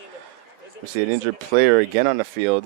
We see an injured player again on the field.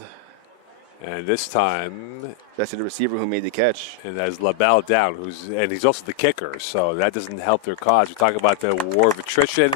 And this time, that's the receiver who made the catch. And that's LaBelle down, and he's also the kicker, so that doesn't help their cause. We talk about the war of attrition.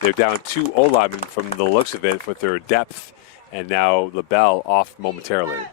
They're down 2 O-linemen from the looks of it with their depth, and now LaBelle off momentarily.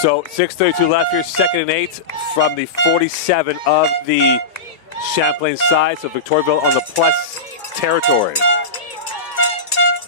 So 6:32 left here, 2nd and 8 from the 47 of the Champlain side. So Victoriaville on the plus territory.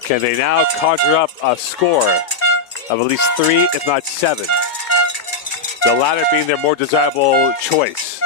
Can they now conjure up a score of at least 3, if not 7? The latter being their more desirable choice.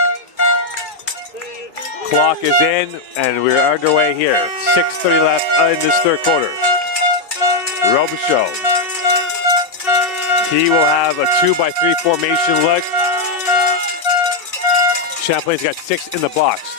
Clock is in, and we're underway here. 6:30 left in this third quarter. Robichaud. He will have a 2-by-3 formation look. Champlain's got 6 in the box.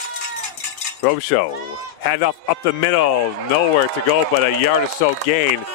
Robichaud, handoff up the middle, nowhere to go but a yard or so gain.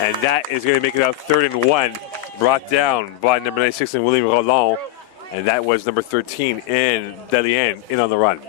And that is going to make it out 3rd and 1. Brought down by number 96 in William Roland. And that was number 13 in Delien in on the run.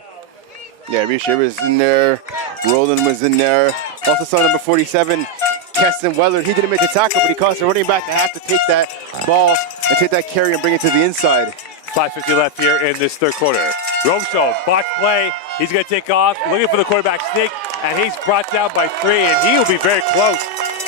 Yeah, Richer was in there. Roland was in there. Also saw number 47, Keston Weller. He didn't make the tackle, but he caused the running back to have to take that ball and take that carry and bring it to the inside. 5:50 left here in this third quarter. Robichaud, box play. He's going to take off, looking for the quarterback sneak, and he's brought down by 3, and he will be very close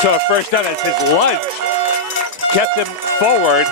to a first down as his lunge kept him forward.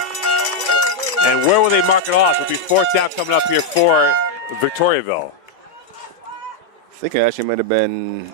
And where will they mark it off? It'll be 4th down coming up here for Victoriaville. I think it actually might have been,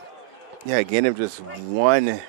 a gain of just 1.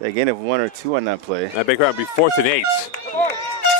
A gain of 1 or 2 on that play. That big round will be 4th and 8.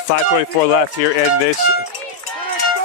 5:24 left here in this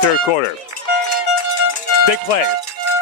third quarter. Big play.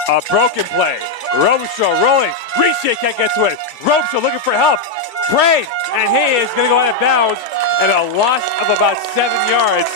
A broken play. Robichaud rolling. Richer can't get to it. Robichaud looking for help. Prayed. And he is going to go out of bounds. And a loss of about 7 yards.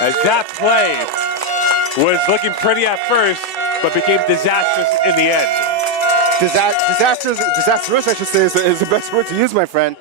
as that play was looking pretty at first, but became disastrous in the end. Disastrous, I should say, is the best word to use, my friend.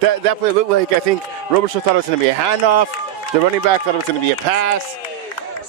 That play looked like, I think, Robichaud thought it was going to be a handoff. The running back thought it was going to be a pass.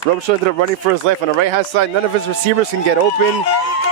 Robichaud ended up running for his life on the right-hand side. None of his receivers can get open.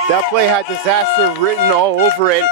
That play had disaster written all over it.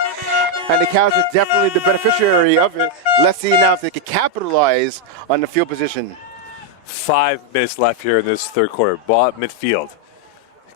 And the Cavs are definitely the beneficiary of it. Let's see now if they can capitalize on the field position. 5 minutes left here in this third quarter. Ball at midfield.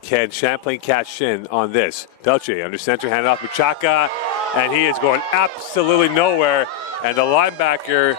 Can Champlain cash in on this? Pelche under center, hand off Muchaka, and he is going absolutely nowhere. And the linebacker,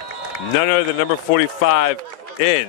none other than number 45 in,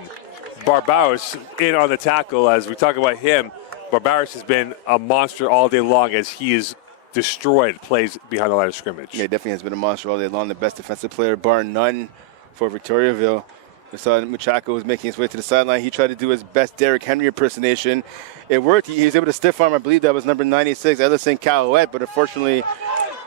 Barbaros, in on the tackle. As we talk about him, Barbaros has been a monster all day long as he is destroyed plays behind the line of scrimmage. Yeah, definitely has been a monster all day long. The best defensive player, bar none, for Victoriaville. We saw Muchaka was making his way to the sideline. He tried to do his best Derrick Henry impersonation. It worked. He was able to stiff arm, I believe that was number 96, Ellison Calouette, but unfortunately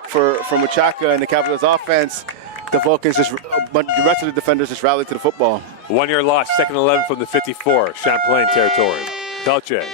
for Muchaka and the Cavaliers offense, the Vulcans the rest of the defenders just rallied to the football. 1 year loss, 2nd and 11 from the 54, Champlain territory. Pelche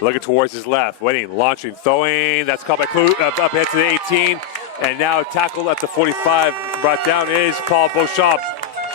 looking towards his left, waiting, launching, throwing. That's caught by Clute, up ahead to the 18. And now tackled at the 45. Brought down is Paul Beauchamp.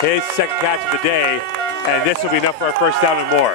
His second catch of the day. And this will be enough for a first down and more.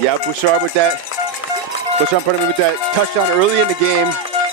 Yeah, Beauchamp with that touchdown early in the game,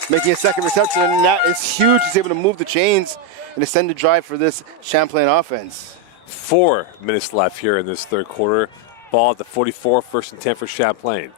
making a second reception. And that is huge. He's able to move the chains and extend the drive for this Champlain offense. 4 minutes left here in this third quarter. Ball at the 44, 1st and 10 for Champlain.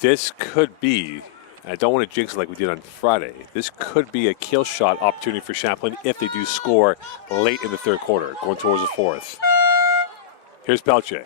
This could be, I don't want to jinx it like we did on Friday, this could be a kill shot opportunity for Champlain if they do score late in the third quarter, going towards the 4th. Here's Pelche.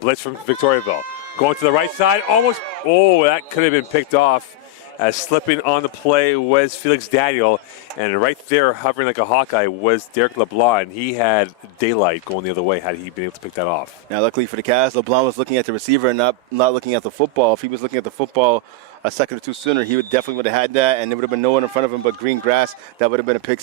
Blitz from Victoriaville. Going to the right side, almost, that could have been picked off, as slipping on the play was Felix Daniel, and right there hovering like a Hawkeye was Derek LeBlanc, and he had daylight going the other way had he been able to pick that off. Now, luckily for the Cavs, LeBlanc was looking at the receiver and not looking at the football. If he was looking at the football a second or two sooner, he definitely would have had that, and there would have been no one in front of him but green grass. That would have been a pick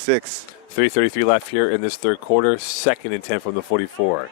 six. 3:33 left here in this third quarter, 2nd and 10 from the 44.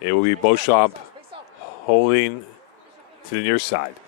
It will be Beauchamp holding to the near side.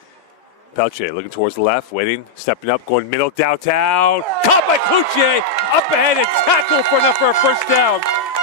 Pelche looking towards the left, waiting, stepping up, going middle, downtown. Caught by Cloutier, up ahead and tackled for enough for a first down.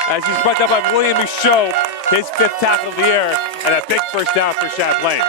As he's brought down by William Michaud, his 5th tackle of the year, and a big first down for Champlain.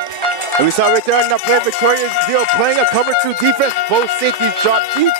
And we saw right there on that play, Victoriaville playing a cover 2 defense. Both safeties dropped deep.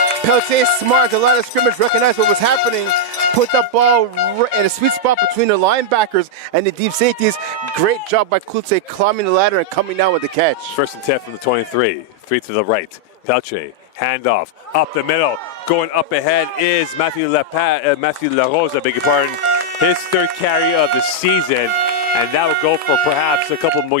Pelche smart, the line of scrimmage recognized what was happening. Put that ball in a sweet spot between the linebackers and the deep safeties. Great job by Cloutier climbing the ladder and coming down with the catch. 1st and 10 from the 23. 3 to the right. Pelche, handoff, up the middle. Going up ahead is Matthew LaRose, I beg your pardon. His 3rd carry of the season. And that will go for perhaps a couple more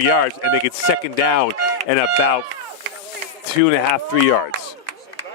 yards and make it 2nd down and about 2.5, 3 yards.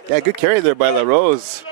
Yeah, good carry there by LaRose.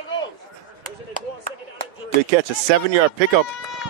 Good catch, a 7-yard pickup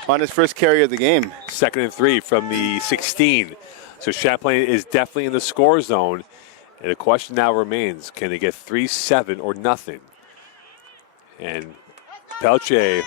on his first carry of the game. 2nd and 3 from the 16. So Champlain is definitely in the score zone. And the question now remains, can they get 3-7 or nothing? And Pelche,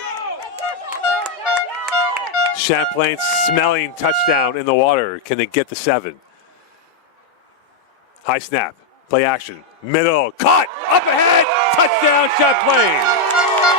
Champlain smelling touchdown in the water. Can they get the 7? High snap, play action, middle, caught, up ahead, touchdown Champlain.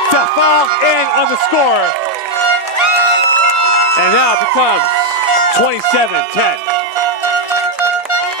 Tafal in on the score. And now it becomes 27-10.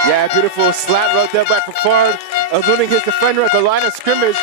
Yeah, beautiful slant route there by Fafard, eluding his defender at the line of scrimmage,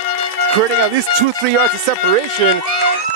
creating at least 2-3 yards of separation.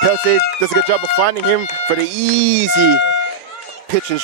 Pelche does a good job of finding him for the easy pitch and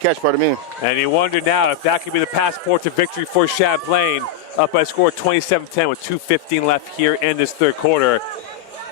catch, pardon me. And you wonder now if that could be the passport to victory for Champlain, up by a score of 27-10 with 2:15 left here in this third quarter.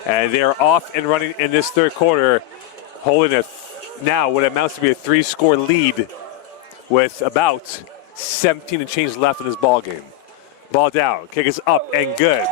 And they are off and running in this third quarter, holding now what amounts to be a 3-score lead with about 17 and change left in this ball game. Ball down, kick is up and good.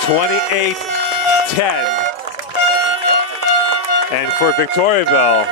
28-10. And for Victoriaville,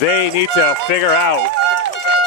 they need to figure out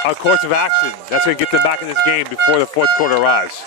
a course of action that's going to get them back in this game before the fourth quarter arrives.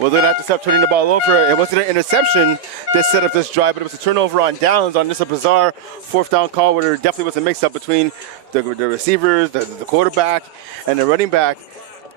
Well, they're going to have to stop turning the ball over. It wasn't an interception that set up this drive, but it was a turnover on downs on just a bizarre fourth down call where there definitely was a mix-up between the receivers, the quarterback, and the running back.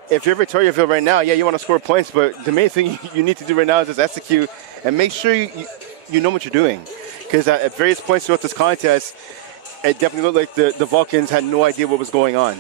If you're Victoriaville right now, yeah, you want to score points, but the main thing you need to do right now is just execute and make sure you know what you're doing. Because at various points throughout this contest, it definitely looked like the Vulcans had no idea what was going on.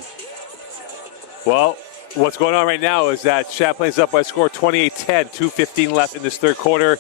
Well, what's going on right now is that Champlain's up by a score 28-10, 2:15 left in this third quarter.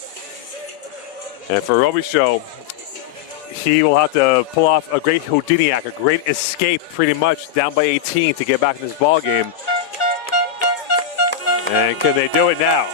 And for Robichaud, he will have to pull off a great Houdini act, a great escape pretty much, down by 18 to get back in this ball game. And can they do it now?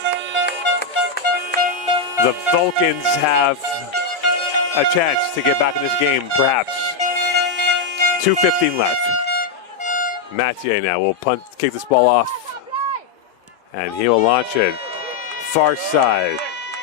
The Vulcans have a chance to get back in this game, perhaps. 2:15 left. Mathieu now will kick this ball off. And he will launch it. Far side.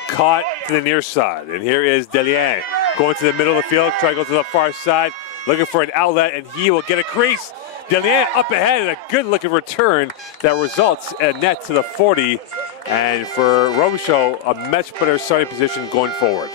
Caught to the near side. And here is Delien going to the middle of the field, trying to go to the far side, looking for an outlet, and he will get a crease. Delien up ahead and a good-looking return that results at net to the 40. And for Robichaud, a much better starting position going forward.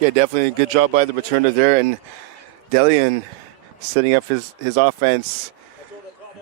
Yeah, definitely a good job by the returner there. And Delien setting up his offense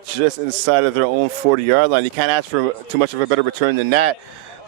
just inside of their own 40-yard line. You can't ask for too much of a better return than that.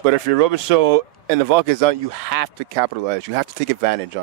But if you're Robichaud and the Vulcans out, you have to capitalize. You have to take advantage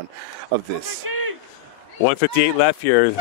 of this. 1:58 left here.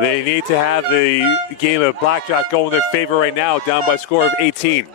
They need to have the game of blackjack go in their favor right now, down by a score of 18.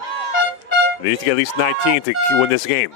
They need to get at least 19 to win this game.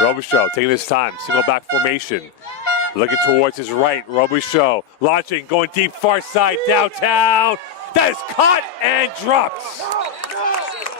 Robichaud taking his time, single back formation. Looking towards his right, Robichaud launching, going deep, far side, downtown. That is caught and dropped.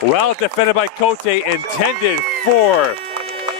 Well defended by Cote, intended for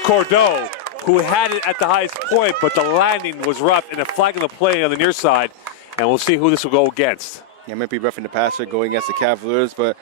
Cordeau, who had it at the highest point, but the landing was rough and a flag on the play on the near side. And we'll see who this will go against. Yeah, it might be roughing the passer going against the Cavaliers, but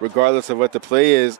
regardless of what the play is,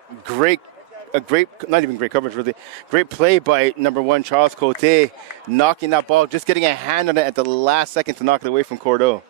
not even great coverage really, great play by number 1, Charles Cote, knocking that ball, just getting a hand on it at the last second to knock it away from Cordeau.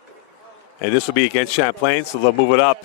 And this will be against Champlain, so they'll move it up.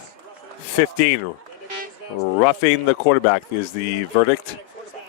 15, roughing the quarterback is the verdict.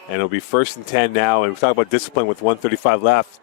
And it'll be 1st and 10 now. And we talk about discipline with 1:35 left.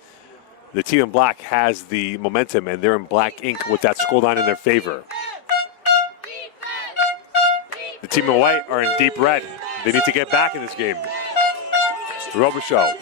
The team in black has the momentum, and they're in black ink with that scoreline in their favor. The team in white are in deep red. They need to get back in this game. Robichaud.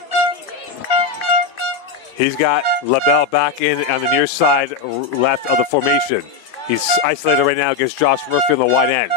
He's got LaBelle back in on the near side left of the formation. He's isolated right now against Josh Murphy on the wide end.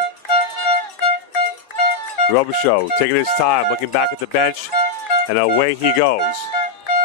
Robichaud taking his time, looking back at the bench, and away he goes.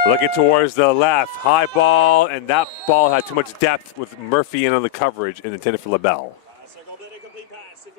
Looking towards the left, high ball, and that ball had too much depth with Murphy in on the coverage and intended for LaBelle.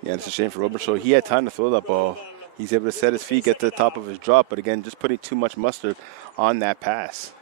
Yeah, it's a shame for Robichaud. He had time to throw that ball. He's able to set his feet, get to the top of his drop, but again, just putting too much mustard on that pass.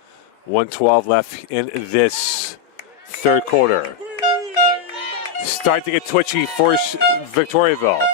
1:12 left in this third quarter. Starting to get twitchy for Victoriaville.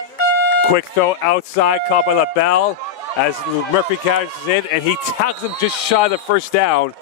Quick throw outside, caught by LaBelle as Murphy catches it, and he tackles him just shy of the first down.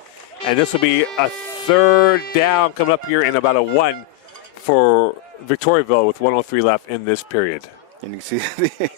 And this will be a third down coming up here in about a 1 for Victoriaville with 1:03 left in this period. And you can see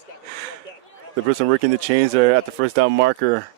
the person working the chains there at the first down marker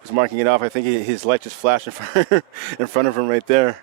was marking it off. I think his light just flashed in front of him right there.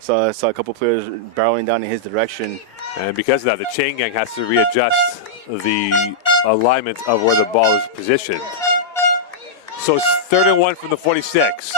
So I saw a couple players barreling down in his direction. And because of that, the chain gang has to readjust the alignment of where the ball is positioned. So it's 3rd and 1 from the 46.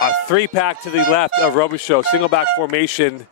A 3-pack to the left of Robichaud, single back formation.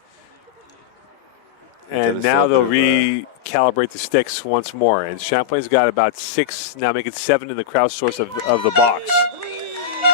And now they'll recalibrate the sticks once more. And Champlain's got about 6, now make it 7 in the crowd source of the box.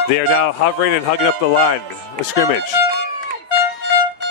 They are now hovering and hugging up the line, the scrimmage.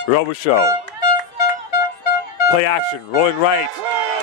Robichaud. Play action, rolling right,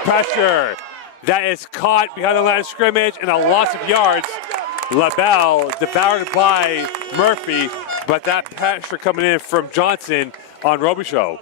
pressure. That is caught behind the line of scrimmage and a loss of yards. LaBelle devoured by Murphy, but that pressure coming in from Johnson on Robichaud.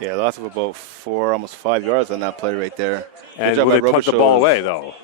Yeah, loss of about 4, almost 5 yards on that play right there. And will they punt the ball away, though?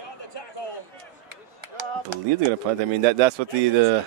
I believe they're going to punt. I mean, that's what the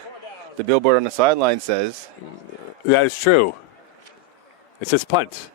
billboard on the sideline says. That is true. It says punt,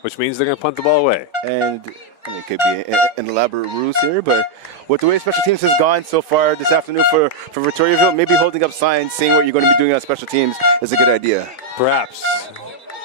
which means they're going to punt the ball away. And I mean, it could be an elaborate ruse here, but with the way special teams has gone so far this afternoon for Victoriaville, maybe holding up signs, saying what you're going to be doing on special teams is a good idea. Perhaps.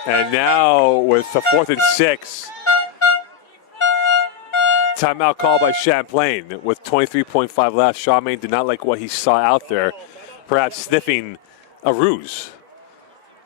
And now with the 4th and 6, timeout call by Champlain with 23.5 left. Charmaine did not like what he saw out there, perhaps sniffing a ruse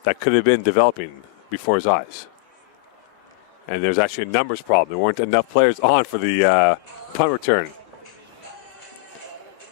that could have been developing before his eyes. And there's actually a numbers problem. There weren't enough players on for the punt return.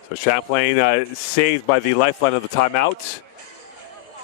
So Champlain saved by the lifeline of the timeout.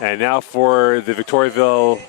And now for the Victoriaville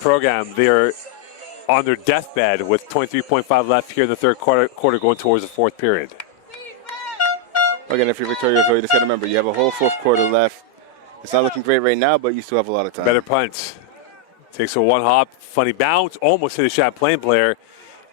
program, they are on their deathbed with 23.5 left here in the third quarter going towards the fourth period. Again, if you're Victoriaville, you just got to remember, you have a whole fourth quarter left. It's not looking great right now, but you still have a lot of time. Better punt. Takes a one hop, funny bounce, almost hit a Champlain player,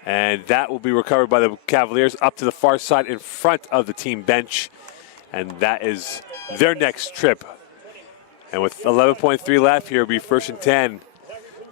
and that will be recovered by the Cavaliers up to the far side in front of the team bench, and that is their next trip. And with 11.3 left here, it'll be 1st and 10,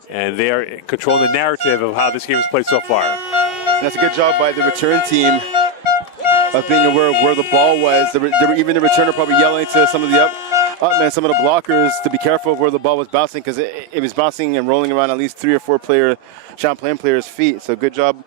and they are controlling the narrative of how this game is played so far. And that's a good job by the return team of being aware of where the ball was. Even the returner probably yelling to some of the some of the blockers to be careful of where the ball was bouncing, because it was bouncing and rolling around at least 3 or 4 Champlain players' feet. So good job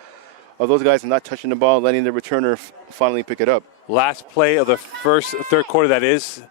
of those guys not touching the ball, letting the returner finally pick it up. Last play of the third quarter, that is,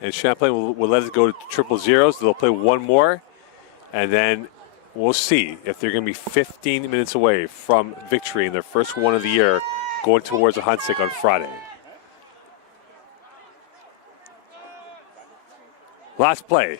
and Champlain will let it go to 0-0. They'll play one more, and then we'll see if they're going to be 15 minutes away from victory in their first one of the year, going towards a Huntsic on Friday. Last play.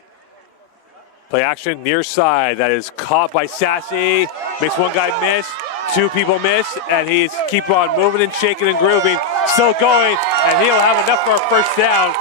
Play action, near side. That is caught by Sassy. Makes one guy miss, 2 people miss, and he's keep on moving and shaking and grooving. Still going, and he'll have enough for a first down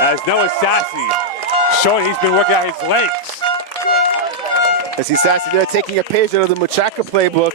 as Noah Sassy showing he's been working out his legs. I see Sassy there taking a page out of the Muchaka playbook.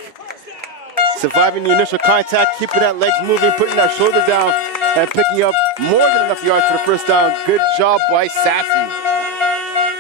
Surviving the initial contact, keeping that legs moving, putting that shoulder down, and picking up more than enough yards for the first down. Good job by Sassy.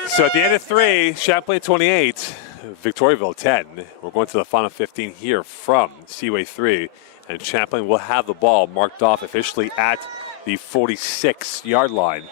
So at the end of 3, Champlain 28, Victoriaville 10. We're going to the final 15 here from Seaway 3, and Champlain will have the ball marked off officially at the 46-yard line.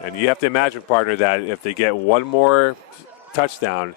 And you have to imagine, partner, that if they get one more touchdown,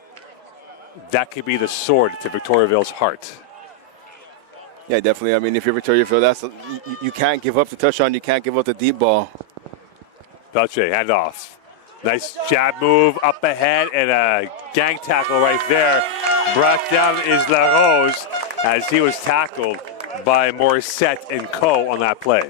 that could be the sword to Victoriaville's heart. Yeah, definitely. I mean, if you're Victoriaville, you can't give up the touchdown. You can't give up the deep ball. Belche, handoff. Nice jab move up ahead and a gang tackle right there. Brought down is LaRose as he was tackled by Morissette and Co. on that play.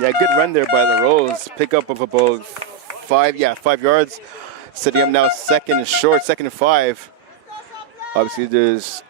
Yeah, good run there by LaRose. Pickup of about 5 yards. Setting up now 2nd and short, 2nd and 5. Obviously, there's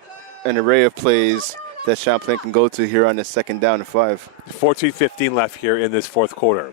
an array of plays that Champlain can go to here on the 2nd down and 5. 14-15 left here in this fourth quarter.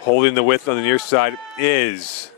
Holding the width on the near side is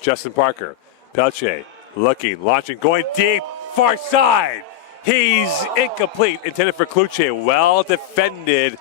Justin Parker. Pelche looking, launching, going deep, far side. He's incomplete, intended for Cluche. Well defended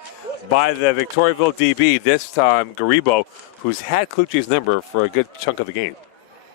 by the Victoriaville DB, this time Garibo, who's had Cluche's number for a good chunk of the game.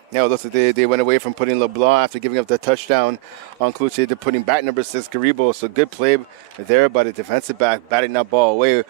Yeah, it looks like they went away from putting LeBlanc after giving up that touchdown on Cluche to putting back number 6, Garibo. So good play there by the defensive back, batting that ball away.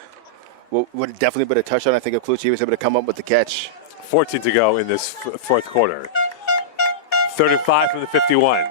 Would have definitely been a touchdown, I think, if Cluche was able to come up with the catch. 14 to go in this fourth quarter. 3rd and 5 from the 51.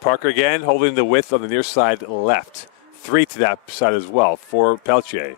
Parker again holding the width on the near side left. 3 to that side as well for Pelche.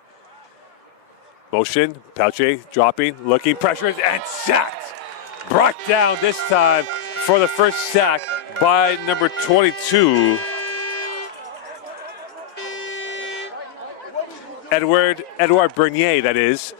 Motion, Pelche dropping, looking, pressure, and sacked. Brought down this time for the first sack by number 22. Edouard Bernier, that is.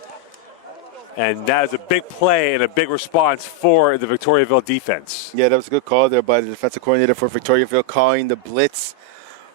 And that is a big play and a big response for the Victoriaville defense. Yeah, that was a good call there by the defensive coordinator for Victoriaville, calling the blitz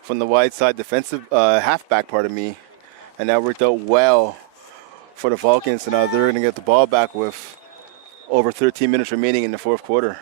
from the wide side defensive halfback, pardon me. And that worked out well for the Vulcans. And now they're going to get the ball back with over 13 minutes remaining in the fourth quarter.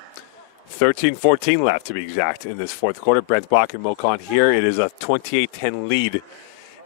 13-14 left, to be exact, in this fourth quarter. Brent Bach and Mocon here. It is a 28-10 lead.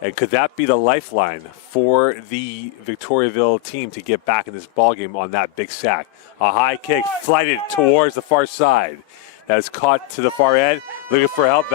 And could that be the lifeline for the Victoriaville team to get back in this ballgame on that big sack? A high kick flighted towards the far side. That is caught to the far end. Looking for help.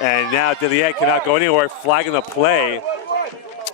And now Dillier cannot go anywhere, flagging the play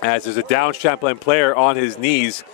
as there's a down Champlain player on his knees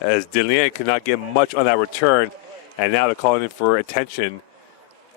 as Dillier could not get much on that return. And now they're calling in for attention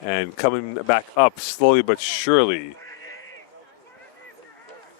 and coming back up slowly but surely.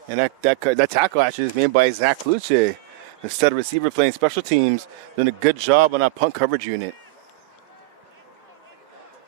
And that tackle actually is made by Zach Luce. Instead of receiver playing special teams, doing a good job on that punt coverage unit.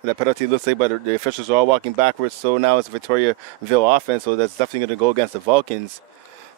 That penalty looks like, but the officials are all walking backwards, so now it's Victoriaville offense, so that's definitely going to go against the Vulcans.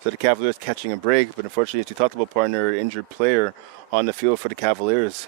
So the Cavaliers catching a break, but unfortunately, as you talked about, partner, injured player on the field for the Cavaliers.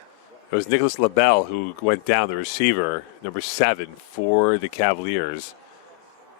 It was Nicholas LaBelle who went down, the receiver, number 7 for the Cavaliers.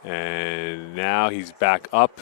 And now he's back up,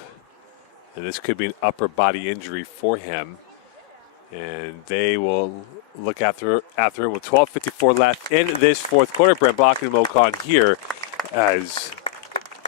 and this could be an upper body injury for him. And they will look after it with 12:54 left in this fourth quarter. Brent Bach and Mocon here as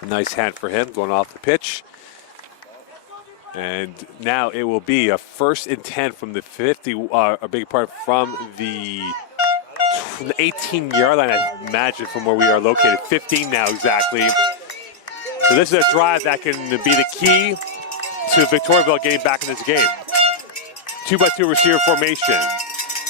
a nice hand for him going off the pitch. And now it will be a 1st and 10 from the 50, a big part from the 18-yard line, I imagine, from where we are located. 15 now exactly. So this is a drive that can be the key to Victoriaville getting back in this game. 2-by-2 receiver formation.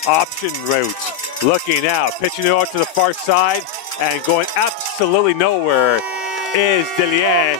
Option route. Looking out. Pitching it out to the far side. And going absolutely nowhere is Dillier.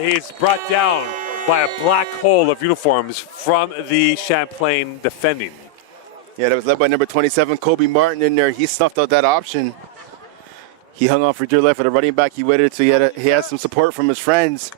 He's brought down by a black hole of uniforms from the Champlain defending. Yeah, that was led by number 27, Kobe Martin in there. He snuffed out that option. He hung on for dear life at a running back. He waited so he had some support from his friends.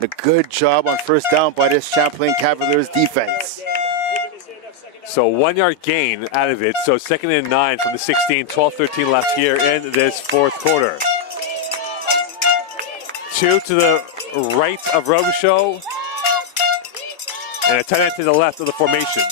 A good job on 1st down by this Champlain Cavaliers defense. So 1-yard gain out of it. So 2nd and 9 from the 16, 12-13 left here in this fourth quarter. 2 to the right of Robichaud. And a tight end to the left of the formation.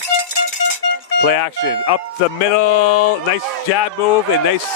Play action up the middle. Nice jab move and nice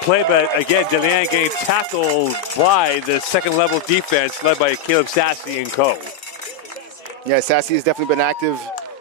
play. But again, Dillier getting tackled by the second-level defense led by Caleb Sassy and co. Yeah, Sassy has definitely been active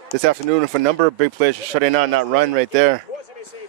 this afternoon with a number of big plays shutting out that run right there.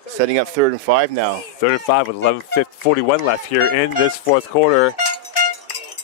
Setting up 3rd and 5 now. 3rd and 5 with 11:41 left here in this fourth quarter.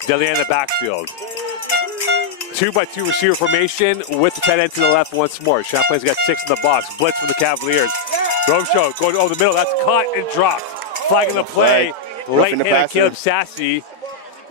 Dillier in the backfield. 2-by-2 receiver formation with the tight end to the left once more. Champlain's got 6 in the box. Blitz from the Cavaliers. Robichaud going over the middle. That's caught and dropped. Flagging the play. Late hit on Caleb Sassy.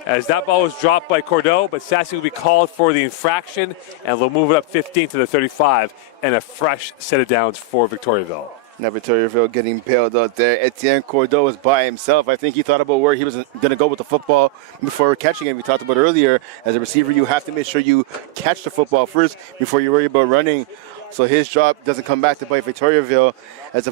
As that ball was dropped by Cordeaux, but Sassy will be called for the infraction, and they'll move it up 15 to the 35, and a fresh set of downs for Victoriaville. Now Victoriaville getting bailed out there. Etienne Cordeaux is by himself. I think he thought about where he was going to go with the football before catching it. We talked about earlier, as a receiver, you have to make sure you catch the football first before you worry about running. So his job doesn't come back to bite Victoriaville, as the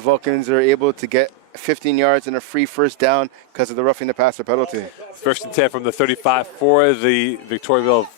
Vulcans are able to get 15 yards and a free 1st down because of the roughing the passer penalty. 1st and 10 from the 35 for the Victoriaville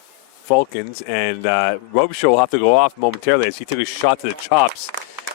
Vulcans, and Robichaud will have to go off momentarily as he took a shot to the chops,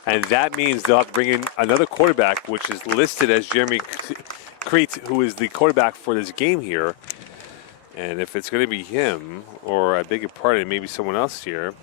and that means they'll have to bring in another quarterback, which is listed as Jeremy Crete, who is the quarterback for this game here. And if it's going to be him, or I beg your pardon, maybe someone else here,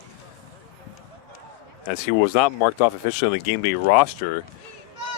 as he was not marked off officially on the game day roster.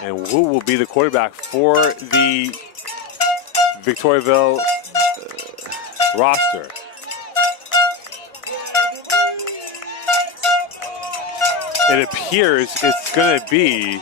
And who will be the quarterback for the Victoriaville roster? It appears it's going to be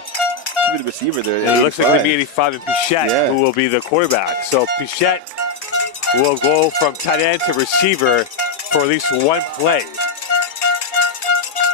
The receiver there. It looks like it's going to be 85 and Pichette, who will be the quarterback. So Pichette will go from tight end to receiver for at least one play.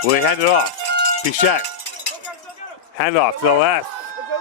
Will he hand it off? Pichette. Hand off to the left.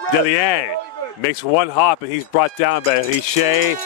Dillier makes one hop, and he's brought down by Richer.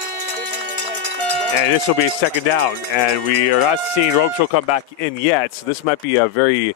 And this will be a 2nd down. And we are not seeing Robichaud come back in yet, so this might be a very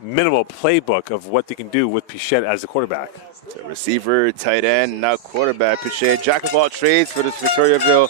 minimal playbook of what they can do with Pichette as the quarterback. So receiver, tight end, now quarterback. Pichette, jack of all trades for this Victoriaville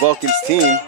Vulcans team.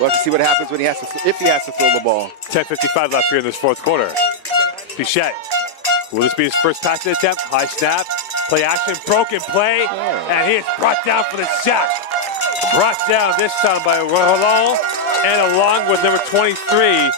We'll have to see what happens when if he has to throw the ball. 10:55 left here in this fourth quarter. Pichette, will this be his first passing attempt? High snap, play action, broken play, and he is brought down for the sack. Brought down this time by Roland, and along with number 23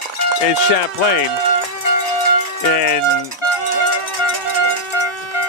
in Champlain. And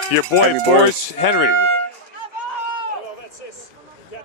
your boy, Boris Henry.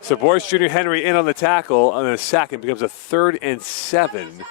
So Boris Jr. Henry in on the tackle on a sack, and becomes a 3rd and 7.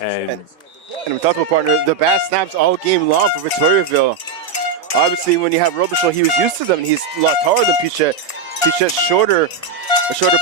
And we talked about, partner, the bad snaps all game long for Victoriaville. Obviously, when you have Robichaud, he was used to them, and he's a lot taller than Pichette. Pichette's a shorter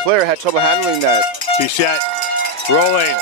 player, had trouble handling that. Pichette rolling,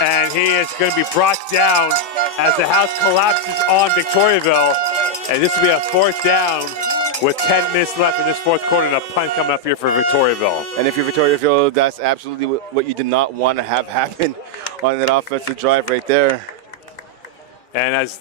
and he is going to be brought down as the house collapses on Victoriaville. And this will be a 4th down with 10 minutes left in this 4th quarter, and a punt coming up here for Victoriaville. And if you're Victoriaville, that's absolutely what you did not want to have happen on that offensive drive right there. And as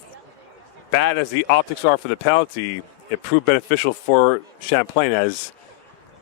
bad as the optics are for the penalty, it proved beneficial for Champlain, as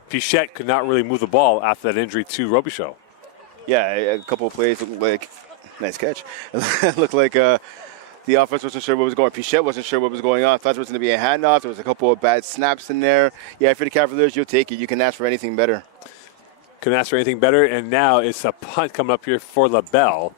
Pichette could not really move the ball after that injury to Robichaud. Yeah, a couple of plays looked like, nice catch. It looked like the offense wasn't sure what was going on. Pichette wasn't sure what was going on. Thought there was going to be a handoff. There was a couple of bad snaps in there. Yeah, if you're the Cavaliers, you'll take it. You can ask for anything better. Couldn't ask for anything better, and now it's a punt coming up here for LaBelle,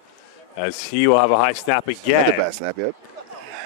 as he will have a high snap again. Another bad snap, yep.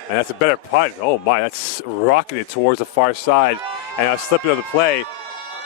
And that's a better punt. Oh, my, that's rocketed towards the far side. And now slipping on the play.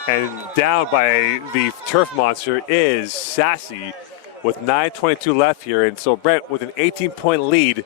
And down by the turf monster is Sassy with 9:22 left here. And so, Brent, with an 18-point lead,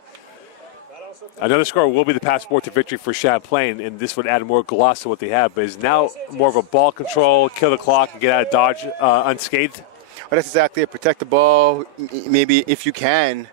another score will be the passport to victory for Champlain, and this would add more gloss to what they have. But is now more of a ball control, kill the clock, and get out of Dodge unscathed? Well, that's exactly it. Protect the ball. Maybe if you can,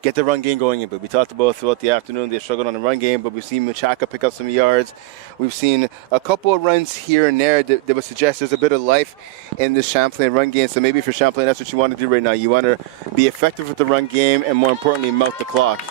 get the run game going. But we talked about throughout the afternoon, they struggled on the run game, but we've seen Machaka pick up some yards. We've seen a couple of runs here and there that would suggest there's a bit of life in this Champlain run game. So maybe for Champlain, that's what you want to do right now. You want to be effective with the run game and, more importantly, melt the clock.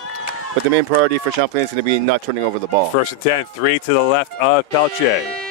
But the main priority for Champlain is going to be not turning over the ball. 1st and 10, 3 to the left of Pelche.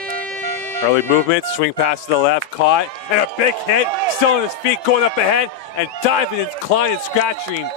Early movement, swing pass to the left, caught, and a big hit, still on his feet, going up ahead, and diving and clawing and scratching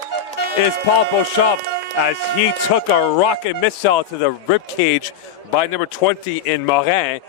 is Paul Beauchamp, as he took a rocket missile to the rib cage by number 20 in Morin.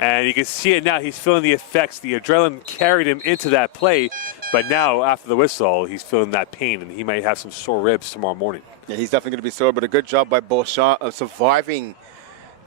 And you can see it now. He's feeling the effects. The adrenaline carried him into that play. But now, after the whistle, he's feeling that pain, and he might have some sore ribs tomorrow morning. Yeah, he's definitely going to be sore, but a good job by Beauchamp of surviving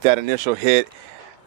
that initial hit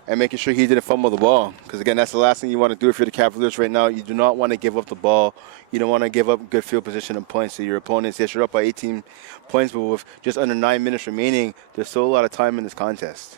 and making sure he didn't fumble the ball. Because, again, that's the last thing you want to do if you're the Cavaliers right now. You do not want to give up the ball. You don't want to give up good field position and points to your opponents. Yes, you're up by 18 points, but with just under 9 minutes remaining, there's still a lot of time in this contest.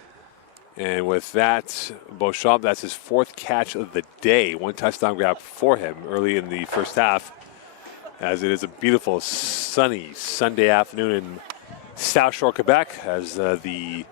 And with that, Beauchamp, that's his 4th catch of the day. 1 touchdown grab for him early in the first half, as it is a beautiful, sunny Sunday afternoon in South Shore, Quebec, as the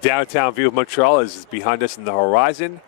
downtown view of Montreal is behind us in the horizon.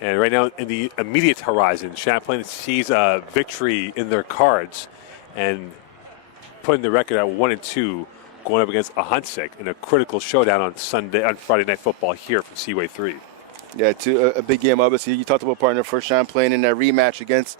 And right now, in the immediate horizon, Champlain sees a victory in their cards and putting the record at 1-2, going up against Ahunsik in a critical showdown on Friday Night Football here from Seaway 3. Yeah, a big game, obviously. You talked about, partner, for Champlain in that rematch against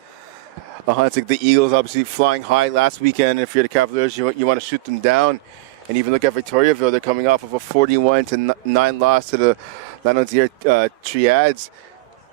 Ahunsik. The Eagles obviously flying high last weekend. If you're the Cavaliers, you want to shoot them down. And even look at Victoriaville. They're coming off of a 41-9 loss to the Lanaudière Triads.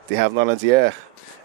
They have Lanaudière.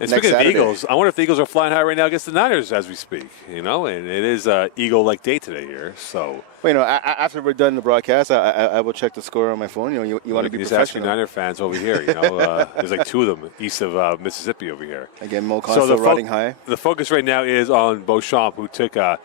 And speaking of the Eagles, I wonder if the Eagles are flying high right now against the Niners as we speak. You know, and it is an Eagle-like day today here. So, well, you know, after we're done the broadcast, I will check the score on my phone. You know, you want to be professional. Just ask Niner fans over here. You know, there's like 2 of them east of Mississippi over here. Again, Mo Conso riding high. The focus right now is on Beauchamp, who took a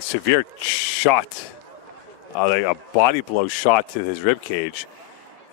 severe shot, like a body blow shot to his rib cage,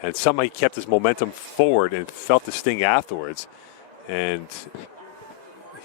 and somehow he kept his momentum forward and felt the sting afterwards. And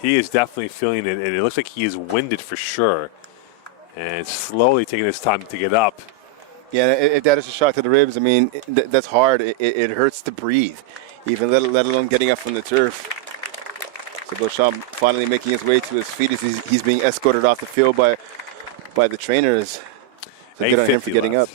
he is definitely feeling it, and it looks like he is winded for sure, and slowly taking his time to get up. Yeah, if that is a shot to the ribs, I mean, that's hard. It hurts to breathe, even let alone getting up from the turf. So Beauchamp finally making his way to his feet as he's being escorted off the field by the trainers. So good on him for getting up.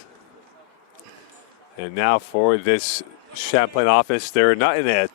And now for this Champlain office, they're not in a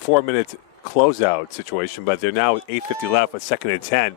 4-minute closeout situation, but they're now with 8:50 left with 2nd and 10.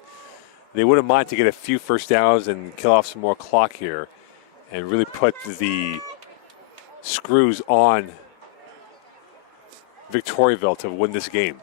They wouldn't mind to get a few first downs and kill off some more clock here and really put the screws on Victoriaville to win this game.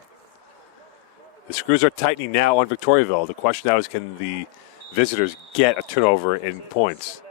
The screws are tightening now on Victoriaville. The question now is, can the visitors get a turnover in points?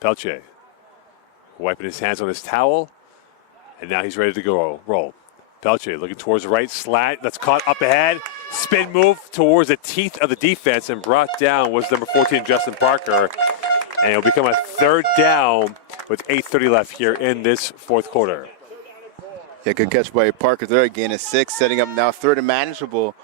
Pelche wiping his hands on his towel, and now he's ready to go roll. Pelche looking towards the right, slant that's caught up ahead. Spin move towards the teeth of the defense and brought down was number 14, Justin Parker. And it'll become a third down with 8:30 left here in this fourth quarter. Yeah, good catch by Parker there. Gain of 6, setting up now third and manageable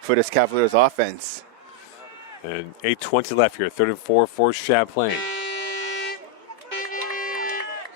for this Cavaliers offense. And 8:20 left here, 3rd and 4 for Champlain.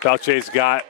Pelche's got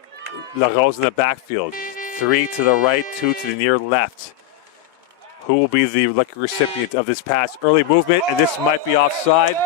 LaRose in the backfield. 3 to the right, 2 to the near left. Who will be the lucky recipient of this pass? Early movement, and this might be offside.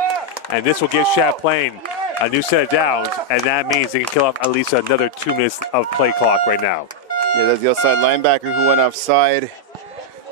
And this will give Champlain a new set of downs, and that means they can kill off at least another 2 minutes of play clock right now. Yeah, that's the outside linebacker who went offside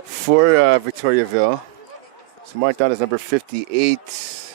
for Victoriaville. It's marked down as number 58.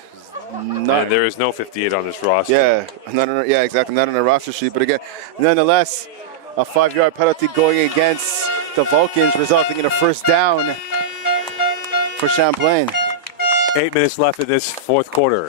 And there is no 58 on this roster. Yeah, exactly. Not on the roster sheet. But again, nonetheless, a 5-yard penalty going against the Vulcans, resulting in a first down for Champlain. 8 minutes left in this fourth quarter.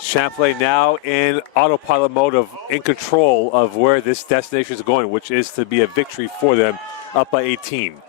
Champlain now in autopilot mode of in control of where this destination is going, which is to be a victory for them, up by 18.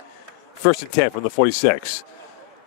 1st and 10 from the 46.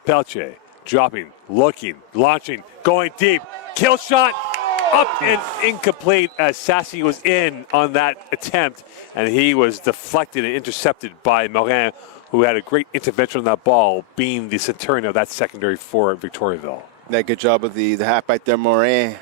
Pelche dropping, looking, launching, going deep. Kill shot up and incomplete as Sassy was in on that attempt, and he was deflected and intercepted by Morin, who had a great intervention on that ball, being the centurion of that secondary for Victoriaville. That good job of the halfback there, Morin,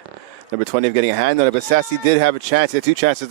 number 20, of getting a hand on it. But Sassy did have a chance. He had 2 chances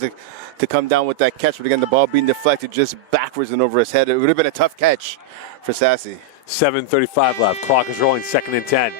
to come down with that catch. But again, the ball being deflected just backwards and over his head. It would have been a tough catch for Sassy. 7:35 left. Clock is rolling, 2nd and 10.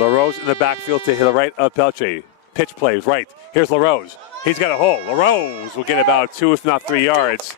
LaRose in the backfield to the right of Pelche. Pitch plays right. Here's LaRose. He's got a hole. LaRose will get about 2, if not 3 yards.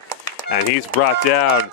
And he's brought down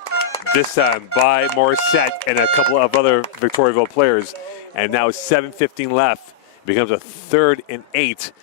this time by Morissette and a couple of other Victoriaville players. And now 7:15 left. It becomes a 3rd and 8.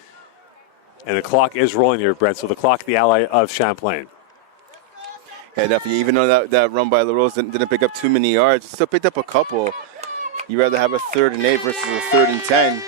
And the clock is rolling here, Brent. So the clock, the ally of Champlain. Yeah, definitely. Even though that run by LaRose didn't pick up too many yards, it still picked up a couple. You'd rather have a 3rd and 8 versus a 3rd and 10.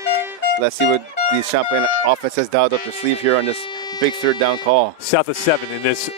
Let's see what the Champlain offense has dialed up their sleeve here on this big 3rd down call. South of 7 in this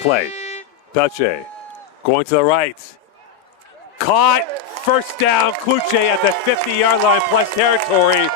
play. Pelche going to the right. Caught. First down. Kluche at the 50-yard line plus territory.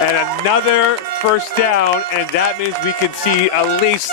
And another first down. And that means we can see at least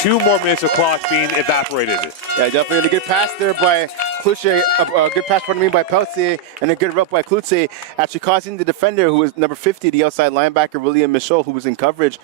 2 more minutes of clock being evaporated. Yeah, definitely a good pass there by Kluche. A good pass, by Peltier, and a good route by Kluche, actually causing the defender, who was number 50, the outside linebacker, William Michaud, who was in coverage.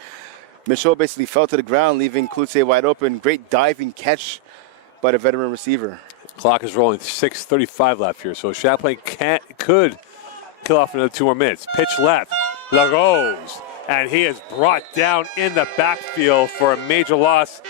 Michaud basically fell to the ground, leaving Kluche wide open. Great diving catch by the veteran receiver. Clock is rolling, 6:35 left here. So Champlain could kill off another 2 more minutes. Pitch left, LaRose. And he is brought down in the backfield for a major loss.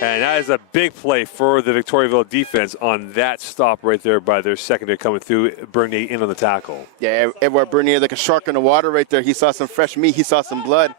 And that is a big play for the Victoriaville defense on that stop right there by their secondary coming through. Bernier in on the tackle. Yeah, Edouard Bernier, like a shark in the water right there. He saw some fresh meat. He saw some blood.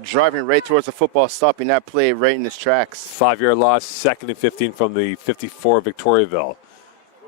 Driving right towards the football, stopping that play right in his tracks. 5-yard loss, 2nd and 15 from the 54 Victoriaville.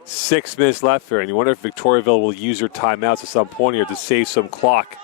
6 minutes left here, and you wonder if Victoriaville will use their timeouts at some point here to save some clock.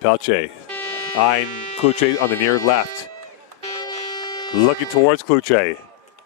Pelche eyeing Kluche on the near left. Looking towards Kluche.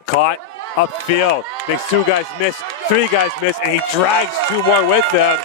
Caught upfield. Makes 2 guys miss, 3 guys miss, and he drags 2 more with him.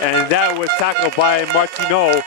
And that was tackled by Martineau.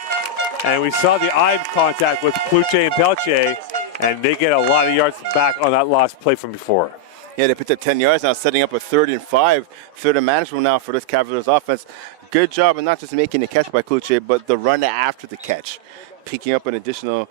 And we saw the eye contact with Kluche and Pelche, and they get a lot of yards back on that lost play from before. Yeah, they picked up 10 yards now, setting up a 3rd and 5. 3rd and manageable now for this Cavaliers offense. Good job of not just making the catch by Kluche, but the run after the catch. Picking up an additional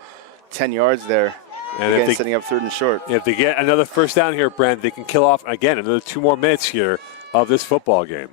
10 yards there. And again, setting up 3rd and short. If they get another first down here, Brent, they can kill off, again, another 2 more minutes here of this football game.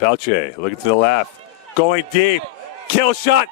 Pelche looking to the left. Going deep. Kill shot.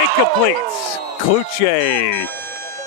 Incomplete. Kluche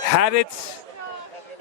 had it,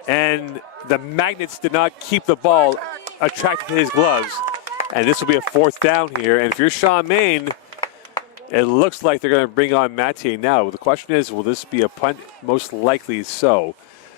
and the magnets did not keep the ball attracted to his gloves. And this will be a 4th down here. And if you're Sean Main, it looks like they're going to bring on Mathieu now. The question is, will this be a punt? Most likely so.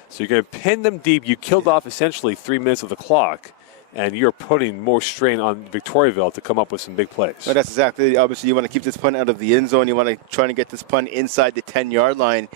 So you're going to pin them deep. You killed off essentially 3 minutes of the clock, and you're putting more strain on Victoriaville to come up with some big plays. Well, that's exactly. Obviously, you want to keep this punt out of the end zone. You want to try to get this punt inside the 10-yard line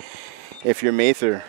if you're Mather.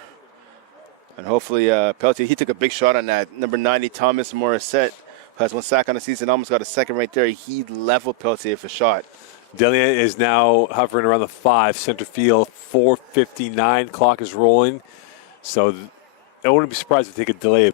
And hopefully Pelletier, he took a big shot on that. Number 90, Thomas Morissette, who has 1 sack on the season, almost got a second right there. He leveled Pelletier for shot. Delia is now hovering around the 5, center field, 4:59. Clock is rolling. So I wouldn't be surprised if they take a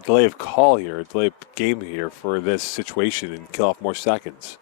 delay of call here, a delay of game here for this situation and kill off more seconds.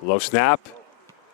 Low snap,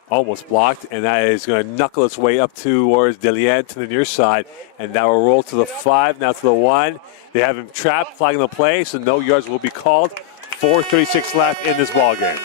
almost blocked, and that is going to knuckle its way up towards Delien to the near side, and that will roll to the 5, now to the 1. They have him trapped, flagging the play, so no yards will be called. 4:36 left in this ball game.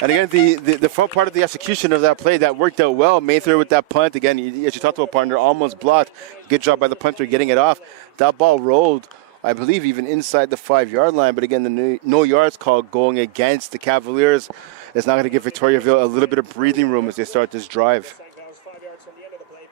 And again, the front part of the execution of that play, that worked out well. Mather with that punt. Again, as you talked about, partner, almost blocked. Good job by the punter getting it off. That ball rolled, I believe, even inside the 5-yard line. But again, the no yards call going against the Cavaliers is not going to give Victoriaville a little bit of breathing room as they start this drive.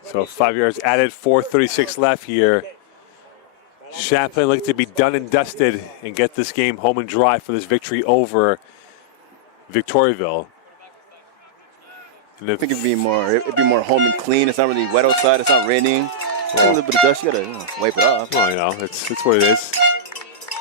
So 5 yards added, 4:36 left here. Champlain looking to be done and dusted and get this game home and dry for this victory over Victoriaville. I think it'd be more home and clean. It's not really wet outside. It's not raining. A little bit of dust. You gotta wipe it off. Well, you know, it's what it is.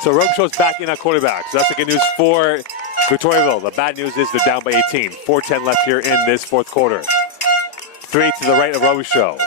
So Robichaud's back in at quarterback. So that's the good news for Victoriaville. The bad news is they're down by 18. 4:10 left here in this fourth quarter. 3 to the right of Robichaud.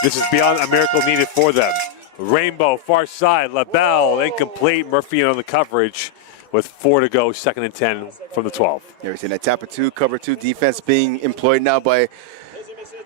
This is beyond a miracle needed for them. Rainbow, far side, LaBelle, incomplete. Murphy on the coverage with 4 to go, 2nd and 10 from the 12. Yeah, we're seeing that Tampa 2, cover 2 defense being employed now by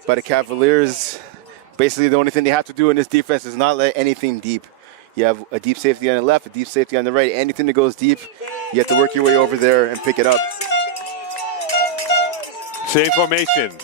the Cavaliers. Basically, the only thing they have to do in this defense is not let anything deep. You have a deep safety on the left, a deep safety on the right. Anything that goes deep, you have to work your way over there and pick it up. Same formation.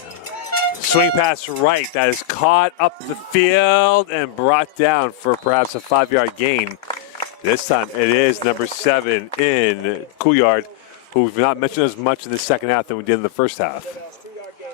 Swing pass right. That is caught up the field and brought down for perhaps a 5-yard gain. This time it is number 7 in Couillard, who we've not mentioned as much in the second half than we did in the first half.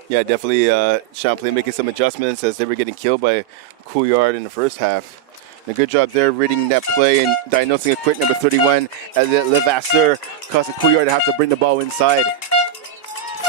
Yeah, definitely Champlain making some adjustments as they were getting killed by Couillard in the first half. And a good job there reading that play and diagnosing a quick number 31 as Levasseur causing Couillard to have to bring the ball inside.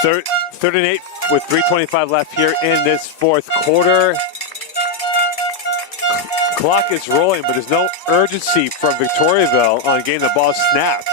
Third and 8 with 3:25 left here in this fourth quarter. Clock is rolling, but there's no urgency from Victoriaville on getting the ball snapped.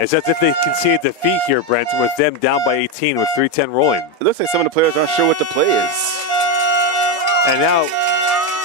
It's as if they conceded defeat here, Brent, with them down by 18 with 3:10 rolling. It looks like some of the players aren't sure what the play is. And now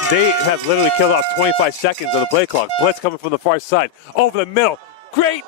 they have literally killed off 25 seconds of the play clock. Blitz coming from the far side. Over the middle. Great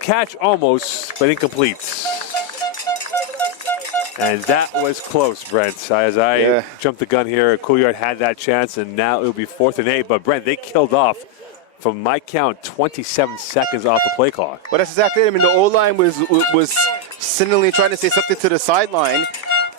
catch almost, but incomplete. And that was close, Brent. As I jumped the gun here, Couillard had that chance, and now it will be 4th and 8. But, Brent, they killed off, from my count, 27 seconds off the play clock. Well, that's exactly it. I mean, the O-line was suddenly trying to say something to the sideline.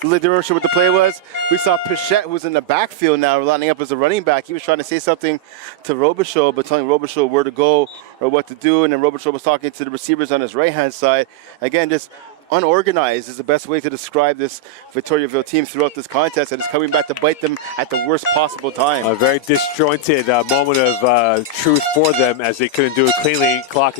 They weren't sure what the play was. We saw Pichette, who's in the backfield now, lining up as a running back. He was trying to say something to Robichaud, but telling Robichaud where to go or what to do. And then Robichaud was talking to the receivers on his right-hand side. Again, just unorganized is the best way to describe this Victoriaville team throughout this contest, and it's coming back to bite them at the worst possible time. A very disjointed moment of truth for them as they couldn't do it cleanly. Clock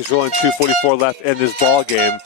is rolling, 2:44 left in this ball game.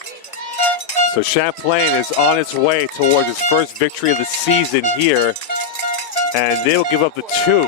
So Champlain is on its way towards its first victory of the season here, and they will give up the 2.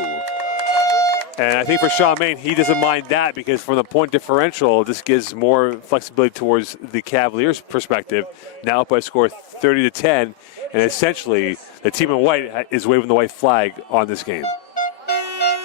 And I think for Charmaine, he doesn't mind that because from the point differential, this gives more flexibility towards the Cavaliers' perspective. Now up by a score 30-10, and essentially the team in white is waving the white flag on this game.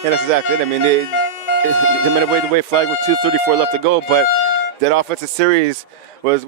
Yeah, that's exactly it. I mean, they might have waved the white flag with 2:34 left to go, but that offensive series was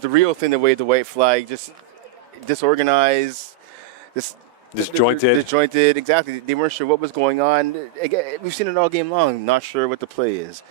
the real thing that waved the white flag. Just disorganized, disjointed. Exactly. They weren't sure what was going on. Again, we've seen it all game long. Not sure what the play is.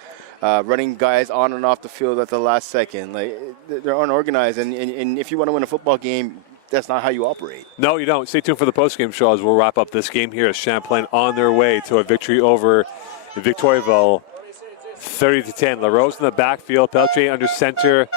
Running guys on and off the field at the last second. Like, they're unorganized. And if you want to win a football game, that's not how you operate. No, you don't. Stay tuned for the postgame show as we'll wrap up this game here as Champlain on their way to a victory over Victoriaville, 30-10. LaRose in the backfield. Peltier under center.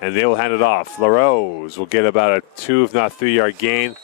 And they will hand it off. LaRose will get about a 2, if not 3-yard gain.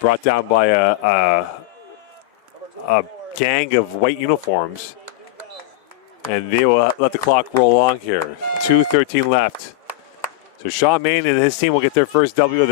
Brought down by a gang of white uniforms. And they will let the clock roll along here. 2:13 left. So Champlain and his team will get their first W of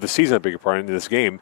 the season, I beg your pardon, in this game.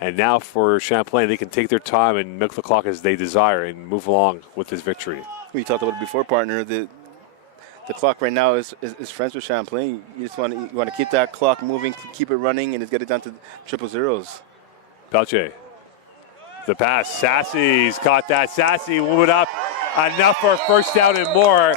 And now for Champlain, they can take their time and milk the clock as they desire and move along with this victory. We talked about it before, partner. The clock right now is friends with Champlain. You just want to keep that clock moving, keep it running, and just get it down to triple zeros. Pelche. The pass. Sassy's caught that. Sassy moving up. Enough for a first down and more.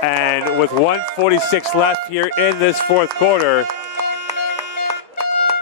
And with 1:46 left here in this fourth quarter,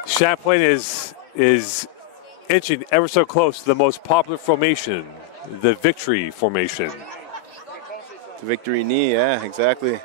Champlain is inching ever so close to the most popular formation, the victory formation. The victory knee, yeah, exactly.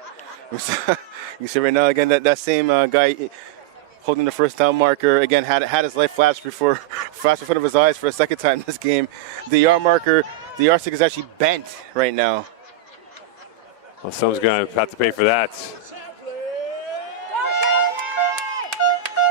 You see right now, again, that same guy holding the first down marker, again, had his life flash in front of his eyes for a second time this game. The yard marker, the yardstick is actually bent right now. Well, someone's going to have to pay for that.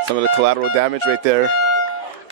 Some of the collateral damage right there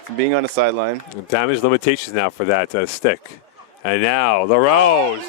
from being on the sideline. Damage limitations now for that stick. And now LaRose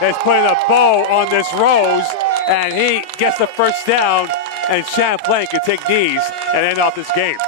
is putting a bow on this Rose, and he gets the first down, and Champlain can take knees and end off this game.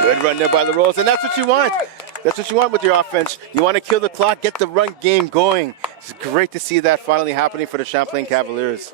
Good run there by LaRose, and that's what you want. That's what you want with your offense. You want to kill the clock, get the run game going. It's great to see that finally happening for the Champlain Cavaliers.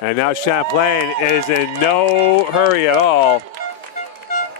And now Champlain is in no hurry at all,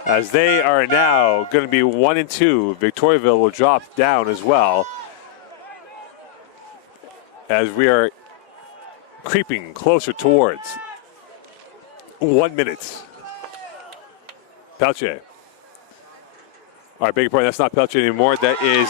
as they are now going to be 1-2. Victoriaville will drop down as well, as we are creeping closer towards 1 minute. Pelche. All right, beg your pardon, that's not Pelche anymore. That is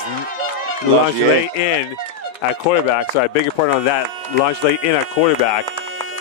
Langelet in at quarterback. So I beg your pardon on that. Langelet in at quarterback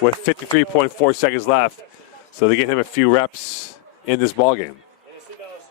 with 53.4 seconds left. So they get him a few reps in this ballgame.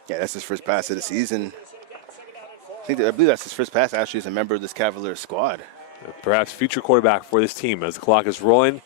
Yeah, that's his first pass of the season. I believe that's his first pass actually as a member of this Cavaliers squad. Perhaps future quarterback for this team as the clock is rolling.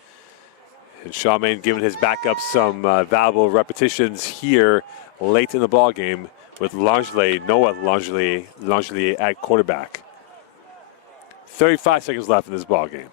And Champlain giving his backup some valuable repetitions here late in the ballgame with Noah Langelet at quarterback. 35 seconds left in this ballgame.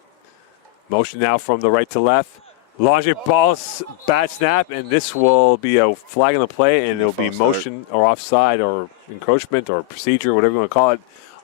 Motion now from the right to left. Langelet balls, bad snap, and this will be a flag on the play, and it'll be motion or offside or encroachment or procedure, whatever you want to call it,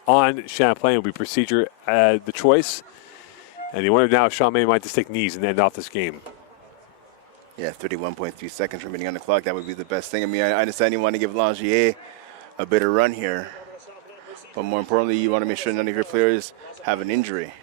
on Champlain. It'll be procedure the choice. And you wonder now if Champlain might just take knees and end off this game. Yeah, 31.3 seconds remaining on the clock. That would be the best thing. I mean, I understand you want to give Langelet a bit of run here. But more importantly, you want to make sure none of your players have an injury.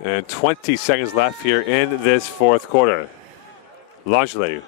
And 20 seconds left here in this fourth quarter. Langelet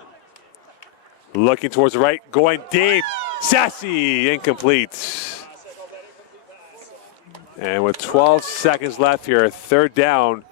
looking towards the right, going deep. Sassy, incomplete. And with 12 seconds left here, third down.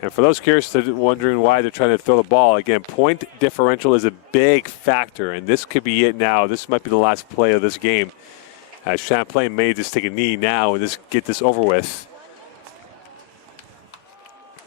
And for those curious wondering why they're trying to throw the ball, again, point differential is a big factor, and this could be it now. This might be the last play of this game, as Champlain may just take a knee now and just get this over with.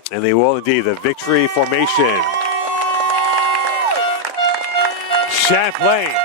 And they will indeed. The victory formation. Champlain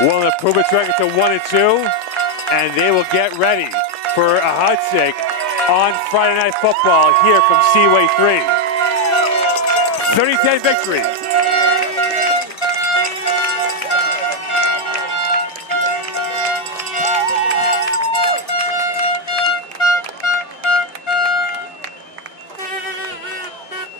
will improve its record to 1-2, and they will get ready for a hot stick on Friday Night Football here from Seaway 3. 30-10 victory.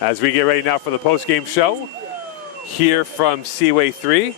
As we get ready now for the post-game show here from Seaway 3,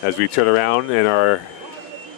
as we turn around in our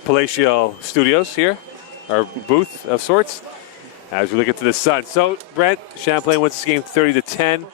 palatial studios here, our booth of sorts, as we look into the sun. So, Brent, Champlain wins this game 30-10.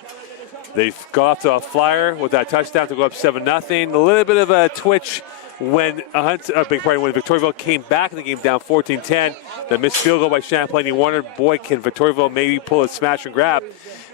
They've got off to a flyer with that touchdown to go up 7-0. A little bit of a twitch when Victoriaville came back in the game down 14-10. The missed field goal by Champlain. You wondered, boy, can Victoriaville maybe pull a smash and grab?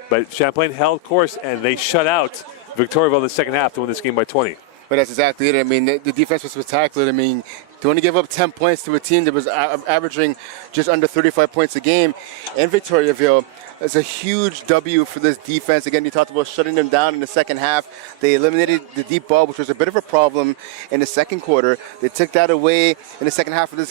But Champlain held course, and they shut out Victoriaville in the second half to win this game by 20. But that's exactly it. I mean, the defense was spectacular. I mean, They only gave up 10 points to a team that was averaging just under 35 points a game. And Victoriaville is a huge W for this defense. Again, you talked about shutting them down in the second half. They eliminated the deep ball, which was a bit of a problem in the second quarter. They took that away in the second half of this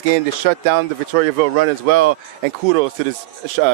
game. They shut down the Victoriaville run as well. And kudos to this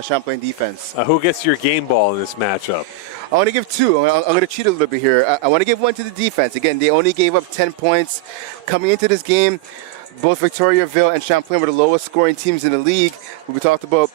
Champlain defense. Who gets your game ball in this matchup? I want to give two. I'm going to cheat a little bit here. I want to give one to the defense. Again, they only gave up 10 points. Coming into this game, both Victoriaville and Champlain were the lowest scoring teams in the league. We talked about,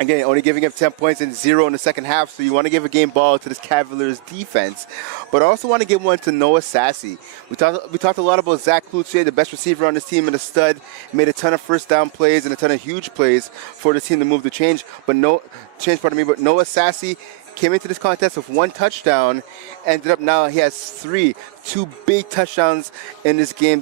again, only giving up 10 points and 0 in the second half, so you want to give a game ball to this Cavaliers defense. But I also want to give one to Noah Sassy. We talked a lot about Zach Cloutier, the best receiver on this team and a stud. Made a ton of first down plays and a ton of huge plays for the team to move the change. But Noah Sassy came into this contest with 1 touchdown, ended up now he has 2 big touchdowns in this game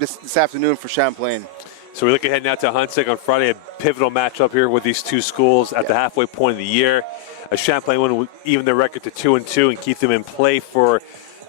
this afternoon for Champlain. So we look ahead now to Huntsick on Friday, a pivotal matchup here with these two schools at the halfway point of the year. A Champlain win will even their record to 2-2 and keep them in play for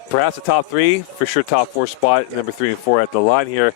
perhaps the top 3, for sure top 4 spot, number 3 and 4 at the line here.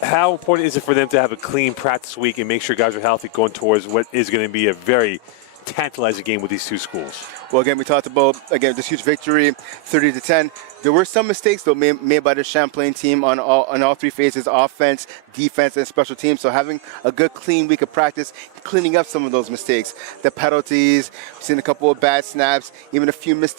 How important is it for them to have a clean practice week and make sure guys are healthy going towards what is going to be a very tantalizing game with these two schools? Well, again, we talked about, this huge victory, 30-10. There were some mistakes, though, made by the Champlain team on all 3 phases, offense, defense, and special teams. So having a good, clean week of practice, cleaning up some of those mistakes. The penalties, we've seen a couple of bad snaps, even a few missed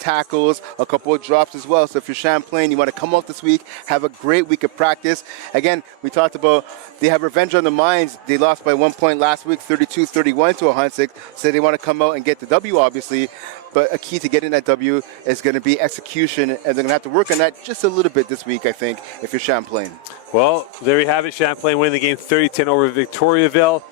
tackles, a couple of drops as well. So if you're Champlain, you want to come out this week, have a great week of practice. Again, we talked about they have revenge on the minds. They lost by 1 point last week, 32-31 to a Huntsick. So they want to come out and get the W, obviously. But a key to getting that W is going to be execution, and they're going to have to work on that just a little bit this week, I think, if you're Champlain. Well, there you have it. Champlain winning the game 30-10 over Victoriaville.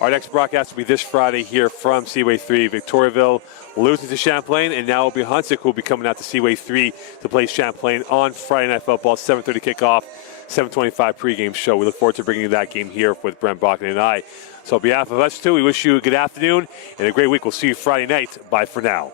Our next broadcast will be this Friday here from Seaway 3. Victoriaville losing to Champlain, and now it'll be Huntsick who will be coming out to Seaway 3 to play Champlain on Friday Night Football, 7:30 kickoff, 7:25 pregame show. We look forward to bringing you that game here with Brent Bachman and I. So on behalf of us, too, we wish you a good afternoon and a great week. We'll see you Friday night. Bye for now.